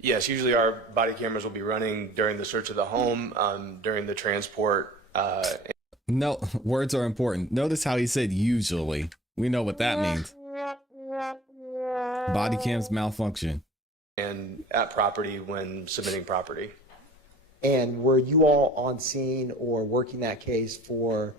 Yes, usually our body cameras will be running during the search of the home, during the transport. No, words are important. Notice how he said usually. We know what that means. Body cams malfunction. And at property when submitting property. And were you all on scene or working that case for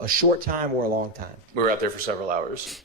a short time or a long time? We were out there for several hours.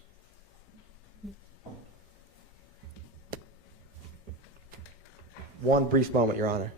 One brief moment, Your Honor.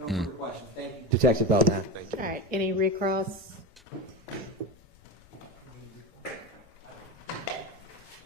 No further questions. Thank you, Detective Belnap. Thank you. All right, any recross?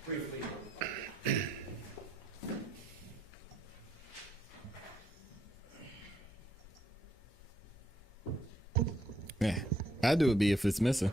Briefly. Yeah, I'd do it be if it's missing.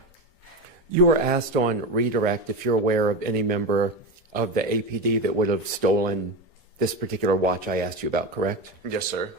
You were asked on redirect if you're aware of any member of the APD that would have stolen this particular watch I asked you about, correct? Yes, sir.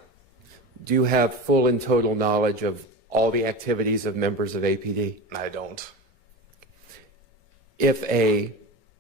Do you have full and total knowledge of all the activities of members of APD? I don't. If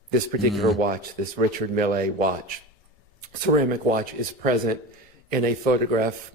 this particular watch, this Richard Mille watch, ceramic watch, is present in a photograph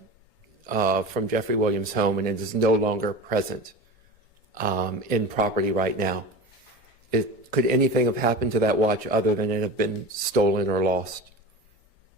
from Jeffrey Williams' home and it is no longer present in property right now, could anything have happened to that watch other than it have been stolen or lost?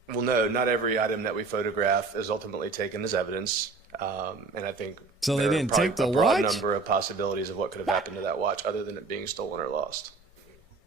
Well, no, not every item that we photograph is ultimately taken as evidence. And I think so they didn't take the a broad watch? number of possibilities of what could have happened to that watch other than it being stolen or lost.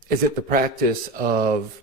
Is it the practice of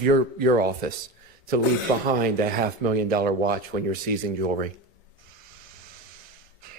your office to leave behind a $500,000 watch when you're seizing jewelry?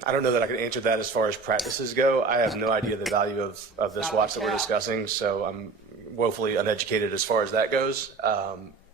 I don't know that I can answer that as far as practices go. I have no idea the value of this watch that we're discussing, so I'm woefully uneducated as far as that goes.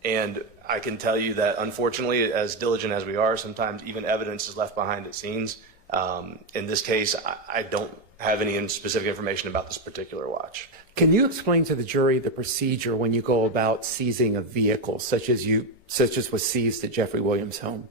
And I can tell you that, unfortunately, as diligent as we are, sometimes even evidence is left behind at scenes. In this case, I don't have any specific information about this particular watch. Can you explain to the jury the procedure when you go about seizing a vehicle, such as was seized at Jeffrey Williams' home?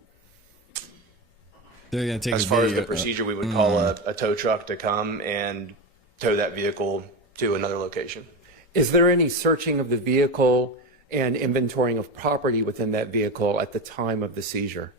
They're gonna take as far as the procedure, we would call a tow truck to come and tow that vehicle to another location. Is there any searching of the vehicle and inventorying of property within that vehicle at the time of the seizure?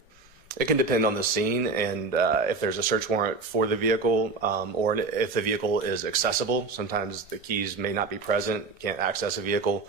It can depend on the scene and if there's a search warrant for the vehicle or if the vehicle is accessible. Sometimes the keys may not be present, can't access a vehicle,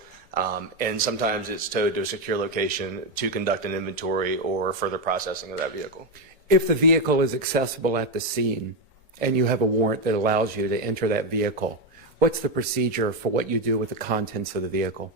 and sometimes it's towed to a secure location to conduct an inventory or further processing of that vehicle. If the vehicle is accessible at the scene and you have a warrant that allows you to enter that vehicle, what's the procedure for what you do with the contents of the vehicle?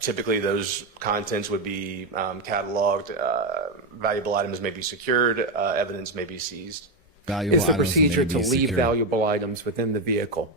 Typically, those contents would be cataloged. Valuable items may be secured. Evidence may be seized. Is the procedure to leave valuable items within the vehicle?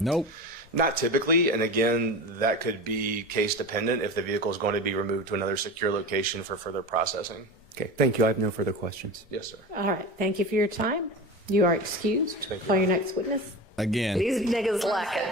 Nope. Not typically, and again, that could be case dependent if the vehicle is going to be removed to another secure location for further processing. Okay, thank you. I have no further questions. Yes, sir. All right, thank you for your time. You are excused. Thank you. Call your next witness. Again. These niggas lacking.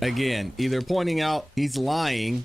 Again, either pointing out he's lying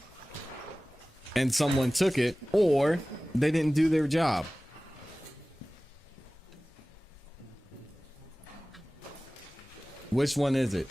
and someone took it, or they didn't do their job. Which one is it?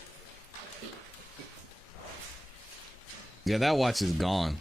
Yeah, that watch is gone.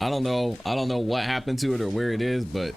I don't know what happened to it or where it is, but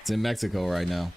it's in Mexico right now.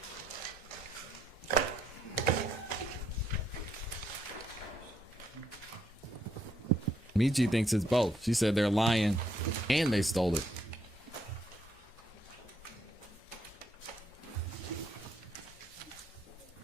Michi thinks it's both. She said they're lying and they stole it.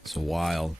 It's wild.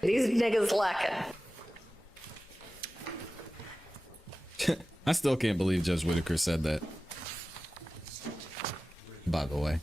These niggas lacking. I still can't believe Judge Whitaker said that. By the way.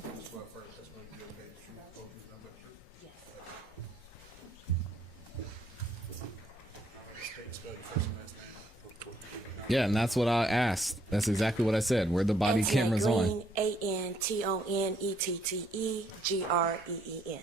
Yeah, and that's what I asked. That's exactly what I said. Where the body cameras on. ANTONETTEGREEN.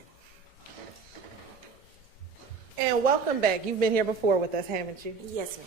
And welcome back. You've been here before with us, haven't you? Yes, ma'am.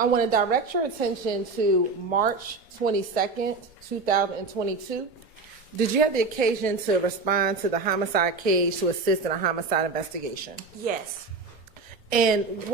I want to direct your attention to March 22nd, 2022. Did you have the occasion to respond to the homicide case to assist in a homicide investigation? Yes. And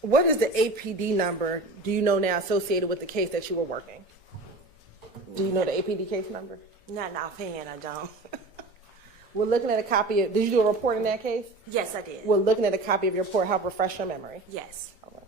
what is the APD number, do you know now, associated with the case that you were working? Do you know the APD case number? Not offhand, I don't. We're looking at a copy of, did you do a report in that case? Yes, I did. We're looking at a copy of your report. Help refresh your memory. Yes. Okay.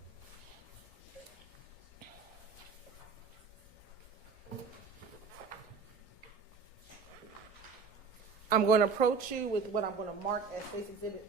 I'm going to approach you with what I'm going to mark as State's Exhibit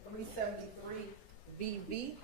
373BB.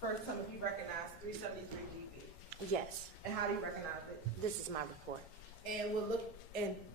First, tell me if you recognize 373BB. Yes. And how do you recognize it? This is my report. And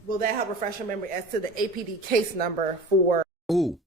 will that help refresh your memory as to the APD case number for? Ooh.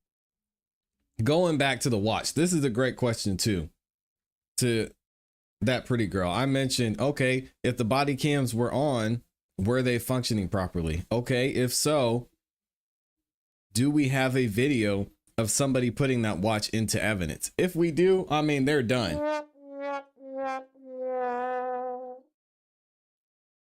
Going back to the watch. This is a great question too. To that pretty girl. I mentioned, okay, if the body cams were on, were they functioning properly? Okay, if so, do we have a video of somebody putting that watch into evidence? If we do, I mean, they're done.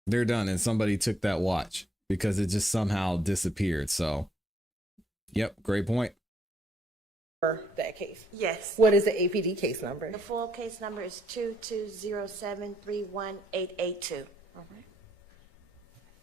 They're done, and somebody took that watch because it just somehow disappeared. So, yep, great point. That case. Yes. What is the APD case number? The full case number is 220731882. All right.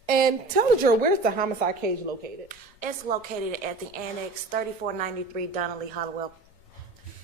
And tell the juror, where's the homicide cage located? It's located at the Annex 3493 Donnelly Hollowell.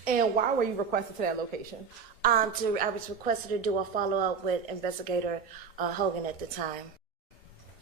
And why were you requested to that location? I was requested to do a follow-up with Investigator Hogan at the time.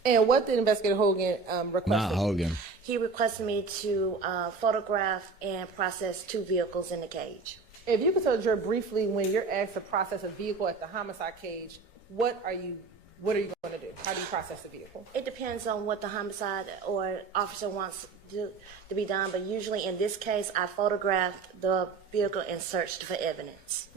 And what did Investigator Hogan request? Not Hogan. He requested me to photograph and process 2 vehicles in the cage. If you could tell the juror briefly, when you're asked to process a vehicle at the homicide cage, what are you going to do? How do you process the vehicle? It depends on what the homicide or officer wants to be done, but usually in this case, I photographed the vehicle and searched for evidence.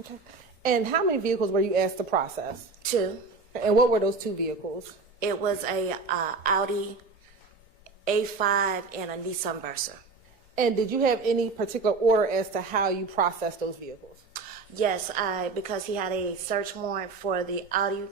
Okay. And how many vehicles were you asked to process? 2. And what were those 2 vehicles? It was a Audi A5 and a Nissan Versa. And did you have any particular order as to how you processed those vehicles? Yes, because he had a search warrant for the Audi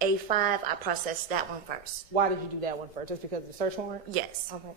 A5, I processed that one first. Why did you do that one first? Just because of the search warrant? Yes. Okay.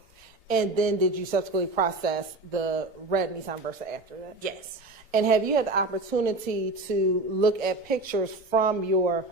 And then did you subsequently process the red Nissan Versa after that? Yes. And have you had the opportunity to look at pictures from your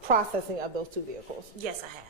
processing of those two vehicles? Yes, I have.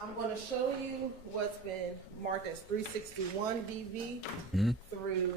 I'm going to show you what's been marked as 361 VV through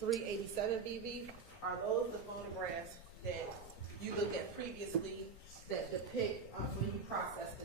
387 VV. Are those the photographs that you looked at previously that depict when you process the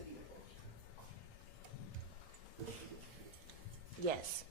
vehicle? Yes.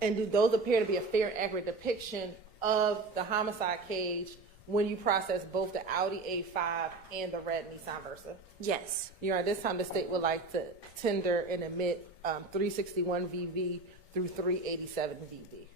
And do those appear to be a fair, accurate depiction of the homicide cage when you process both the Audi A5 and the red Nissan Versa? Yes. Your Honor, this time the state would like to tender and admit 361 VV through 387 VV.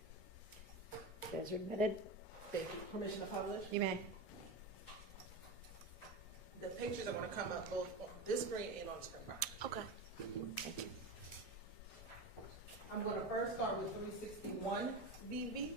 Those are admitted. Thank you. Permission to publish? You may. The pictures are going to come up both on this screen and on the screen. Okay. Thank you. I'm going to first start with 361 VV.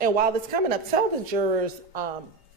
And while it's coming up, tell the jurors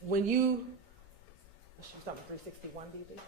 when you, should we start with 361 VV?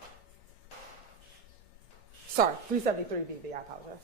Sorry, 373 VV, I apologize.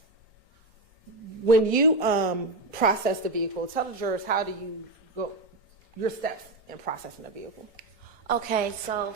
When you process the vehicle, tell the jurors how do you go, your steps in processing the vehicle. Okay, so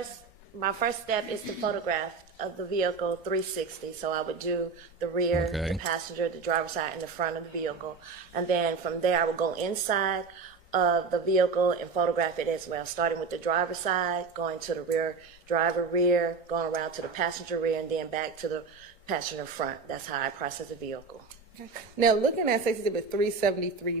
my first step is to photograph of the vehicle 360. So I would do the rear, the passenger, the driver's side, and the front of the vehicle. And then from there, I would go inside of the vehicle and photograph it as well, starting with the driver's side, going to the rear, driver rear, going around to the passenger rear, and then back to the passenger front. That's how I process the vehicle. Okay. Now, looking at Stacey Exhibit 373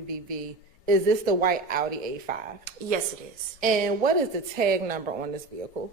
VV, is this the white Audi A5? Yes, it is. And what is the tag number on this vehicle?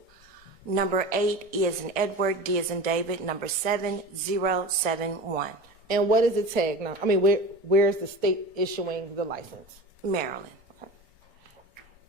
Number 8 is in Edward, D is in David, number 7071. And what is the tag number? I mean, where's the state issuing the license? Maryland. Okay.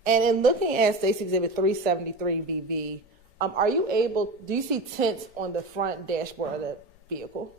And in looking at Stacey Exhibit 373 VV, are you able, do you see tints on the front dashboard of the vehicle?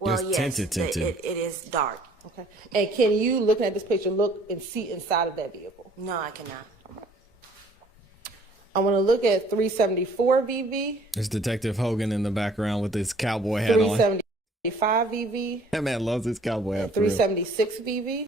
Well, Just yes, tinted. it is dark. Okay. And can you, looking at this picture, look and see inside of that vehicle? No, I cannot. Okay. I want to look at 374 VV. There's Detective Hogan in the background with his cowboy hat on. 375 VV. That man loves his cowboy hat. For real. 376 VV.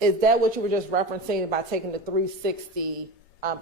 Is that what you were just referencing by taking the 360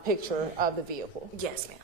picture of the vehicle? Yes, ma'am.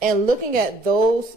And looking at those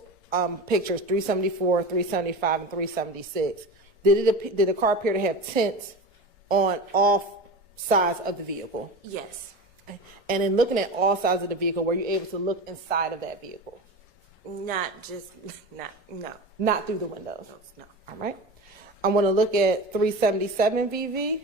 pictures, 374, 375, and 376, did the car appear to have tints on all sides of the vehicle? Yes. And in looking at all sides of the vehicle, were you able to look inside of that vehicle? No. Not through the windows? No. All right. I want to look at 377 VV,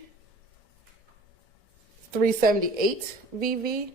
378 VV.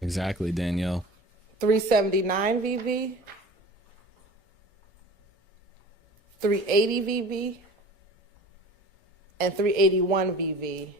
Exactly, Danielle. 379 VV, 380 VV, and 381 VV.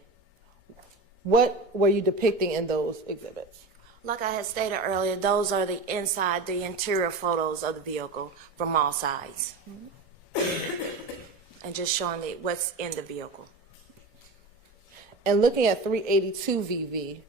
What were you depicting in those exhibits? Like I had stated earlier, those are the interior photos of the vehicle from all sides. And just showing what's in the vehicle. And looking at 382 VV,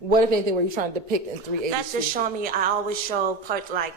what, if anything, were you trying to depict in 382? That's just showing me, I always show parts like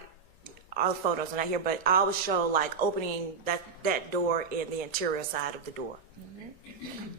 all the photos are not here, but I always show like opening that door in the interior side of the door.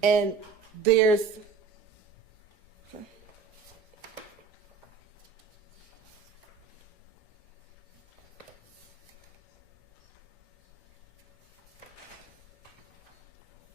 And there's,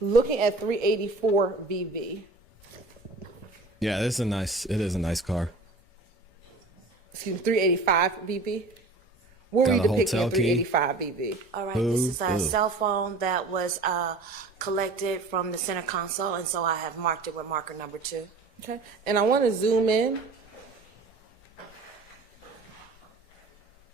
looking at 384 VV. Yeah, it is a nice car. Excuse me, 385 VV. What were you depicting at 385 VV? All right, this is a cell phone that was collected from the center console, and so I have marked it with marker number 2. Okay, and I want to zoom in.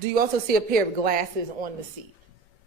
Do you also see a pair of glasses on the seat?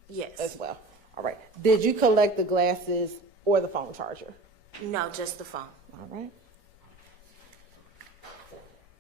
Yes. As well. All right. Did you collect the glasses or the phone charger? No, just the phone. All right.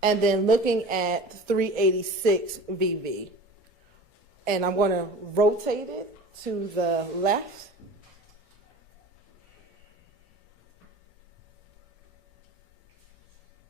And then looking at 386 VV. And I'm going to rotate it to the left.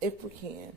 If we can.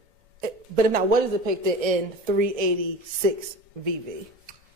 But if not, what is depicted in 386 VV?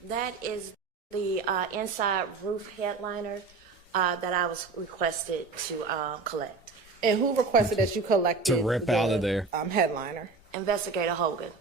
That is the inside roof headliner that I was requested to collect. And who requested that you collected To rip out of there. Headliner? Investigator Hogan.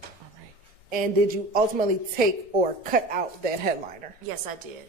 And did you ultimately take or cut out that headliner? Yes, I did.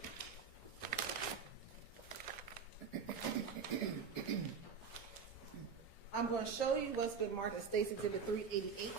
I'm going to show you what's been marked as State's Exhibit 388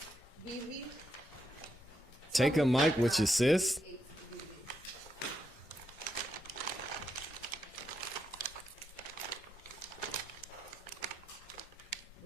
VV. Take a mic with your sis.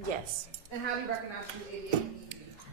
Yes. And how do you recognize 388 VV?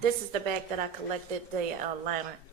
This is the bag that I collected the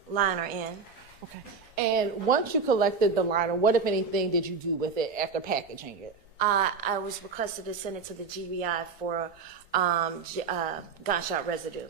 liner in. Okay. And once you collected the liner, what, if anything, did you do with it after packaging it? I was requested to send it to the GBI for gunshot residue.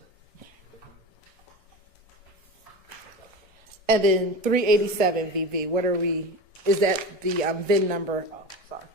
And then 387 VV, what are we, is that the VIN number? Oh, sorry.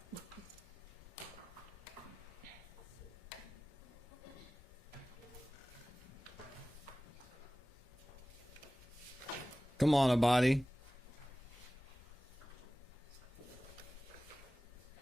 Come on, a body.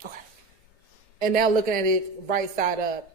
Okay. And now looking at it right side up,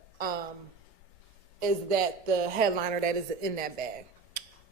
is that the headliner that is in that bag?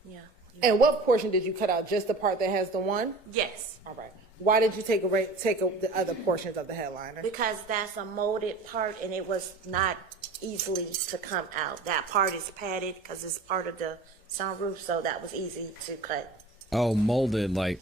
Yeah. And what portion did you cut out? Just the part that has the one? Yes. All right. Why did you take the other portions of the headliner? Because that's a molded part and it was not easily to come out. That part is padded because it's part of the sunroof, so that was easy to cut. Oh, molded, like.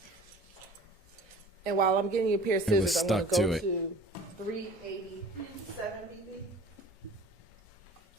And while I'm getting you a pair of scissors, I'm going to go to it. to 387 VV.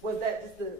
Was that just the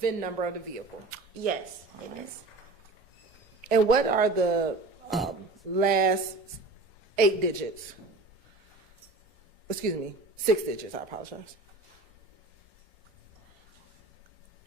VIN number of the vehicle? Yes, it is. And what are the last 8 digits? Excuse me, 6 digits, I apologize.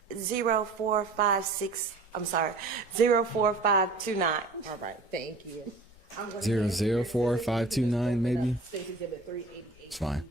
0456, I'm sorry, 04529. All right, thank you. 004529 maybe. State Exhibit 388. It's fine.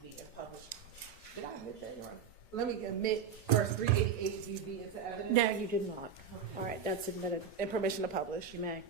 Did I admit that? You're right. Let me admit verse 388 VV into evidence. No, you did not. All right, that's admitted. And permission to publish. You may.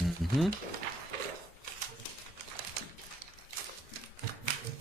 Mm-hmm.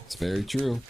It's very true.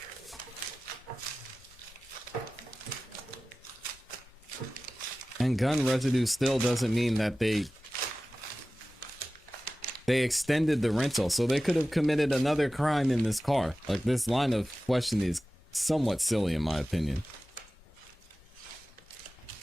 And gun residue still doesn't mean that they extended the rental, so they could have committed another crime in this car. Like, this line of questioning is somewhat silly in my opinion.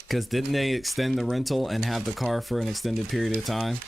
Because didn't they extend the rental and have the car for an extended period of time?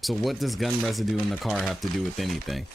So what does gun residue in the car have to do with anything?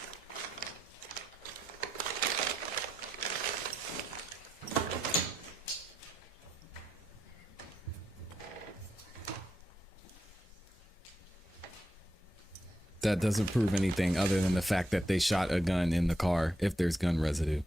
That doesn't prove anything other than the fact that they shot a gun in the car if there's gun residue.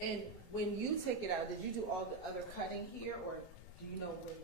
And when you take it out, did you do all the other cutting here, or do you know when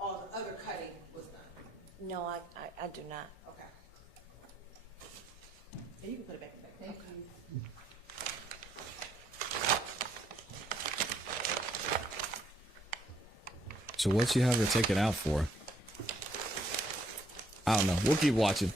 all the other cutting was done? No, I do not. Okay. And you can put it back in there. Thank you. So what you have her take it out for? I don't know. We'll keep watching.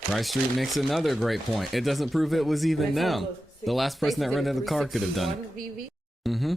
Price Street makes another great point. It doesn't prove it was even them. The last person that rented the car could have done it. Mm-hmm.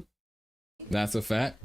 That's a fact.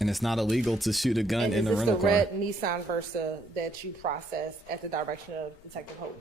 And it's not illegal to shoot a gun in a rental car. Is this the red Nissan Versa that you processed at the direction of Detective Hogan?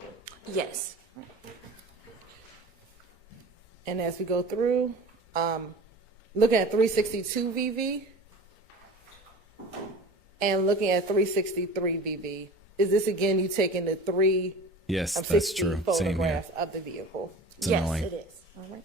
Yes. And as we go through, looking at 362 VV and looking at 363 VV, is this again, you taking the three Yes, that's 60 true. Same here. photographs of the vehicle? It's Yes, annoying. it is. All right.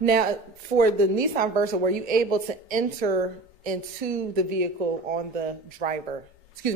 Now, for the Nissan Versa, were you able to enter into the vehicle on the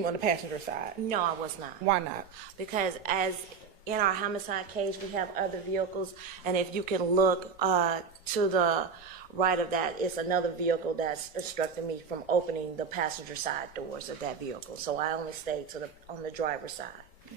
on the passenger side? No, I was not. Why not? Because as in our homicide cage, we have other vehicles, and if you can look to the right of that, it's another vehicle that's obstructing me from opening the passenger side doors of that vehicle. So I only stayed on the driver's side.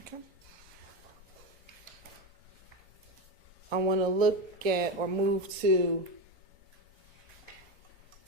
Okay. I want to look at or move to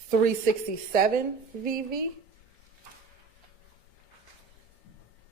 367 VV.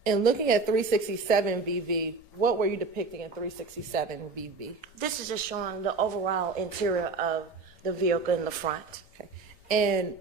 And looking at 367 VV, what were you depicting in 367 VV? This is just showing the overall interior of the vehicle in the front. Okay. And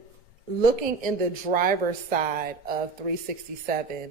looking in the driver's side of 367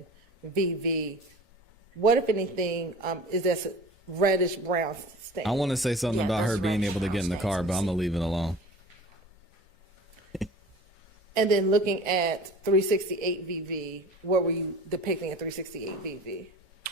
VV, what, if anything, is this reddish brown stain? I want to say something about her being able to get in the car, but I'm going to leave it alone. And then looking at 368 VV, what were you depicting at 368 VV?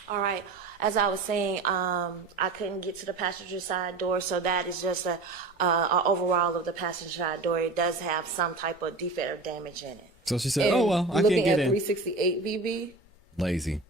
All right. As I was saying, I couldn't get to the passenger side door, so that is just a overall of the passenger side door. It does have some type of defect or damage in it. So she said, And oh, well, I can't get in. Looking at 368 VV, Lazy.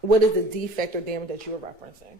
what is the defect or damage that you were referencing?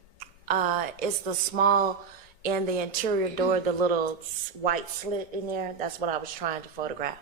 It's the small in the interior door, the little white slit in there. That's what I was trying to photograph.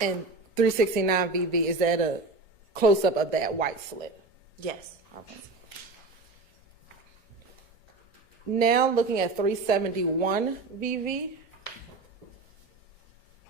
And 369 VV, is that a close-up of that white slit? Yes. Okay. Now looking at 371 VV,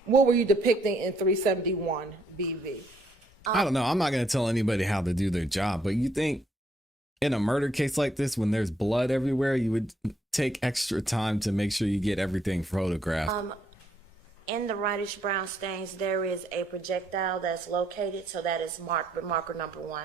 what were you depicting in 371 VV? I don't know. I'm not going to tell anybody how to do their job, but you think in a murder case like this, when there's blood everywhere, you would take extra time to make sure you get everything photographed. In the reddish brown stains, there is a projectile that's located, so that is marked with marker number 1.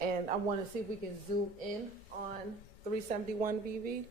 And I want to see if we can zoom in on 371 VV.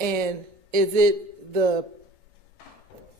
And is it the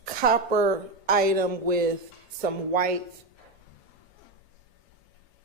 copper item with some white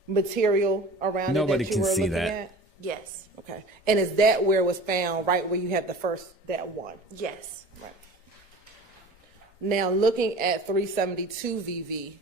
material around Nobody it that you can were see looking that. at? Yes. Okay. And is that where it was found, right where you had that one? Yes. Right. Now, looking at 372 VV,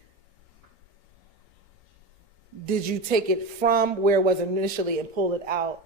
did you take it from where it was initially and pull it out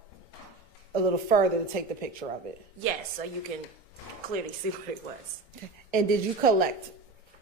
a little further to take the picture of it? Yes, so you can clearly see what it was. Okay. And did you collect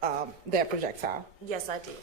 that projectile? Yes, I did.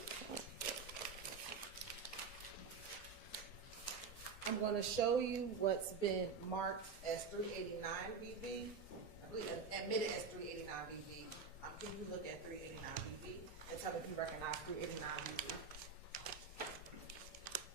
I'm going to show you what's been marked as 389 VV. I believe admitted as 389 VV. Can you look at 389 VV and tell me if you recognize 389 VV?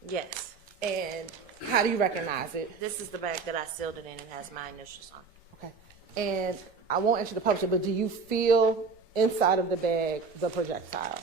Yes. And how do you recognize it? This is the bag that I sealed it in. It has my initials on it. Okay. And I won't ask you to publish it, but do you feel inside of the bag the projectile?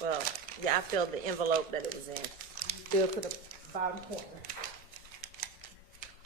Well, yeah, I filled the envelope that it was in. Feel to the bottom corner.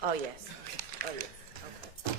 Oh, yes. Oh, yes. Okay.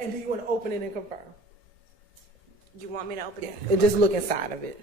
And do you want to open it and confirm? You want me to open it? And just look inside of it.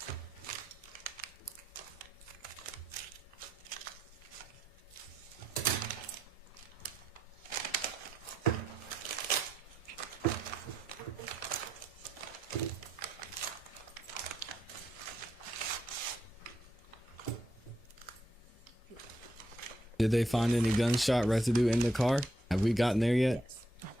Did they find any gunshot residue in the car? Have we gotten there yet? Yes.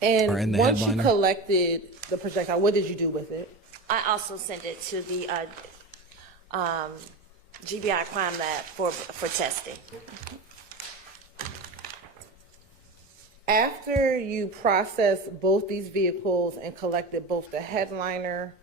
And Or in the once you headliner? collected the projectile, what did you do with it? I also sent it to the GBI crime lab for testing. After you processed both these vehicles and collected both the headliner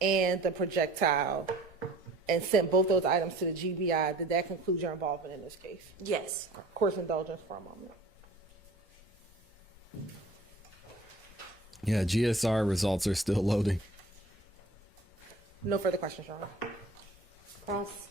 and the projectile and sent both those items to the GBI, did that conclude your involvement in this case? Yes. Of course, indulgence for a moment. Yeah, GSR results are still loading. No further questions, Your Honor. Cross.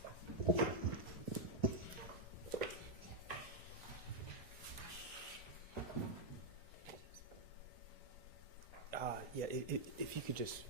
Yeah, if you could just,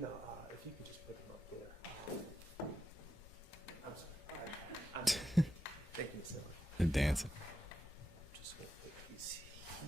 no, if you could just put them up there. I'm sorry. I'm thank you, Mr. They're dancing. Just going to put these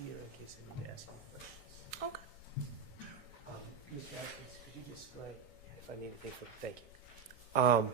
here in case I need to ask any questions. Okay. Ms. Atkins, could you just write if I need anything for, thank you.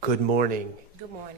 Good morning. Good morning.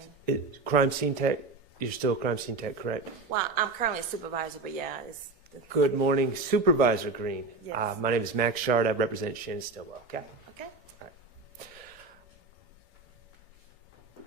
Crime scene tech, you're still a crime scene tech, correct? Well, I'm currently a supervisor, but yeah, it's. Good morning, Supervisor Green. Yes. My name is Max Shard. I represent Shannon Stillwell, okay? Okay. All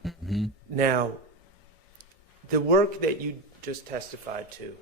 right. Now, the work that you just testified to,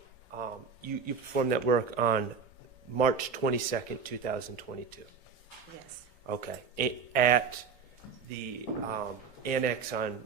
you performed that work on March 22nd, 2022. Yes. Okay. At the annex on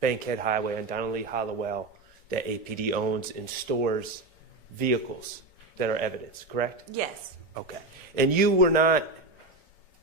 Bankhead Highway on Donnelly Hollowell that APD owns and stores vehicles that are evidence, correct? Yes. Okay. And you were not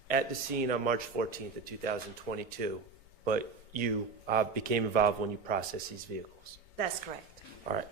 at the scene on March 14th of 2022, but you became involved when you processed these vehicles. That's correct. All right.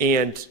And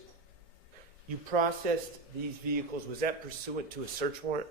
you processed these vehicles, was that pursuant to a search warrant?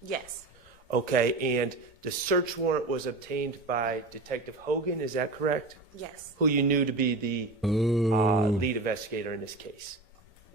Yes. Okay, and the search warrant was obtained by Detective Hogan, is that correct? Yes. Who you knew to be the lead investigator in this case?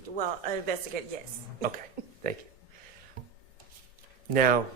Well, investigate, yes. Okay, thank you. Now,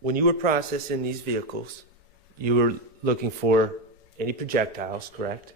when you were processing these vehicles, you were looking for any projectiles, correct?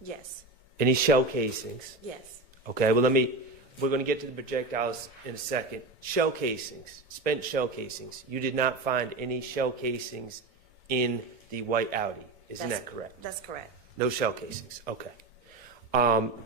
Yes. Any shell casings? Yes. Okay, well, we're going to get to the projectiles in a second. Shell casings, spent shell casings. You did not find any shell casings in the white Audi, isn't that correct? That's correct. No shell casings, okay.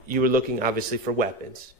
You were looking, obviously, for weapons.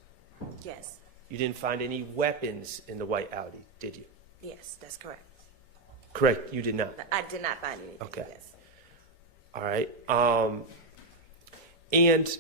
Yes. You didn't find any weapons in the white Audi, did you? Yes, that's correct. Correct, you did not. I did not find anything. Okay. Yes. All right. And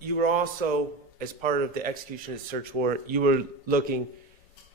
you were also, as part of the execution of the search warrant, you were looking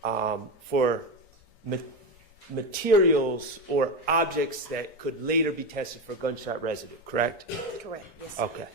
for materials or objects that could later be tested for gunshot residue, correct? Correct, yes. Okay.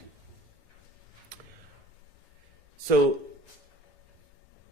So,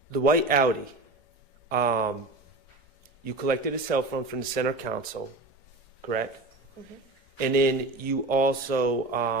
the white Audi, you collected a cell phone from the center console, correct? Mm-hmm. And then you also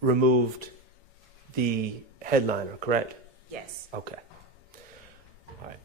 removed the headliner, correct? Yes. Okay. All right.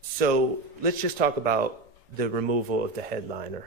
So let's just talk about the removal of the headliner.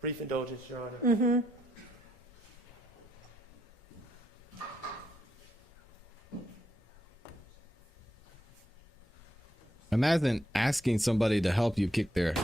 Brief indulgence, Your Honor. Mm-hmm. Imagine asking somebody to help you kick their.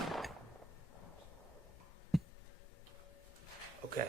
Okay.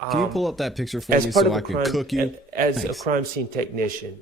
Can you pull up that picture for As me part so of I a can crime- cook you? As Thanks. a crime scene technician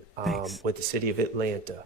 with the city of Atlanta,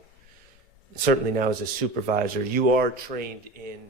certainly now as a supervisor, you are trained in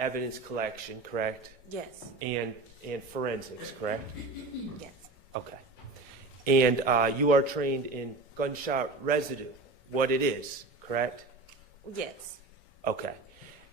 evidence collection, correct? Yes. And forensics, correct? Yes. Okay. And you are trained in gunshot residue, what it is, correct? Yes. Okay.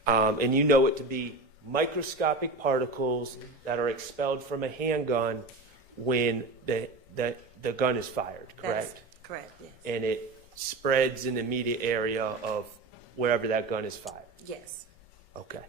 And you know it to be microscopic particles that are expelled from a handgun when the gun is fired, correct? That's correct, yes. And it spreads in the immediate area of wherever that gun is fired. Yes. Okay.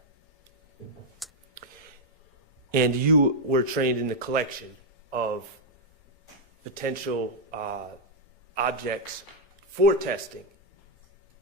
And you were trained in the collection of potential objects for testing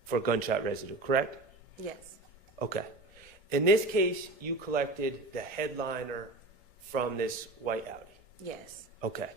for gunshot residue, correct? Yes. Okay. In this case, you collected the headliner from this white Audi. Yes. Okay.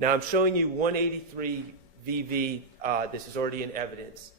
Now I'm showing you 183 VV. This is already in evidence.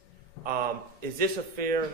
Is this a fair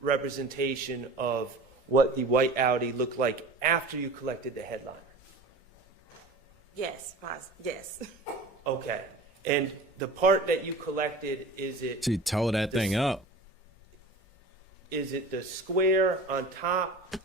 representation of what the white Audi looked like after you collected the headliner? Yes. Yes. Okay. And the part that you collected, is it? She tore that thing up. is it the square on top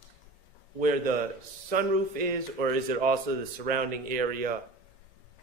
where the sunroof is, or is it also the surrounding area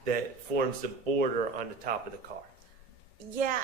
that forms the border on the top of the car? Yeah,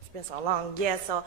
it's been so long. Yeah, so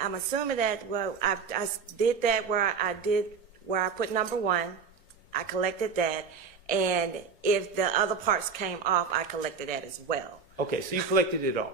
I'm assuming that, well, I did that where I put number 1, I collected that, and if the other parts came off, I collected that as well. Okay, so you collected it all?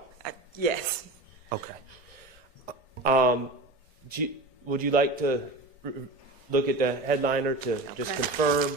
Yes. Okay. Would you like to look at the headliner to just confirm?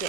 Yeah.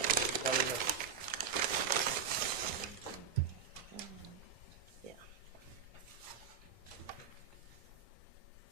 Yeah.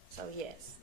So yes,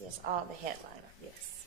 yes, all the headliner, yes.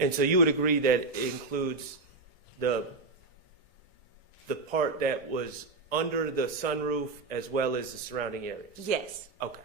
And so you would agree that it includes the part that was under the sunroof as well as the surrounding area? Yes. Okay,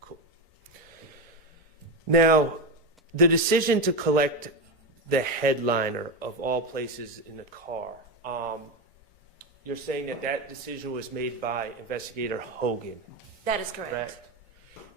cool. Now, the decision to collect the headliner of all places in the car, you're saying that decision was made by Investigator Hogan? That is correct. Correct?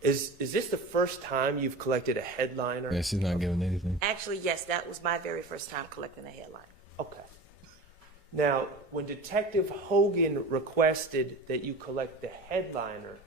Is this the first time you've collected a headliner? Yeah, she's not giving anything. Actually, yes, that was my very first time collecting a headliner. Okay. Now, when Detective Hogan requested that you collect the headliner,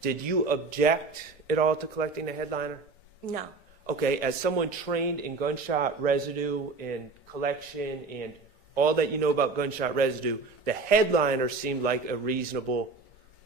did you object at all to collecting the headliner? No. Okay, as someone trained in gunshot residue and collection and all that you know about gunshot residue, the headliner seemed like a reasonable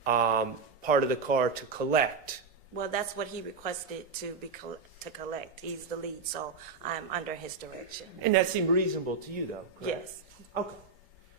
part of the car to collect. Well, that's what he requested to collect. He's the lead, so I'm under his direction. And that seemed reasonable to you, though, correct? Yes. Okay.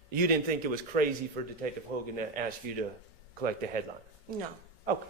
You didn't think it was crazy for Detective Hogan to ask you to collect the headliner? No. Okay.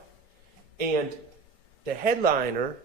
And the headliner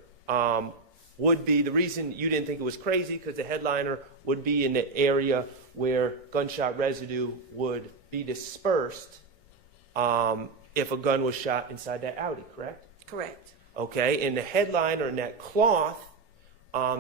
would be, the reason you didn't think it was crazy, because the headliner would be in the area where gunshot residue would be dispersed if a gun was shot inside that Audi, correct? Correct. Okay, and the headliner and that cloth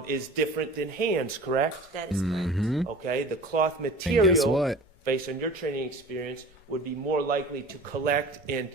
is different than hands, correct? That is correct. Okay, the cloth And material, guess what? based on your training experience, would be more likely to collect and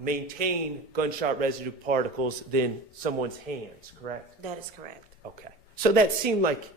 maintain gunshot residue particles than someone's hands, correct? That is correct. Okay. So that seemed like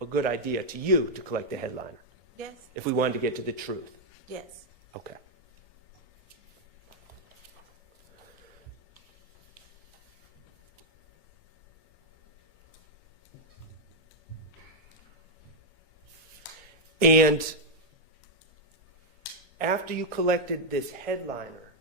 a good idea to you to collect the headliner, Yes. if we wanted to get to the truth. Yes. Okay. And after you collected this headliner,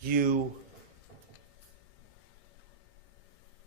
you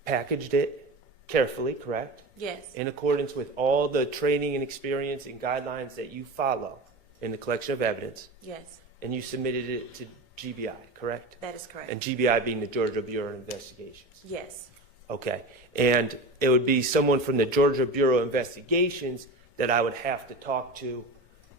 packaged it carefully, correct? Yes. In accordance with all the training and experience and guidelines that you follow in the collection of evidence. Yes. And you submitted it to GBI, correct? That is correct. And GBI being the Georgia Bureau of Investigations. Yes. Okay. And it would be someone from the Georgia Bureau of Investigations that I would have to talk to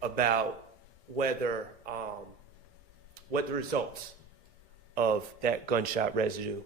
about whether, what the results of that gunshot residue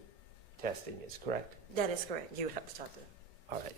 testing is, correct? That is correct. You would have to talk to them. All right.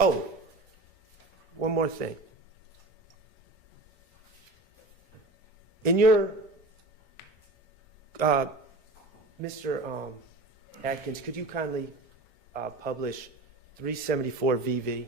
Oh, one more thing. In your, Mr. Atkins, could you kindly publish 374 VV?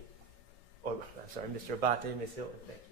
Or, I'm sorry, Mr. Abate, Ms. Hilton, thank you.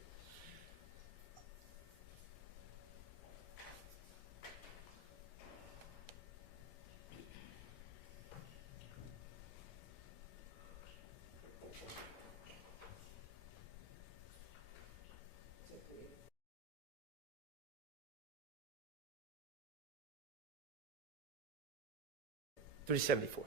$374.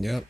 Yep.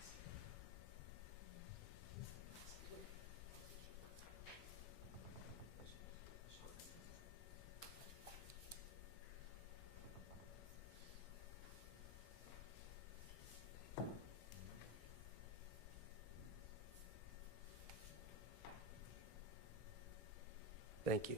Thank you.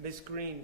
Ms. Green,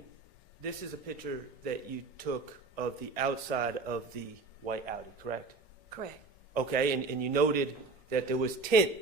this is a picture that you took of the outside of the white Audi, correct? Correct. Okay, and you noted that there was tint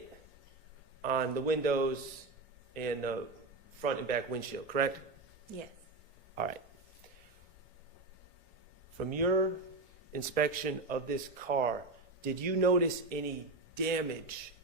on the windows and the front and back windshield, correct? Yes. All right. From your inspection of this car, did you notice any damage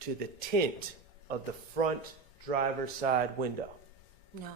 to the tint of the front driver's side window? No.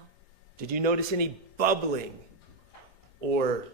Did you notice any bubbling or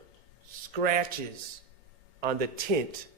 scratches on the tint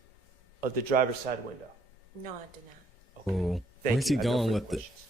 of the driver's side window? No, I did not. Cool. Thank Where's he you. I have no going further with questions.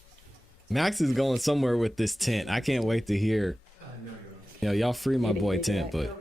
Max is going somewhere with this tent. I can't wait to hear. Y'all free my boy Tent, but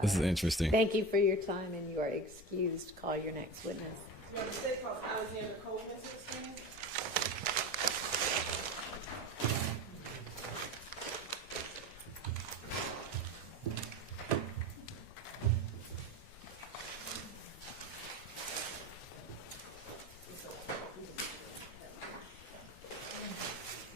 this is interesting. Thank you for your time, and you are excused. Call your next witness. You have a mistake called Alexander Koven, 16.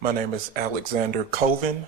My name is Alexander Koven.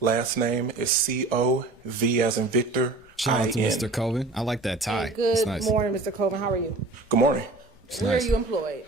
Last name is C-O-V as in Victor. Shout out to I-N. Mr. Koven. I like that tie. Good It's nice. morning, Mr. Koven. How are you? Good morning. It's Where nice. are you employed?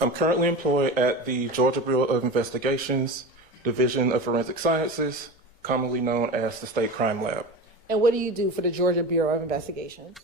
I'm currently employed at the Georgia Bureau of Investigations, Division of Forensic Sciences, commonly known as the State Crime Lab. And what do you do for the Georgia Bureau of Investigations?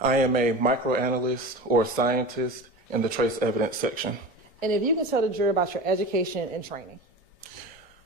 I am a microanalyst or scientist in the trace evidence section. And if you can tell the jury about your education and training.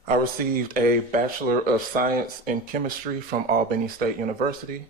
I received a Bachelor of Science in Chemistry from Albany State University.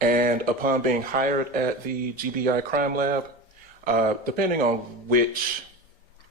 And upon being hired at the GBI Crime Lab, depending on which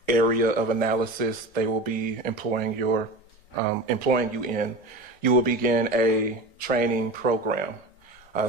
area of analysis they will be employing you in, you will begin a training program.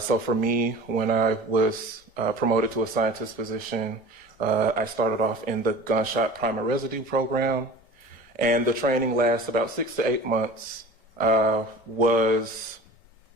So for me, when I was promoted to a scientist position, I started off in the gunshot primer residue program. And the training lasts about 6 to 8 months, was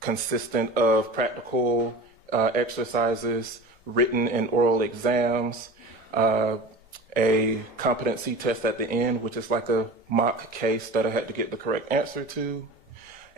consistent of practical exercises, written and oral exams, a competency test at the end, which is like a mock case that I had to get the correct answer to,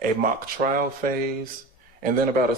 a mock trial phase, and then about a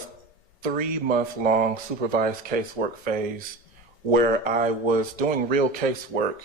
3-month-long supervised casework phase where I was doing real casework,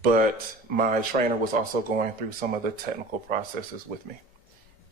but my trainer was also going through some of the technical processes with me.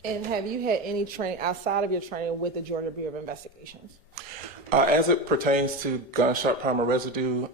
And have you had any training outside of your training with the Georgia Bureau of Investigations? As it pertains to gunshot primer residue,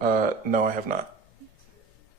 no, I have not.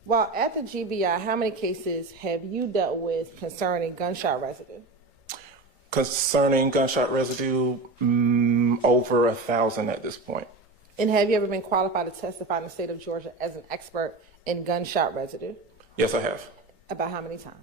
While at the GBI, how many cases have you dealt with concerning gunshot residue? Concerning gunshot residue, over 1,000 at this point. And have you ever been qualified to testify in the state of Georgia as an expert in gunshot residue? Yes, I have. About how many times?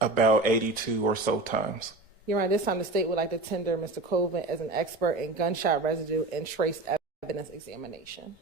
About 82 or so times. You're right. This time the state would like to tender Mr. Koven as an expert in gunshot residue and trace evidence examination.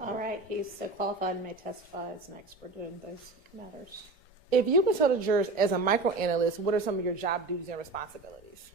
All right, he's so qualified and may testify as an expert in those matters. If you could tell the jurors as a microanalyst, what are some of your job duties and responsibilities?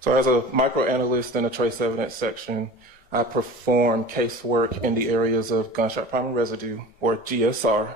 So as a microanalyst in the trace evidence section, I perform casework in the areas of gunshot primer residue, or GSR,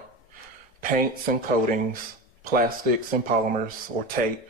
paints and coatings, plastics and polymers, or tape,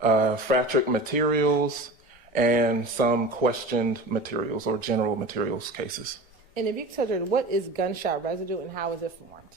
fractured materials, and some questioned materials or general materials cases. And if you could tell the jurors, what is gunshot residue and how is it formed?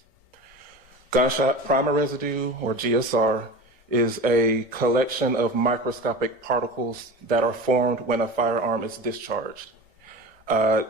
Gunshot primer residue, or GSR, is a collection of microscopic particles that are formed when a firearm is discharged.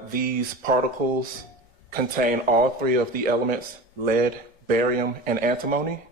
These particles contain all 3 of the elements, lead, barium, and antimony,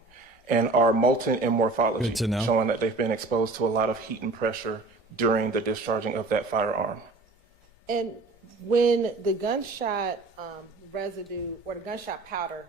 and are molten in morphology, Good to know. showing that they've been exposed to a lot of heat and pressure during the discharging of that firearm. And when the gunshot residue or the gunshot powder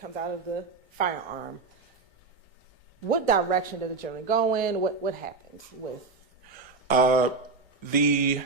comes out of the firearm, what direction does it generally go in? What happens with? The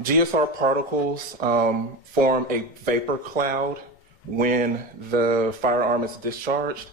GSR particles form a vapor cloud when the firearm is discharged.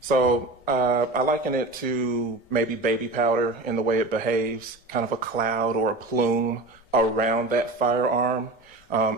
So I liken it to maybe baby powder in the way it behaves, kind of a cloud or a plume around that firearm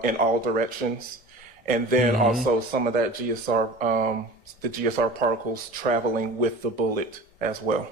in all directions. And then also some of that GSR, the GSR particles traveling with the bullet as well.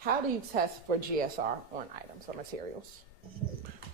How do you test for GSR on items or materials?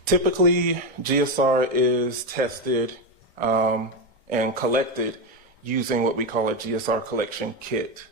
Typically, GSR is tested and collected using what we call a GSR collection kit.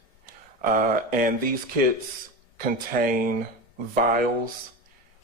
And these kits contain vials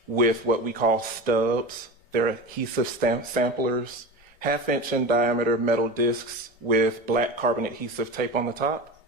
with what we call stubs. They're adhesive samplers, 1/2 inch in diameter metal discs with black carbon adhesive tape on the top.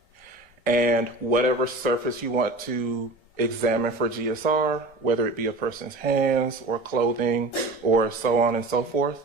And whatever surface you want to examine for GSR, whether it be a person's hands or clothing or so on and so forth,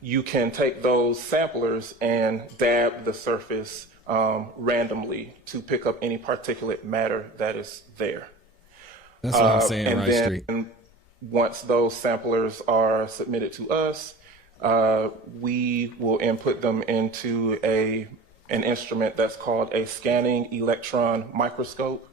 you can take those samplers and dab the surface randomly to pick up any particulate matter that is there. That's what I'm saying, and right, then Street. Once those samplers are submitted to us, we will input them into an instrument that's called a scanning electron microscope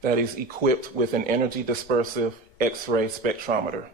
that is equipped with an energy dispersive X-ray spectrometer,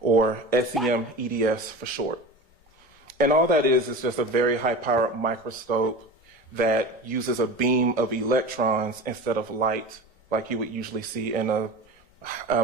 or SEM-EDS for short. And all that is just a very high-powered microscope that uses a beam of electrons instead of light, like you would usually see in a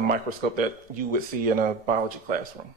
microscope that you would see in a biology classroom.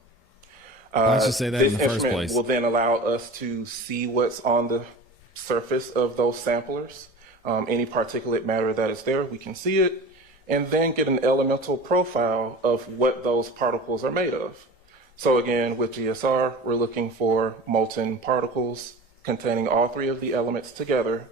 Why don't you say that This in the first instrument place? will then allow us to see what's on the surface of those samplers. Any particulate matter that is there, we can see it, and then get an elemental profile of what those particles are made of. So again, with GSR, we're looking for molten particles containing all three of the elements together: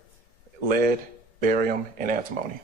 lead, barium, and antimony.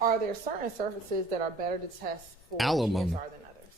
Are there certain surfaces that are better to test for Aluminum. GSR than others?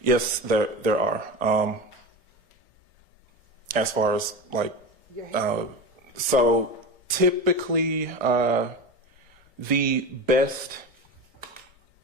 Yes, there are. As far as like, so typically the best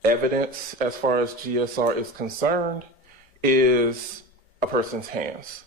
evidence as far as GSR is concerned is a person's hands.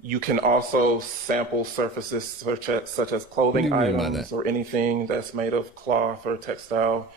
You can also sample surfaces such as clothing items or anything that's made of cloth or textile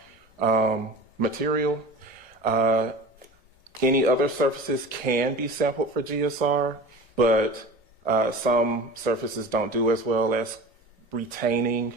material. Any other surfaces can be sampled for GSR, but some surfaces don't do as well as retaining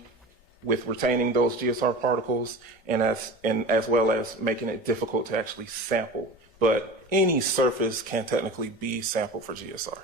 those GSR particles, and as well as making it difficult to actually sample. But any surface can technically be sampled for GSR.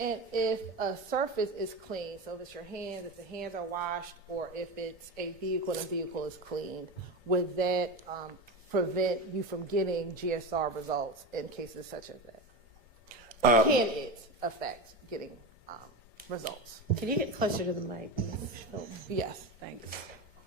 And if a surface is clean, so if it's your hands, if the hands are washed, or if it's a vehicle and the vehicle is cleaned, would that prevent you from getting GSR results in cases such as that? Can it affect getting results? Can you get closer to the mic? Yes. Thanks.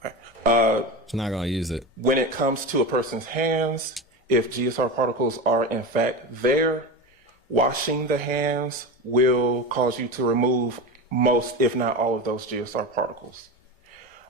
It's not going to use it. When it comes to a person's hands, if GSR particles are in fact there, washing the hands will cause you to remove most, if not all, of those GSR particles.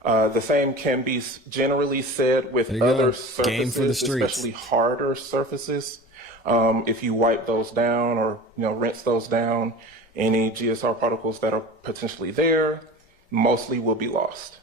The same can be generally said with other surfaces, especially harder surfaces. If you wipe those down or rinse those down, any GSR particles that are potentially there mostly will be lost.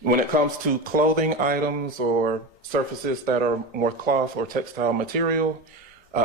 When it comes to clothing items or surfaces that are more cloth or textile material,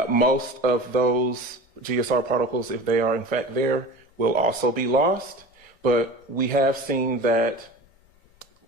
most of those GSR particles, if they are in fact there, will also be lost. But we have seen that,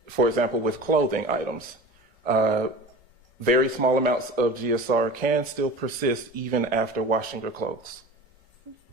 for example, with clothing items, very small amounts of GSR can still persist even after washing your clothes.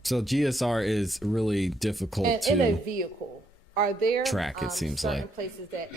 So GSR is really difficult to in a vehicle, are there track, it seems certain like, places that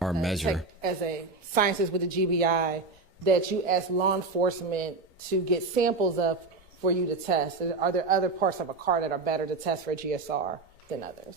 or measure as a scientist with the GBI, that you ask law enforcement to get samples of for you to test? Are there other parts of a car that are better to test for GSR than others?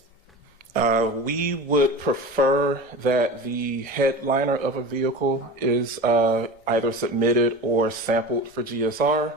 We would prefer that the headliner of a vehicle is either submitted or sampled for GSR.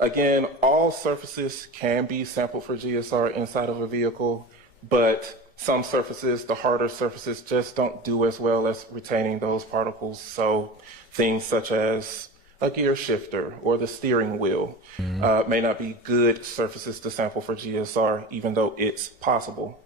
Again, all surfaces can be sampled for GSR inside of a vehicle, but some surfaces, the harder surfaces, just don't do as well as retaining those particles. So things such as a gear shifter or the steering wheel may not be good surfaces to sample for GSR, even though it's possible.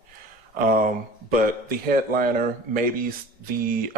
But the headliner, maybe the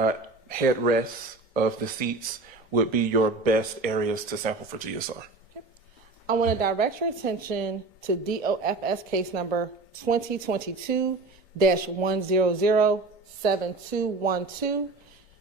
headrests of the seats would be your best areas to sample for GSR. I want to direct your attention to DOFS case number 2022-1007212,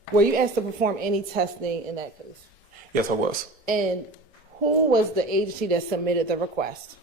where you asked to perform any testing in that case. Yes, I was. And who was the agency that submitted the request?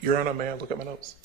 Your Honor, may I look at my notes?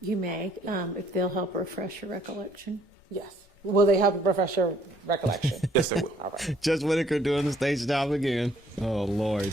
You may, if they'll help refresh your recollection. Yes. Will they help refresh your recollection? Yes, they will. All right. Judge Whitaker doing the stage job again. Oh, Lord.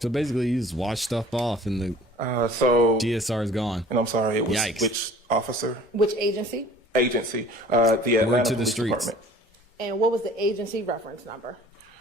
So basically, you just wash stuff off and the GSR is gone. And I'm sorry, it was Yikes. which officer? Which agency? Agency. The Atlanta to the Police streets. Department. And what was the agency reference number?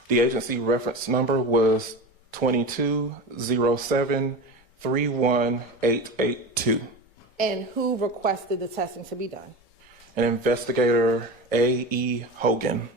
The agency reference number was 2207-31882. And who requested the testing to be done? An investigator, A.E. Hogan.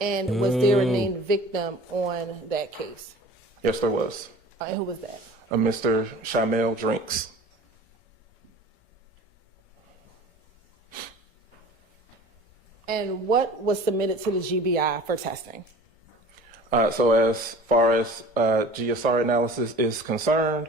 And was there a named victim on that case? Yes, there was. And who was that? Mr. Shamel Drinks. And what was submitted to the GBI for testing? So as far as GSR analysis is concerned,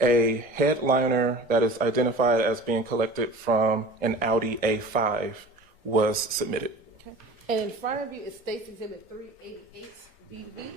a headliner that is identified as being collected from an Audi A5 was submitted. Okay. And in front of you is State's Exhibit 388BB.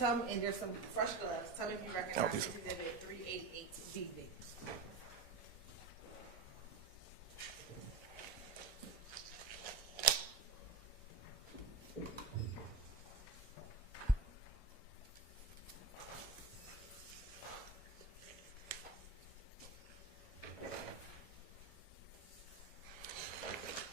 And there's some fresh gloves. Tell me if you recognize State's Exhibit 388BB.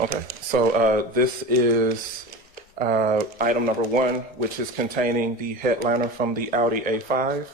Okay, so this is item number 1, which is containing the headliner from the Audi A5.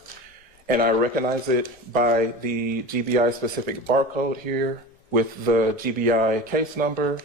And I recognize it by the GBI specific barcode here with the GBI case number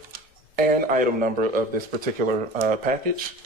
and item number of this particular package.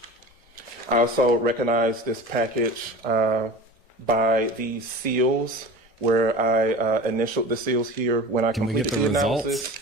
I also recognize this package by the seals where I initialed the seals here when I completed the analysis.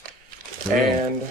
And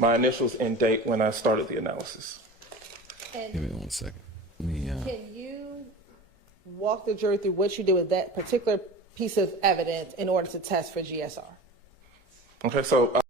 my initials and date when I started the analysis. Give me 1 second. Can you walk the jury through what you did with that particular piece of evidence in order to test for GSR? Okay, so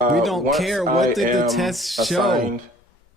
we don't care. What did the test show?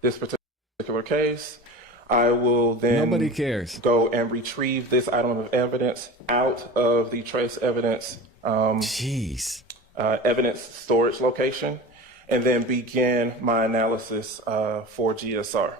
This particular case, I will then nobody cares. Go and retrieve this item of evidence out of the trace evidence evidence storage location, and then begin my analysis for GSR.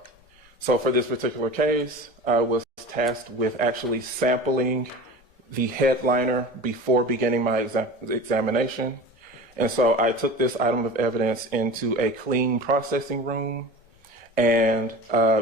So for this particular case, I was tasked with actually sampling the headliner before beginning my examination. And so I took this item of evidence into a clean processing room and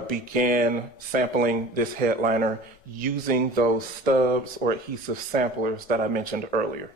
began sampling this headliner using those stubs or adhesive samplers that I mentioned earlier.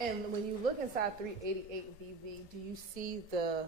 And when you look inside 388BV, do you see the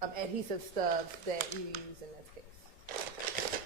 adhesive stubs that you use in this case?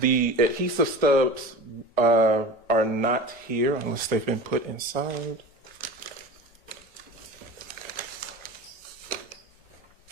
The adhesive stubs are not here unless they've been put inside.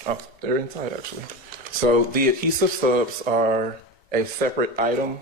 Oh, they're inside actually. So the adhesive stubs are a separate item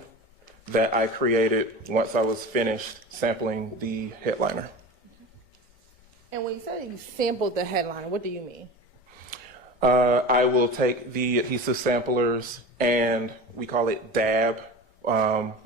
that I created once I was finished sampling the headliner. And when you say you sampled the headliner, what do you mean? I will take the adhesive samplers and we call it dab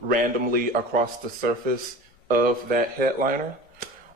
randomly across the surface of that headliner.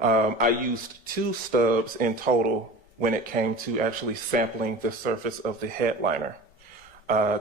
I used 2 stubs in total when it came to actually sampling the surface of the headliner.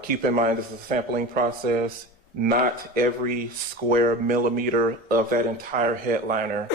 Keep in mind this is a sampling process. not every square millimeter of that entire headliner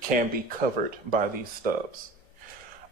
can be covered by these stubs.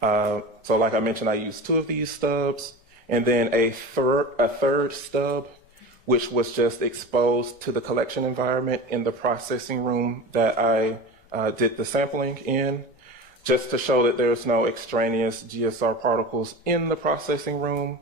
So like I mentioned, I used 2 of these stubs, and then a third stub, which was just exposed to the collection environment in the processing room that I did the sampling in, just to show that there's no extraneous GSR particles in the processing room.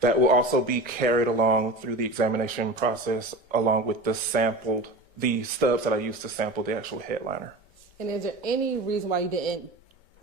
That will also be carried along through the examination process, along with the stubs that I used to sample the actual headliner. And is there any reason why you didn't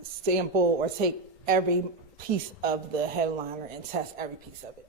sample or take every piece of the headliner and test every piece of it?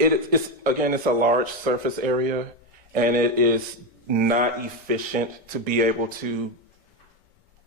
It's a large surface area, and it is not efficient to be able to,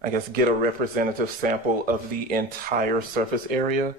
I guess, get a representative sample of the entire surface area.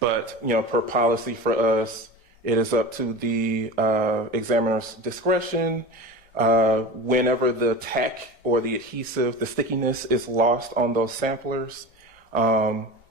But, per policy for us, it is up to the examiner's discretion. Whenever the tack or the adhesive, the stickiness is lost on those samplers,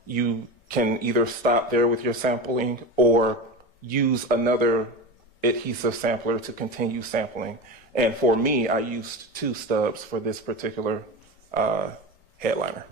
you can either stop there with your sampling or use another adhesive sampler to continue sampling. And for me, I used 2 stubs for this particular headliner.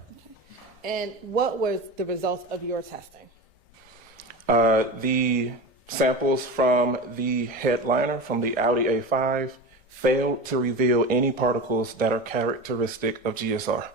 And what was the results of your testing? The samples from the headliner, from the Audi A5, failed to reveal any particles that are characteristic of GSR.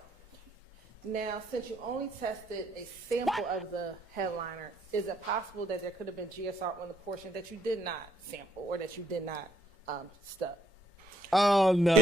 Now, since you only tested a sample of the headliner, is it possible that there could have been GSR on the portion that you did not sample or that you did not stub? Oh, no.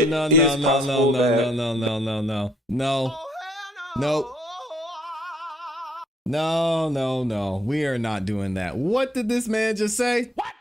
No. We are not doing that. What did this man just say? What?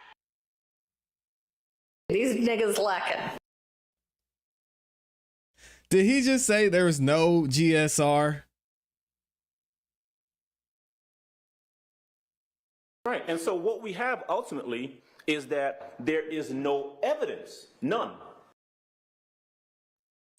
These niggas lacking. Did he just say there was no GSR? Right, and so what we have ultimately is that there is no evidence, none.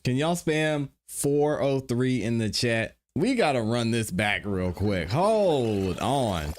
Can y'all spam 403 in the chat? We got to run this back real quick. Hold on.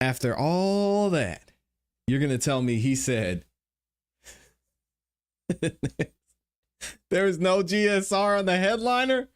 After all that, you're going to tell me he said there's no GSR on the headliner?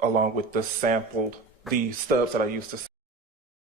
Along with the stubs that I used to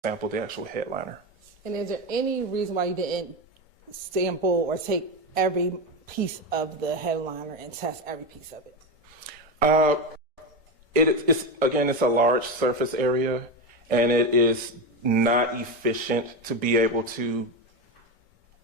sample the actual headliner. And is there any reason why you didn't sample or take every piece of the headliner and test every piece of it? It's a large surface area, and it is not efficient to be able to,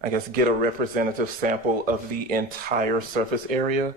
I guess, get a representative sample of the entire surface area.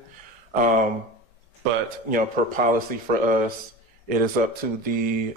But, per policy for us, it is up to the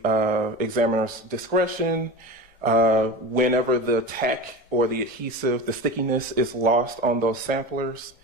examiner's discretion. Whenever the tack or the adhesive, the stickiness is lost on those samplers,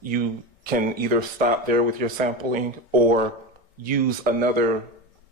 you can either stop there with your sampling or use another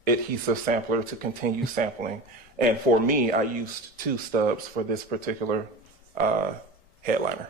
adhesive sampler to continue sampling. And for me, I used 2 stubs for this particular headliner.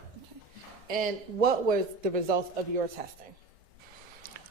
And what was the results of your testing?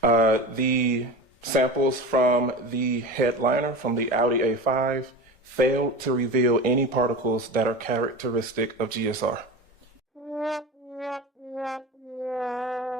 The samples from the headliner, from the Audi A5, failed to reveal any particles that are characteristic of GSR.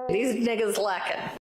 These niggas lacking.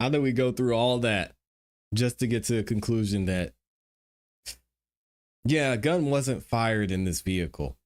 How do we go through all that just to get to the conclusion that, yeah, a gun wasn't fired in this vehicle,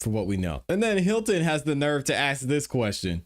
for what we know? And then Hilton has the nerve to ask this question,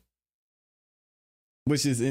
which is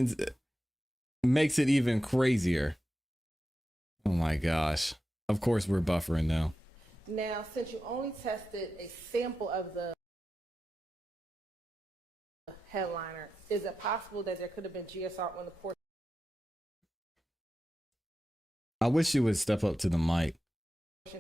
makes it even crazier. Oh my gosh. Of course we're buffering now. Now, since you only tested a sample of the headliner, is it possible that there could have been GSR on the portion? I wish you would step up to the mic.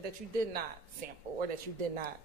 That you did not sample or that you did not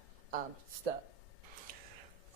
stub?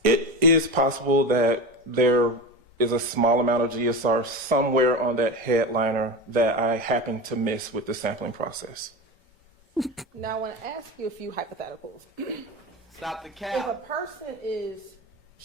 It is possible that there is a small amount of GSR somewhere on that headliner that I happened to miss with the sampling process. Now, I want to ask you a few hypotheticals. Stop the cap. If a person is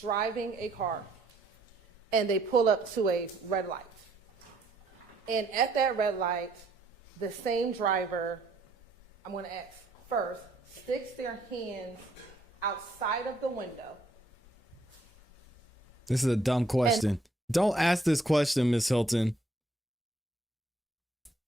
driving a car and they pull up to a red light, and at that red light, the same driver, I'm going to ask first, sticks their hands outside of the window. This is a dumb question. Don't ask this question, Miss Hilton.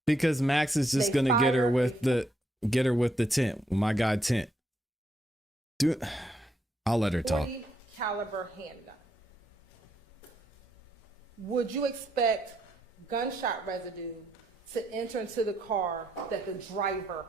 Because Max is just gonna get her with the tent, my guy Tent. I'll let her talk. 40 caliber handgun. Would you expect gunshot residue to enter into the car that the driver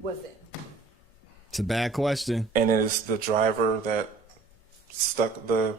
was in? It's a bad question. And is the driver that stuck the...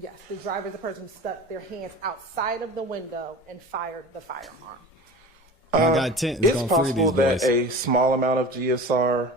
Yes, the driver is the person who stuck their hands outside of the window and fired the firearm. It's possible that a small amount of GSR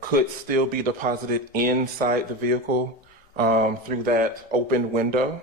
could still be deposited inside the vehicle through that open window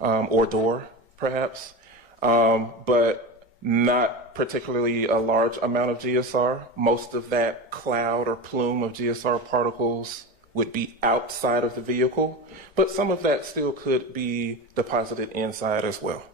or door, perhaps, but not particularly a large amount of GSR. Most of that cloud or plume of GSR particles would be outside of the vehicle, but some of that still could be deposited inside as well.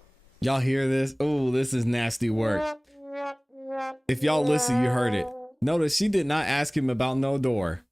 Y'all hear this? Oh, this is nasty work. If y'all listen, you heard it. Notice she did not ask him about no door.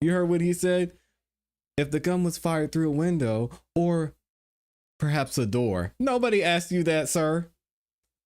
You heard what he said? If the gun was fired through a window or perhaps a door. Nobody asked you that, sir.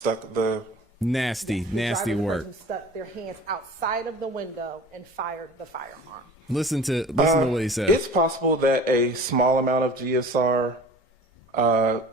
Stuck the... Nasty work. Stuck their hands outside of the window and fired the firearm. Listen to what he said. It's possible that a small amount of GSR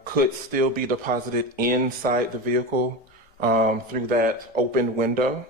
could still be deposited inside the vehicle through that open window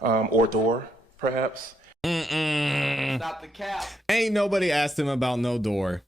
or door, perhaps. Stop the cap. Ain't nobody asked him about no door.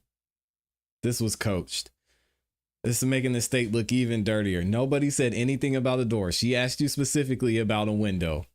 This was coached. This is making the state look even dirtier. Nobody said anything about a door. She asked you specifically about a window.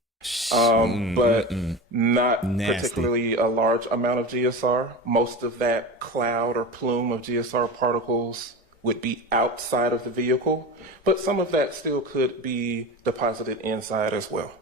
But not Nasty. particularly a large amount of GSR. Most of that cloud or plume of GSR particles would be outside of the vehicle, but some of that still could be deposited inside as well.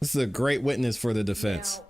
This is a great witness for the defense.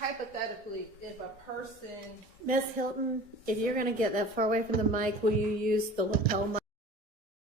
Now, hypothetically, if a person... Miss Hilton, if you're going to get that far away from the mic, will you use the lapel mic?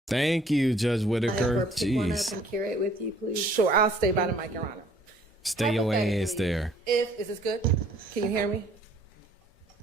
Thank you, Judge Whitaker. Pick one up Jeez. and carry it with you, please. Sure, I'll stay by the mic, Your Honor. Stay your ass there. Is this good? Can you hear me?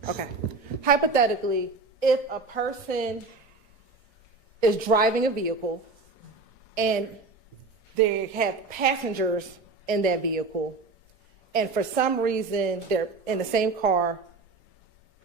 Okay. Hypothetically, if a person is driving a vehicle and they have passengers in that vehicle, and for some reason they're in the same car,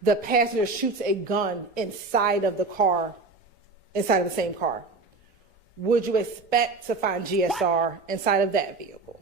the passenger shoots a gun inside of the car, inside of the same car, would you expect to find GSR inside of that vehicle?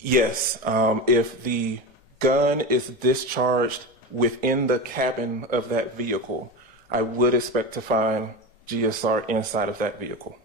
Yes, if the gun is discharged within the cabin of that vehicle, I would expect to find GSR inside of that vehicle.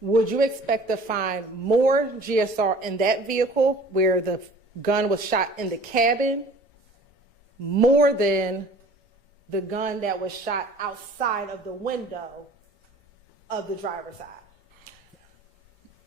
Would you expect to find more GSR in that vehicle where the gun was shot in the cabin more than the gun that was shot outside of the window of the driver's side?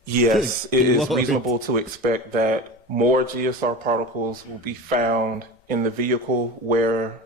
Yes, it is reasonable to expect that more GSR particles will be found in the vehicle where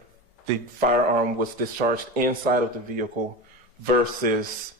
the firearm was discharged inside of the vehicle versus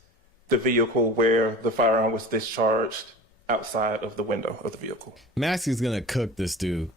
the vehicle where the firearm was discharged outside of the window of the vehicle. Max is gonna cook this dude.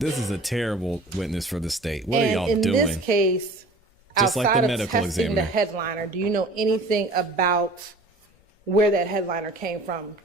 This is a terrible witness for the state. What are y'all doing? In this case, Just like the outside of medical testing examiner. the headliner, do you know anything about where that headliner came from?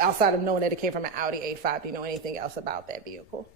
Outside of knowing that it came from an Audi A5, do you know anything else about that vehicle?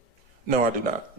No, I do not.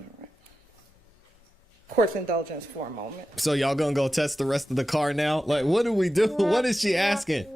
Court's indulgence for a moment. So y'all gonna go test the rest of the car now? Like, what do we do? What is she asking?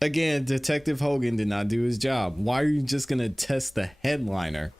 Again, Detective Hogan did not do his job. Why are you just gonna test the headliner?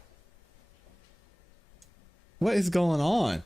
What is going on?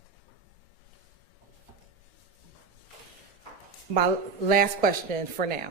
My last question for now.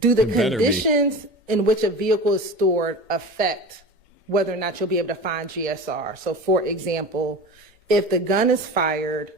Do the conditions in which a vehicle is stored affect whether or not you'll be able to find GSR? So for example, if the gun is fired...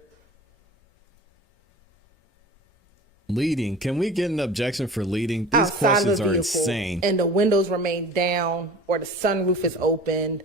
Leading. Can we get an objection for leading? These outside questions of the are vehicle, insane. and the windows remain down or the sunroof is opened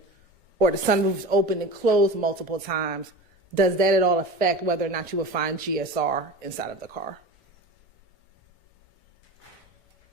or the sunroof is open and closed multiple times, does that at all affect whether or not you would find GSR inside of the car?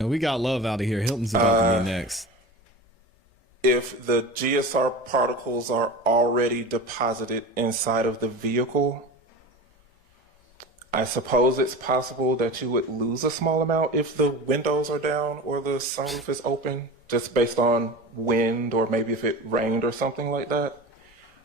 And we got Love out of here. Hilton's about to be next. If the GSR particles are already deposited inside of the vehicle, I suppose it's possible that you would lose a small amount if the windows are down or the sunroof is open, just based on wind or maybe if it rained or something like that.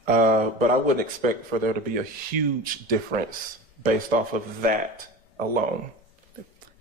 But I wouldn't expect for there to be a huge difference based off of that alone.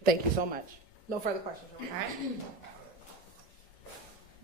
Thank you so much. No further questions. All right.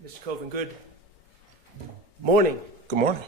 Mr. Koven, good morning. Good morning.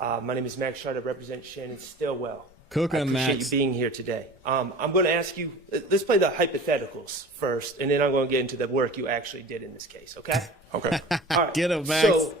My name is Max Shard. I represent Shannon Stillwell. I Cooking, appreciate Max. you being here today. I'm going to ask you, let's play the hypotheticals first, and then I'm going to get into the work you actually did in this case, okay? Okay. All right. Get him, Max. So,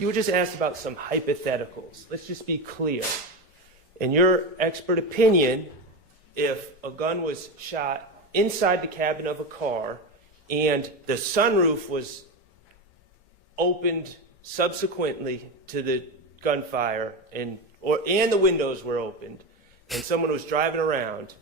you were just asked about some hypotheticals. Let's just be clear. In your expert opinion, if a gun was shot inside the cabin of a car and the sunroof was opened subsequently to the gunfire and the windows were opened and someone was driving around,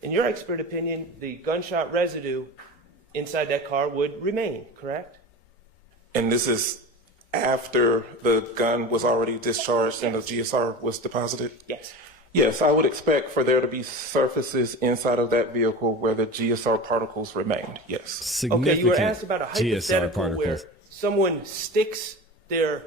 in your expert opinion, the gunshot residue inside that car would remain, correct? And this is after the gun was already discharged and the GSR was deposited? Yes. Yes, I would expect for there to be surfaces inside of that vehicle where the GSR particles remained, yes. Okay, you were asked about a hypothetical where someone sticks their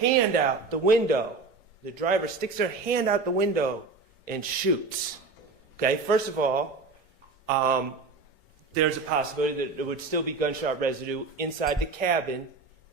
hand out the window, the driver sticks their hand out the window and shoots. Okay, first of all, there's a possibility that there would still be gunshot residue inside the cabin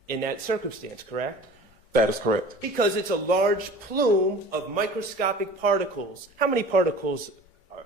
in that circumstance, correct? That is correct. Because it's a large plume of microscopic particles. How many particles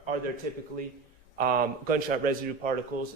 are there typically, gunshot residue particles,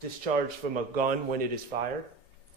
discharged from a gun when it is fired?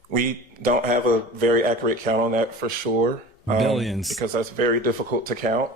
We don't have a very accurate count on that for sure. Billions. Because that's very difficult to count.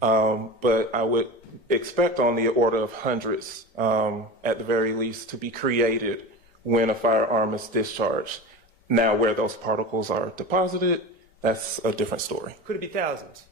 But I would expect on the order of hundreds, at the very least, to be created when a firearm is discharged. Now, where those particles are deposited, that's a different story. Could it be thousands?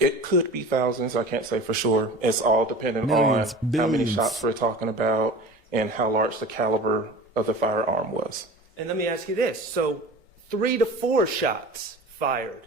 It could be thousands. I can't say for sure. It's all dependent Millions, on how many billions. shots we're talking about and how large the caliber of the firearm was. And let me ask you this. So 3 to 4 shots fired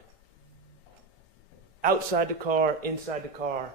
outside the car, inside the car,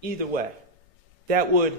either way, that would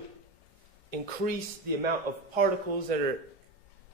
increase the amount of particles that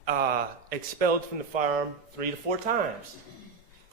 are expelled from the firearm 3 to 4 times,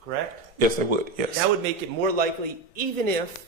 correct? Yes, it would, yes. That would make it more likely, even if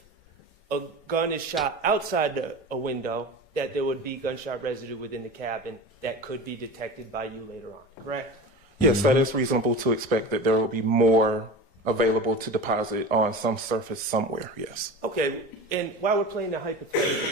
a gun is shot outside a window, that there would be gunshot residue within the cabin that could be detected by you later on, correct? Yes, that is reasonable to expect that there will be more available to deposit on some surface somewhere, yes. Okay, and while we're playing the hypothetical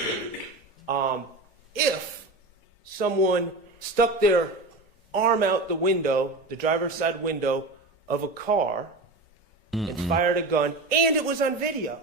game, if someone stuck their arm out the window, the driver's side window of a car, and fired a gun, and it was on video,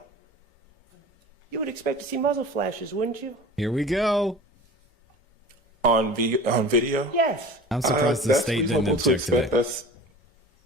you would expect to see muzzle flashes, wouldn't you? Here we go. On video? Yes. I'm surprised the state didn't object to that. That's,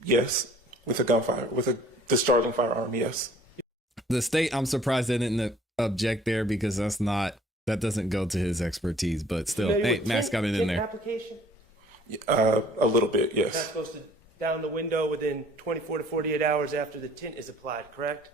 yes, with a gunfire, with a discharging firearm, yes. The state, I'm surprised they didn't object there because that doesn't go to his expertise. But still, hey, Max got it in there. Application? A little bit, yes. Not supposed to down the window within 24 to 48 hours after the tint is applied, correct?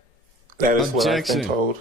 That is what I've been told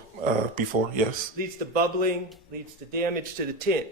before, yes. Leads to bubbling, leads to damage to the tint.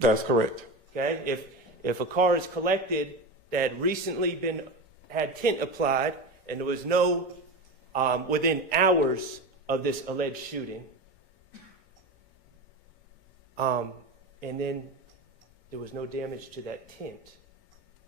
That's correct. Okay, if a car is collected that had recently had tint applied and there was no, within hours of this alleged shooting, and then there was no damage to that tint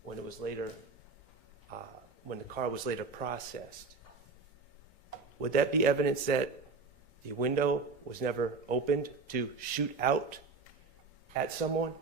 when it was later, when the car was later processed, would that be evidence that the window was never opened to shoot out at someone?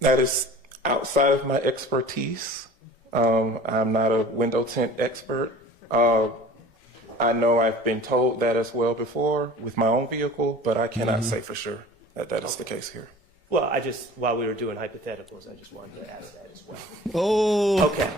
That is outside of my expertise. I'm not a window tint expert. I know I've been told that as well before with my own vehicle, but I cannot say for sure that that is the case here. Well, while we were doing hypotheticals, I just wanted to ask that as well. Oh. Okay.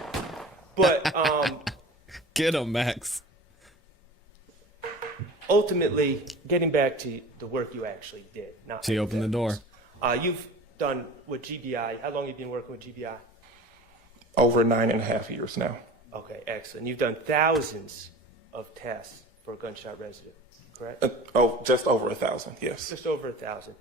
But Get him, Max. Ultimately, getting back to the work you actually did. Not She opened the door. You've done with GBI. How long have you been working with GBI? Over 9.5 years now. Okay, excellent. You've done thousands of tests for gunshot residue, correct? Just over 1,000, yes. Just over 1,000.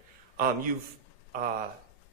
You've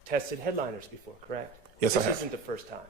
tested headliners before, correct? Yes, I have. This isn't the first time.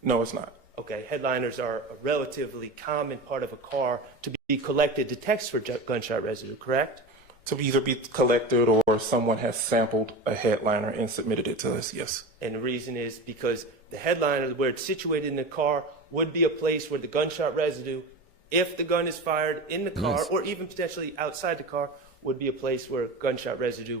No, it's not. Okay, headliners are a relatively common part of a car to be collected to test for gunshot residue, correct? To either be collected or someone has sampled a headliner and submitted it to us, yes. And the reason is because the headliner, where it's situated in the car, would be a place where the gunshot residue, if the gun is fired in the car or even potentially outside the car, would be a place where gunshot residue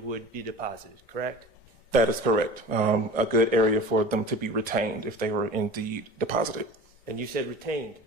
would be deposited, correct? That is correct. A good area for them to be retained if they were indeed deposited. And you said retained.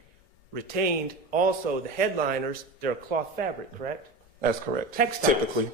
Retained, also, the headliners, they're a cloth fabric, correct? That's correct. Textiles. Typically.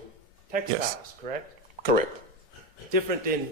Textiles, yes. Correct? Correct. Different than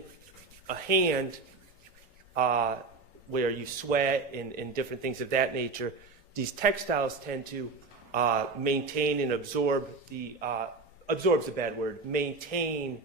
a hand where you sweat and different things of that nature. These textiles tend to maintain and absorb the, absorb's a bad word, maintain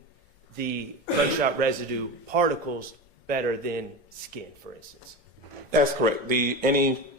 the gunshot residue particles better than skin, for instance. That's correct. Any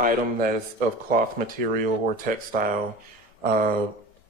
item that's of cloth material or textile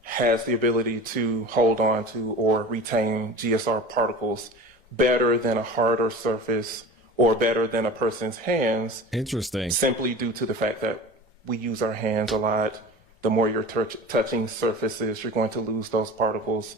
has the ability to hold on to or retain GSR particles better than a harder surface or better than a person's hands. Interesting. Simply due to the fact that we use our hands a lot. The more you're touching surfaces, you're going to lose those particles.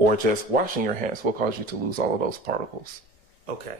Or just washing your hands will cause you to lose all of those particles. Okay.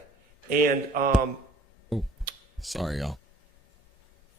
And sorry, y'all.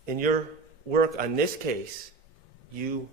In your work on this case, you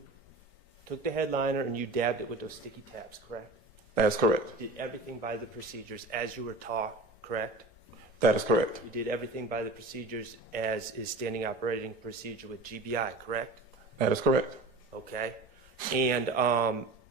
took the headliner and you dabbed it with those sticky tabs, correct? That is correct. You did everything by the procedures as you were taught, correct? That is correct. You did everything by the procedures as is standing operating procedure with GBI, correct? That is correct. Okay. And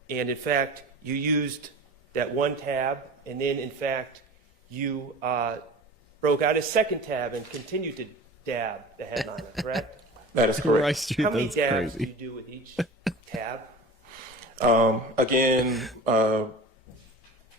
in fact, you used that one tab, and then in fact, you broke out a second tab and continued to dab the headliner, correct? That is correct. How many dabs do you do with each tab? Again, per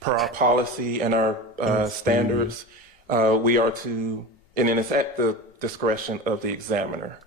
our policy and our standards, we are to, and then it's at the discretion of the examiner,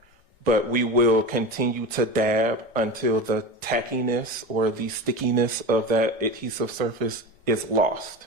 but we will continue to dab until the tackiness or the stickiness of that adhesive surface is lost.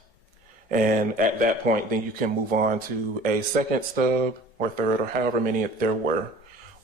And at that point, then you can move on to a second stub or third or however many there were,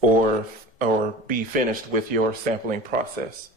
or be finished with your sampling process.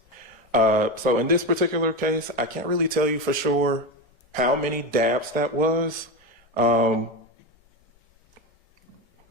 So in this particular case, I can't really tell you for sure how many dabs that was.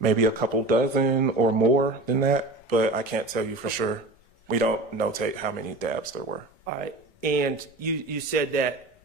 Maybe a couple dozen or more than that, but I can't tell you for sure. We don't notate how many dabs there were. All right. And you said that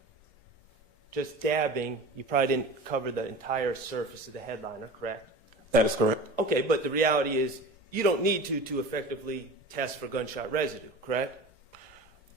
just dabbing, you probably didn't cover the entire surface of the headliner, correct? That is correct. Okay, but the reality is you don't need to effectively test for gunshot residue, correct?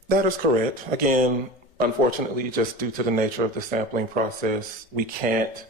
That is correct. Again, unfortunately, just due to the nature of the sampling process, we can't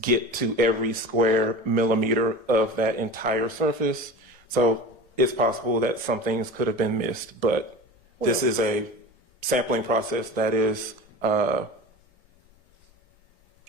get to every square millimeter of that entire surface. So it's possible that some things could have been missed, but this is a sampling process that is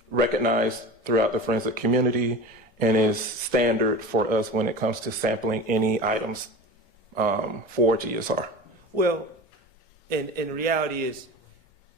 recognized throughout the forensic community and is standard for us when it comes to sampling any items for GSR. Well, and the reality is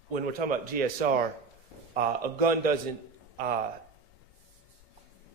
when we're talking about GSR, a gun doesn't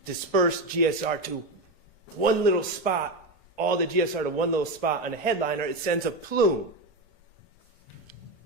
disperse GSR to one little spot, all the GSR to one little spot on a headliner. It sends a plume,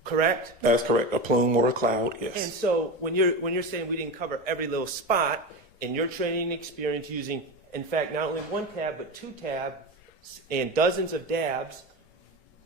correct? That's correct, a plume or a cloud, yes. And so when you're saying we didn't cover every little spot, in your training experience using, in fact, not only one tab, but two tabs and dozens of dabs,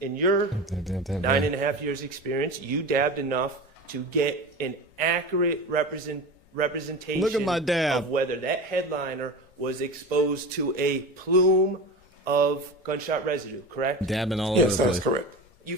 in your 9.5 years experience, you dabbed enough to get an accurate representation Look at my dab. of whether that headliner was exposed to a plume of gunshot residue, correct? Dabbing all over the place. Yes, that's correct. You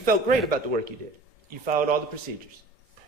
felt great about the work you did. You followed all the procedures.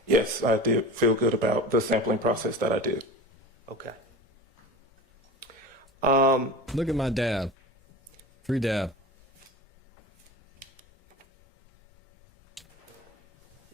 Yes, I did feel good about the sampling process that I did. Okay. Look at my dab. Free dab.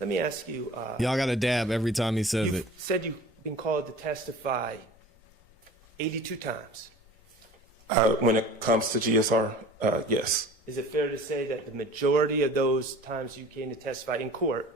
Let me ask you. Y'all got to dab every time he says it. Said you've been called to testify 82 times. When it comes to GSR, yes. Is it fair to say that the majority of those times you came to testify in court,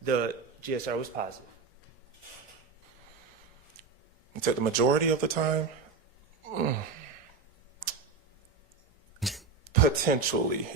the GSR was positive? You said the majority of the time? Potentially.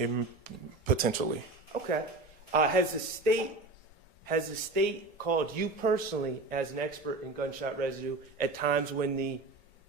Potentially. Okay. Has the state called you personally as an expert in gunshot residue at times when the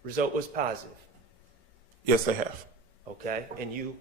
result was positive? Yes, they have. Okay. And you,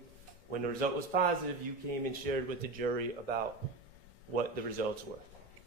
when the result was positive, you came and shared with the jury about what the results were?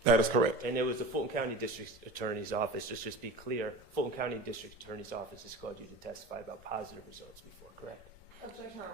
That is correct. And it was the Fulton County District Attorney's Office, just be clear, Fulton County District Attorney's Office has called you to testify about positive results before, correct? Objection on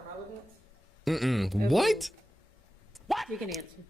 relevance? What? You can answer.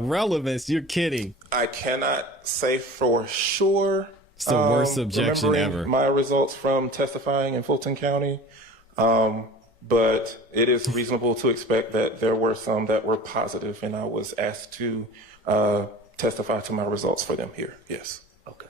Relevance? You're kidding. I cannot say for sure. It's the worst objection ever. My results from testifying in Fulton County, but it is reasonable to expect that there were some that were positive, and I was asked to testify to my results for them here. Yes. Okay.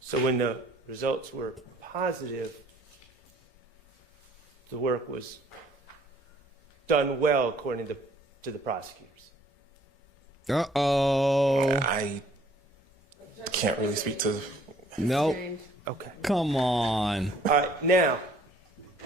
So when the results were positive, the work was done well according to the prosecutors. Uh-oh. I can't really speak to. Nope. Okay. Come on. All right. Now,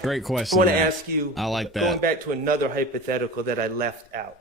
great question. I want to Matt. ask you. I like that. Going back to another hypothetical that I left out.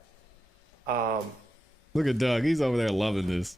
Look at Doug. He's over there loving this.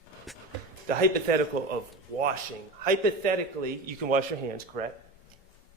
The hypothetical of washing. Hypothetically, you can wash your hands, correct?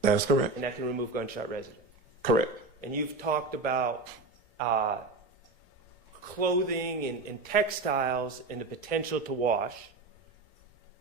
That is correct. And that can remove gunshot residue. Correct. And you've talked about clothing and textiles and the potential to wash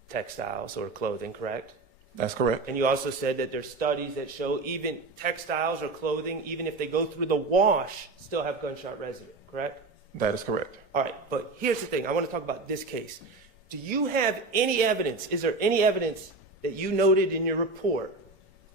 textiles or clothing, correct? That's correct. And you also said that there's studies that show even textiles or clothing, even if they go through the wash, still have gunshot residue, correct? That is correct. All right, but here's the thing. I want to talk about this case. Do you have any evidence? Is there any evidence that you noted in your report,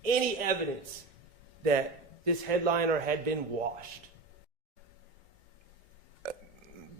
any evidence that this headliner had been washed?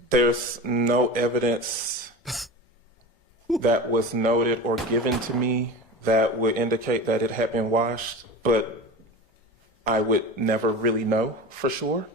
There's no evidence that was noted or given to me that would indicate that it had been washed, but I would never really know for sure.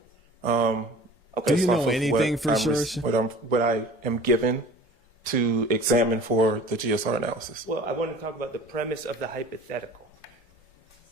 Do you know anything for sure? What I am given to examine for the GSR analysis. Well, I want to talk about the premise of the hypothetical.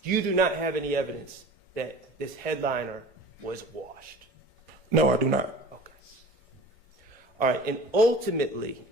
You do not have any evidence that this headliner was washed. No, I do not. Okay. All right, and ultimately,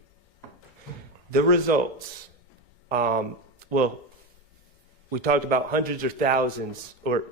the results, well, we talked about hundreds or thousands, or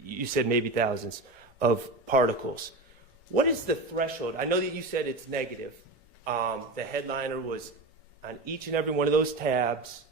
you said maybe thousands, of particles. What is the threshold? I know that you said it's negative. The headliner was on each and every one of those tabs.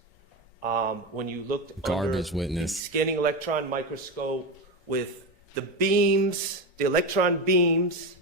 When you looked Garbage under witness. the scanning electron microscope with the beams, the electron beams,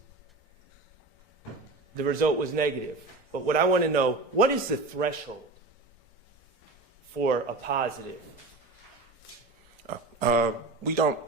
the result was negative. But what I want to know, what is the threshold for a positive? We don't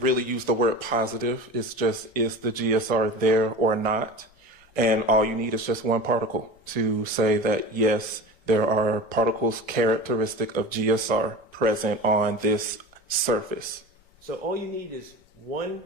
really use the word positive. It's just, is the GSR there or not? And all you need is just one particle to say that, yes, there are particles characteristic of GSR present on this surface. So all you need is one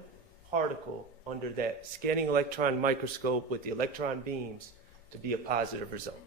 particle under that scanning electron microscope with the electron beams to be a positive result.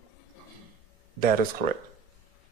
That is correct.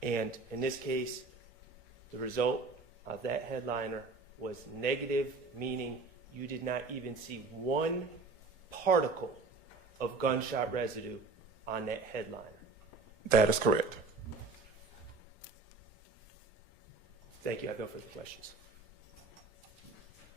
And in this case, the result of that headliner was negative, meaning you did not even see one particle of gunshot residue on that headliner. That is correct. Thank you. I have no further questions.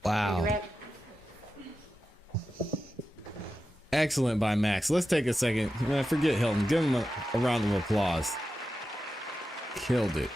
Wow. Excellent by Max. Let's take a second. Forget Hilton. Give him a round of applause. Killed it.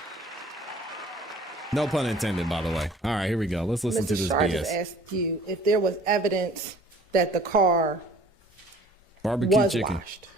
No pun intended, by the way. All right, here we go. Let's listen to this Sharp BS. just asked you if there was evidence that the car Barbecue was chicken. washed.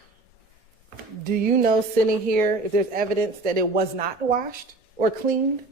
Do you know, sitting here, if there's evidence that it was not washed or cleaned?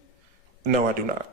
No, I do not.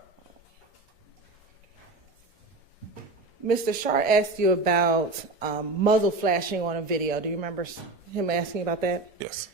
Mr. Shart asked you about muzzle flashing on a video. Do you remember him asking about that? Yes.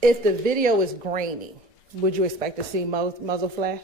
If the video is grainy, would you expect to see muzzle flash?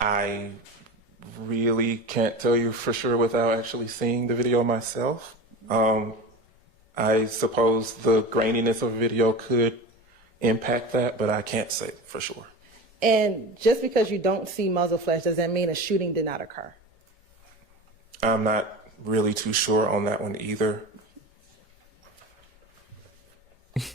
I really can't tell you for sure without actually seeing the video myself. I suppose the graininess of a video could impact that, but I can't say for sure. And just because you don't see muzzle flash, does that mean a shooting did not occur? I'm not really too sure on that one either.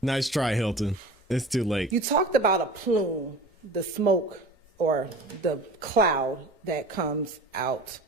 Nice try, Hilton. It's too late. You talked about a plume, the smoke or the cloud that comes out.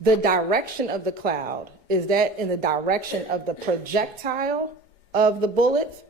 The direction of the cloud, is that in the direction of the projectile of the bullet?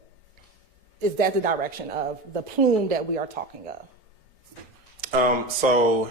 Is that the direction of the plume that we are talking of? So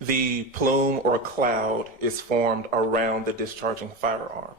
the plume or cloud is formed around the discharging firearm.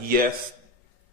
Yes,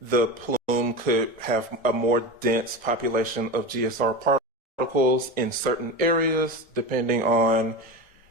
the plume could have a more dense population of GSR particles in certain areas, depending on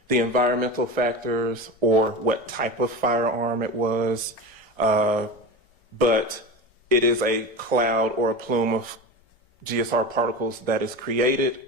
the environmental factors or what type of firearm it was. But it is a cloud or a plume of GSR particles that is created.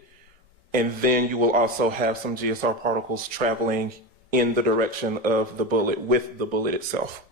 And then you will also have some GSR particles traveling in the direction of the bullet, with the bullet itself.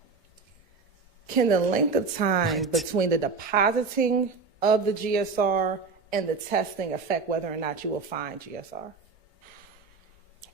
Can the length of time between the depositing of the GSR and the testing affect whether or not you will find GSR?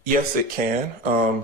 Yes, it can,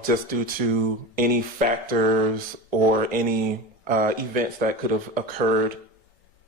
just due to any factors or any events that could have occurred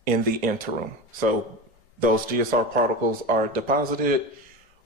in the interim. So those GSR particles are deposited.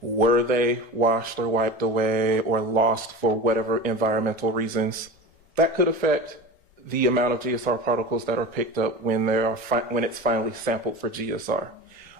Were they washed or wiped away or lost for whatever environmental reasons? That could affect the amount of GSR particles that are picked up when when it's finally sampled for GSR.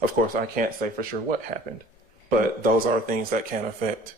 Of course, I can't say for sure what happened, but those are things that can affect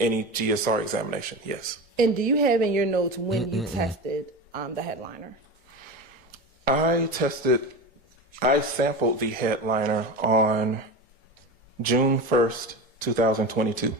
any GSR examination, yes. And do you have in your notes when you tested the headliner? I sampled the headliner on June 1st, 2022.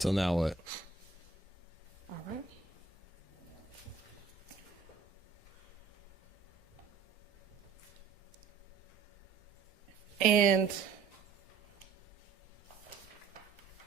So now what? All right. And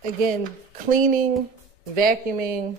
again, cleaning, vacuuming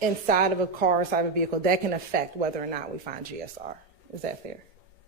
inside of a car, inside of a vehicle, that can affect whether or not we find GSR. Is that fair?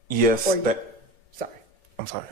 Yes, Sorry. I'm sorry.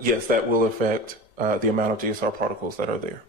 Yes, that will affect the amount of GSR particles that are there.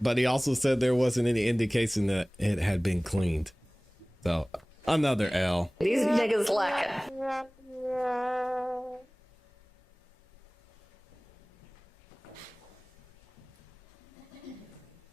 But he also said there wasn't any indication that it had been cleaned. So another L. These niggas lacking.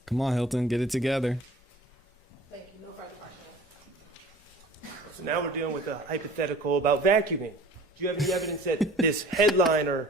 Come on, Hilton, get it together. Thank you. No further questions. So now we're dealing with a hypothetical about vacuuming. Do you have any evidence that this headliner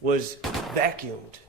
was vacuumed?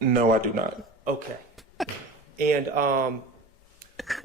No, I do not. Okay. And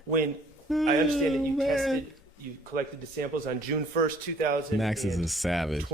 when I understand that you collected the samples on June 1st, 2022. Max is a savage.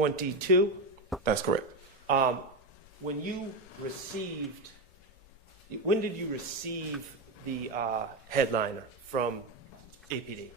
That's correct. When did you receive the headliner from APD?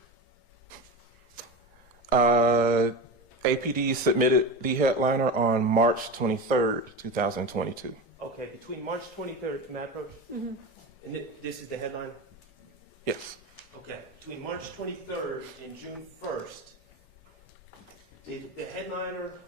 APD submitted the headliner on March 23rd, 2022. Okay, between March 23rd, may I approach? Mm-hmm. And this is the headline? Yes. Okay, between March 23rd and June 1st, did the headliner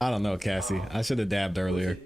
I don't know, Cassie. I should have dabbed earlier.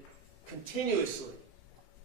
continuously,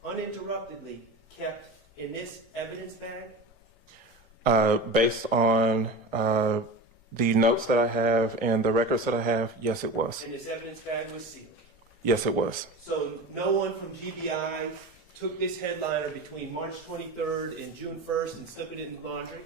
uninterruptedly kept in this evidence bag? Based on the notes that I have and the records that I have, yes, it was. And this evidence bag was sealed? Yes, it was. So no one from GBI took this headliner between March 23rd and June 1st and slipped it in the laundry?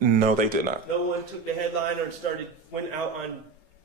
No, they did not. No one took the headliner and went out on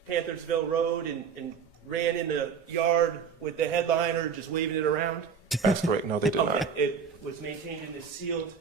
Panthersville Road and ran in the yard with the headliner, just waving it around? That's correct. No, they did Okay. not. It was maintained in this sealed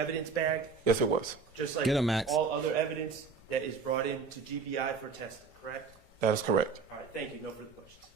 evidence bag? Yes, it was. Just like Get 'em, Max. all other evidence that is brought into GBI for testing, correct? That is correct. All right, thank you. No further questions.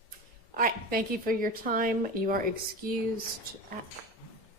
All right, thank you for your time. You are excused.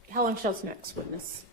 How long shall the next witness?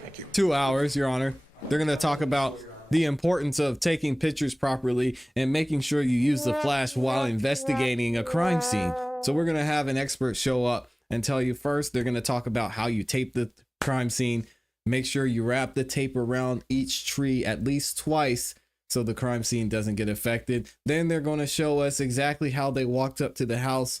Thank you. 2 hours, Your Honor. They're going to talk about the importance of taking pictures properly and making sure you use the flash while investigating a crime scene. So we're going to have an expert show up and tell you first. They're going to talk about how you tape the crime scene. Make sure you wrap the tape around each tree at least twice so the crime scene doesn't get affected. Then they're going to show us exactly how they walked up to the house,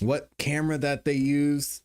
what camera that they used,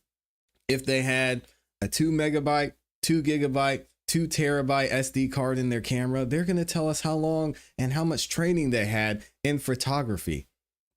if they had a 2 megabyte, 2 gigabyte, 2 terabyte SD card in their camera. They're going to tell us how long and how much training they had in photography.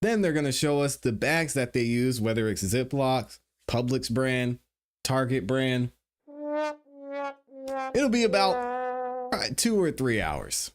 Then they're going to show us the bags that they use, whether it's Ziplocs, Publix brand, Target brand. It'll be about 2 or 3 hours.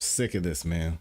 Sick of this, man.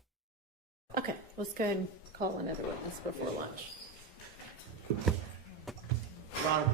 Okay, let's go ahead and call another witness before lunch.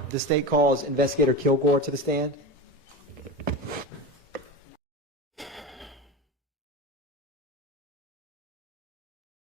The state calls Investigator Kilgore to the stand.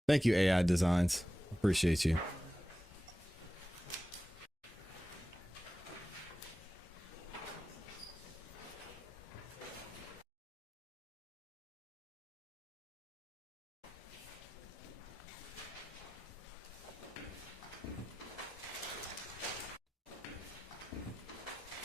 Thank you, AI Designs. Appreciate you.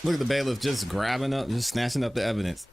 Look at the bailiff just grabbing up, just snatching up the evidence.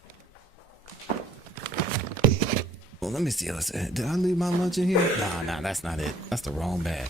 Well, let me see. Did I leave my lunch in here? Nah, that's not it. That's the wrong bag.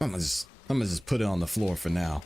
I'm gonna just put it on the floor for now.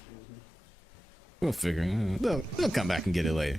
We'll figure it out. They'll come back and get it later.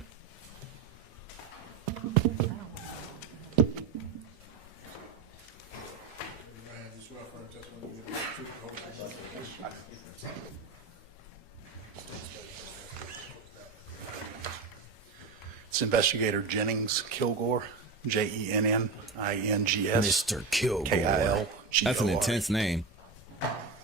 It's Investigator Jennings Kilgore, Jennings, Mr. Kilgore. Kilgore. That's an intense name.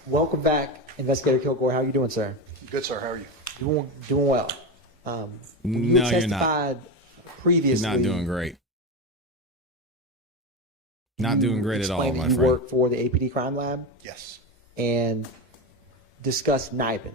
Welcome back, Investigator Kilgore. How are you doing, sir? Good, sir. How are you? Doing well. When you No, you're not. testified previously, You're not doing great. Not doing great at all, explained my that you friend. work for the APD Crime Lab Yes. and discussed NIBIN.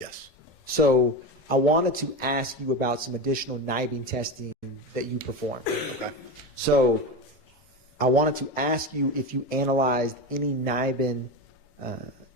Yes. So I wanted to ask you about some additional NIBIN testing that you performed. Okay. So I wanted to ask you if you analyzed any NIBIN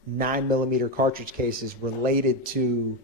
9mm cartridge cases related to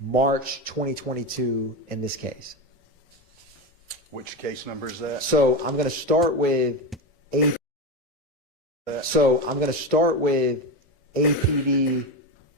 March 2022 in this case. Which case number is that? So I'm going to start with APD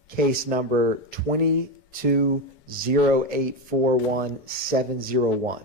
case number 220841-701.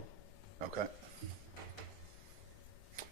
Okay.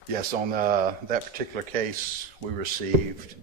Yes, on that particular case, we received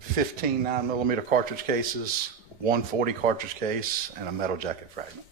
15 9mm cartridge cases, 140 cartridge case, and a metal jacket fragment.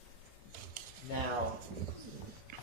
Now,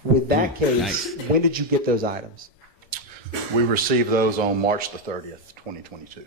with that case, when did you get those items? We received those on March the 30th, 2022.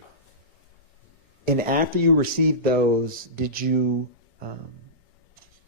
And after you received those, did you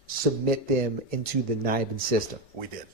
submit them into the NIBIN system? We did.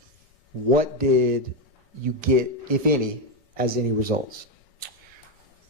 What did you get, if any, as any results?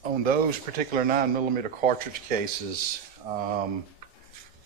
On those particular 9mm cartridge cases,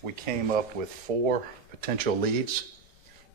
we came up with 4 potential leads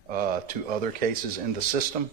to other cases in the system.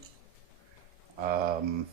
And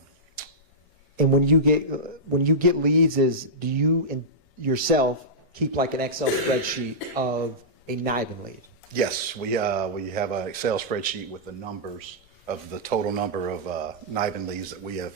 when you get leads, do you yourself keep like an Excel spreadsheet of a NIBIN lead? Yes, we have an Excel spreadsheet with the numbers of the total number of NIBIN leads that we have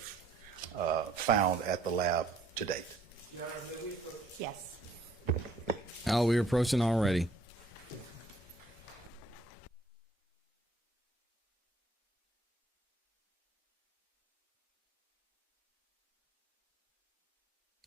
found at the lab to date. Yes. Oh, we're approaching already.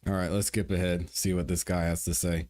All right, let's skip ahead, see what this guy has to say.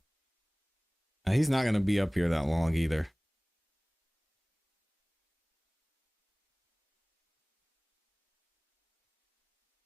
He's not going to be up here that long either.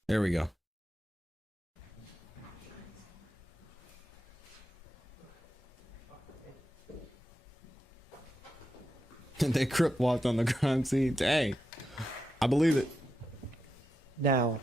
There we go. They crip walked on the crime scene. Dang. I believe it. Now,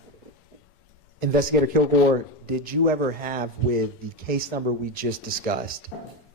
Investigator Kilgore, did you ever have, with the case number we just discussed,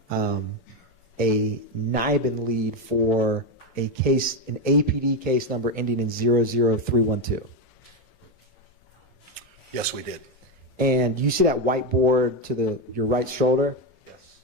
a NIBIN lead for a case, an APD case number ending in 00312? Yes, we did. And you see that whiteboard to your right shoulder? Yes.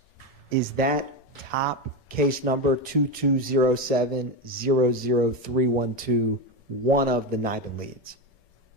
Is that top case number 2207-00312 one of the NIBIN leads?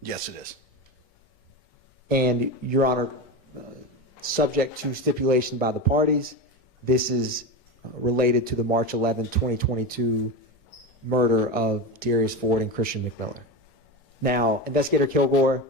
Yes, it is. And, Your Honor, subject to stipulation by the parties, this is related to the March 11, 2022 murder of Darius Ford and Christian McMiller. Now, Investigator Kilgore,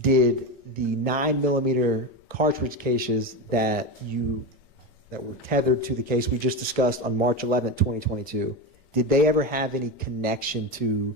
did the 9mm cartridge cases that were tethered to the case we just discussed on March 11, 2022, did they ever have any connection to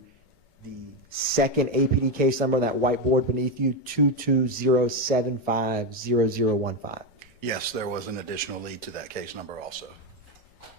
the second APD case number, that whiteboard beneath you, 220750015? Yes, there was an additional lead to that case number also.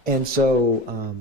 And so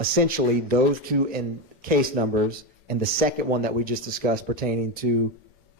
essentially those two case numbers and the second one that we just discussed pertaining to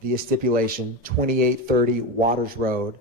the stipulation, 2830 Waters Road,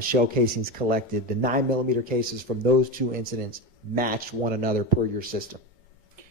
shell casings collected, the 9mm cases from those two incidents matched one another per your system.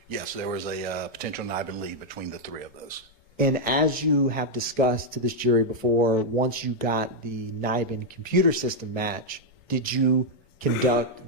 Yes, there was a potential NIBIN lead between the three of those. And as you have discussed to this jury before, once you got the NIBIN computer system match, did you conduct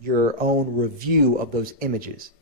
your own review of those images?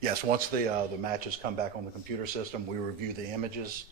Yes, once the matches come back on the computer system, we review the images.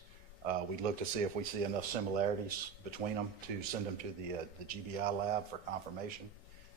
We look to see if we see enough similarities between them to send them to the GBI lab for confirmation.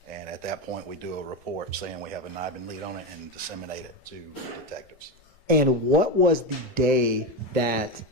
And at that point, we do a report saying we have a NIBIN lead on it and disseminate it to detectives. And what was the day that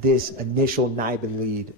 this initial NIBIN lead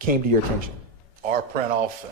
came to your attention? Our print off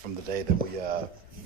from the day that we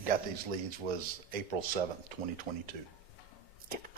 got these leads was April 7th, 2022.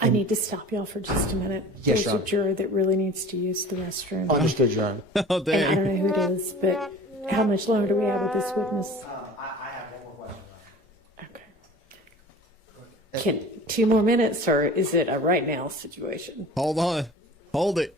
I need to stop y'all for just a minute. Yes, There's a juror that really needs to use the restroom. Understood, Your Honor. Oh, And dang. I don't know who it is, but how much longer do we have with this witness? I have one more question. Okay. Can 2 more minutes, or is it a right now situation? Hold on. Hold it.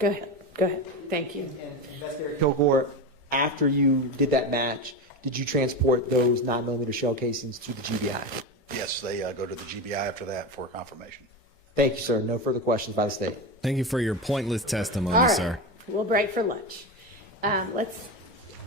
Go ahead. Go ahead. Thank you. And Investigator Kilgore, after you did that match, did you transport those 9mm shell casings to the GBI? Yes, they go to the GBI after that for confirmation. Thank you, sir. No further questions by the state. Thank you for your pointless testimony, All right. sir. We'll break for lunch. Let's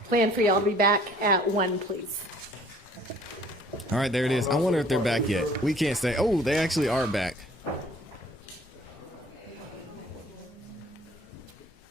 plan for y'all to be back at 1, please. All right, there it is. I wonder if they're back yet. We can't say. Oh, they actually are back.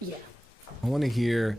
Yeah. I want to hear.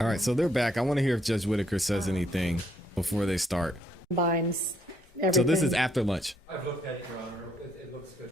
All right, so they're back. I want to hear if Judge Whitaker says anything before they start. Combines everything. So this is after lunch. I've looked at it, Your Honor. It looks good.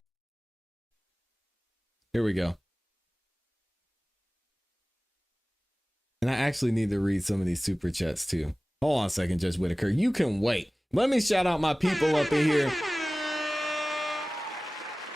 Here we go. And I actually need to read some of these super chats too. Hold on a second, Judge Whitaker. You can wait. Let me shout out my people up in here.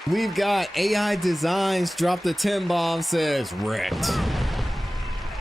We've got AI Designs drop the 10 bomb, says wrecked.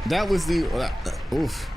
That was the oof.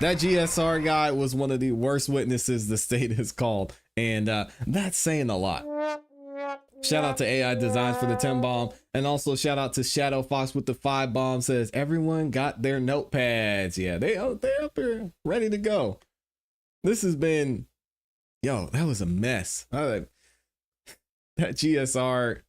That GSR guy was one of the worst witnesses the state has called, and that's saying a lot. Shout out to AI Designs for the 10 bomb, and also shout out to Shadow Fox with the 5 bomb, says everyone got their notepads. Yeah, they're up there ready to go. This has been, yo, that was a mess. That GSR,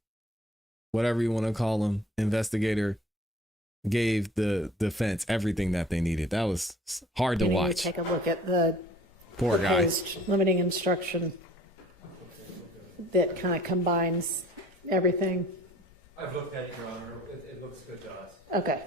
whatever you want to call him, investigator, gave the defense everything that they needed. That was hard to You need watch. take a look at the Poor guy. proposed limiting instruction that kind of combines everything. I've looked at it, Your Honor. It looks good to us. Okay.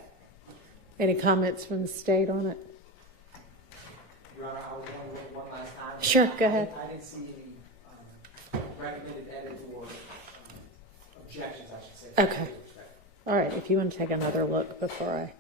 Any comments from the state on it? Your Honor, I was going to look one last time. Sure, go ahead. I didn't see any recommended edits or objections, I should say. Okay. All right, if you want to take another look before I.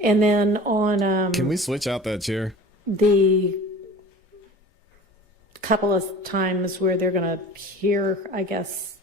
And then on Can we switch out that chair? the couple of times where they're going to hear, I guess,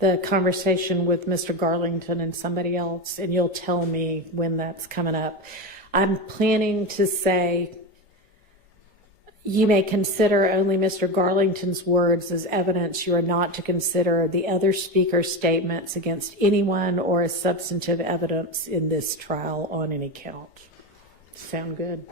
the conversation with Mr. Garlington and somebody else, and you'll tell me when that's coming up. I'm planning to say you may consider only Mr. Garlington's words as evidence. You are not to consider the other speaker's statements against anyone or as substantive evidence in this trial on any count. Sound good?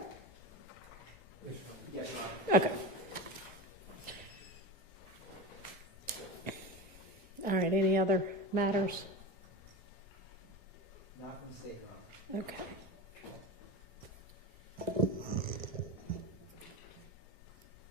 Yes, Okay. All right, any other matters? Not from the state, Your Honor. Okay.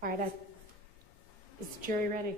All right, is the jury ready?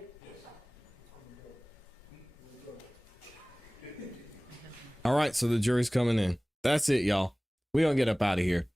All right, so the jury's coming in. That's it, y'all. We gonna get up out of here.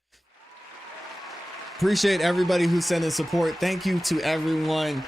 Appreciate everybody who sent in support. Thank you to everyone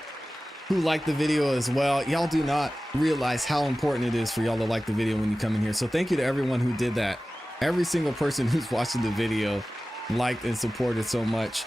who liked the video as well. Y'all do not realize how important it is for y'all to like the video when you come in here. So thank you to everyone who did that. Every single person who's watching the video liked and supported so much.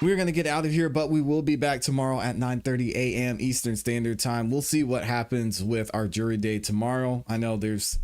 We're going to get out of here, but we will be back tomorrow at 9:30 a.m. Eastern Standard Time. We'll see what happens with our jury day tomorrow. I know there's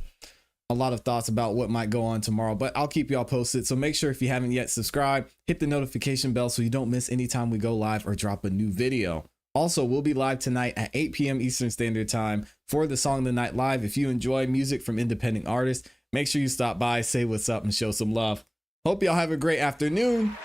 a lot of thoughts about what might go on tomorrow, but I'll keep y'all posted. So make sure if you haven't yet subscribed, hit the notification bell so you don't miss any time we go live or drop a new video. Also, we'll be live tonight at 8 p.m. Eastern Standard Time for the Song of the Night Live. If you enjoy music from independent artists, make sure you stop by, say what's up, and show some love. Hope y'all have a great afternoon.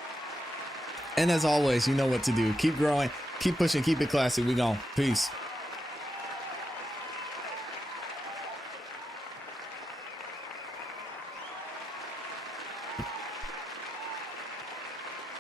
And as always, you know what to do. Keep growing, keep pushing, keep it classy. We gone. Peace.